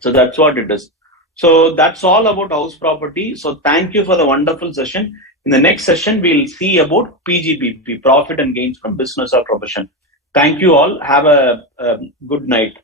So that's what it is. So that's all about house property. So thank you for the wonderful session. In the next session, we'll see about PGBP, profit and gains from business or profession. Thank you all. Have a good night.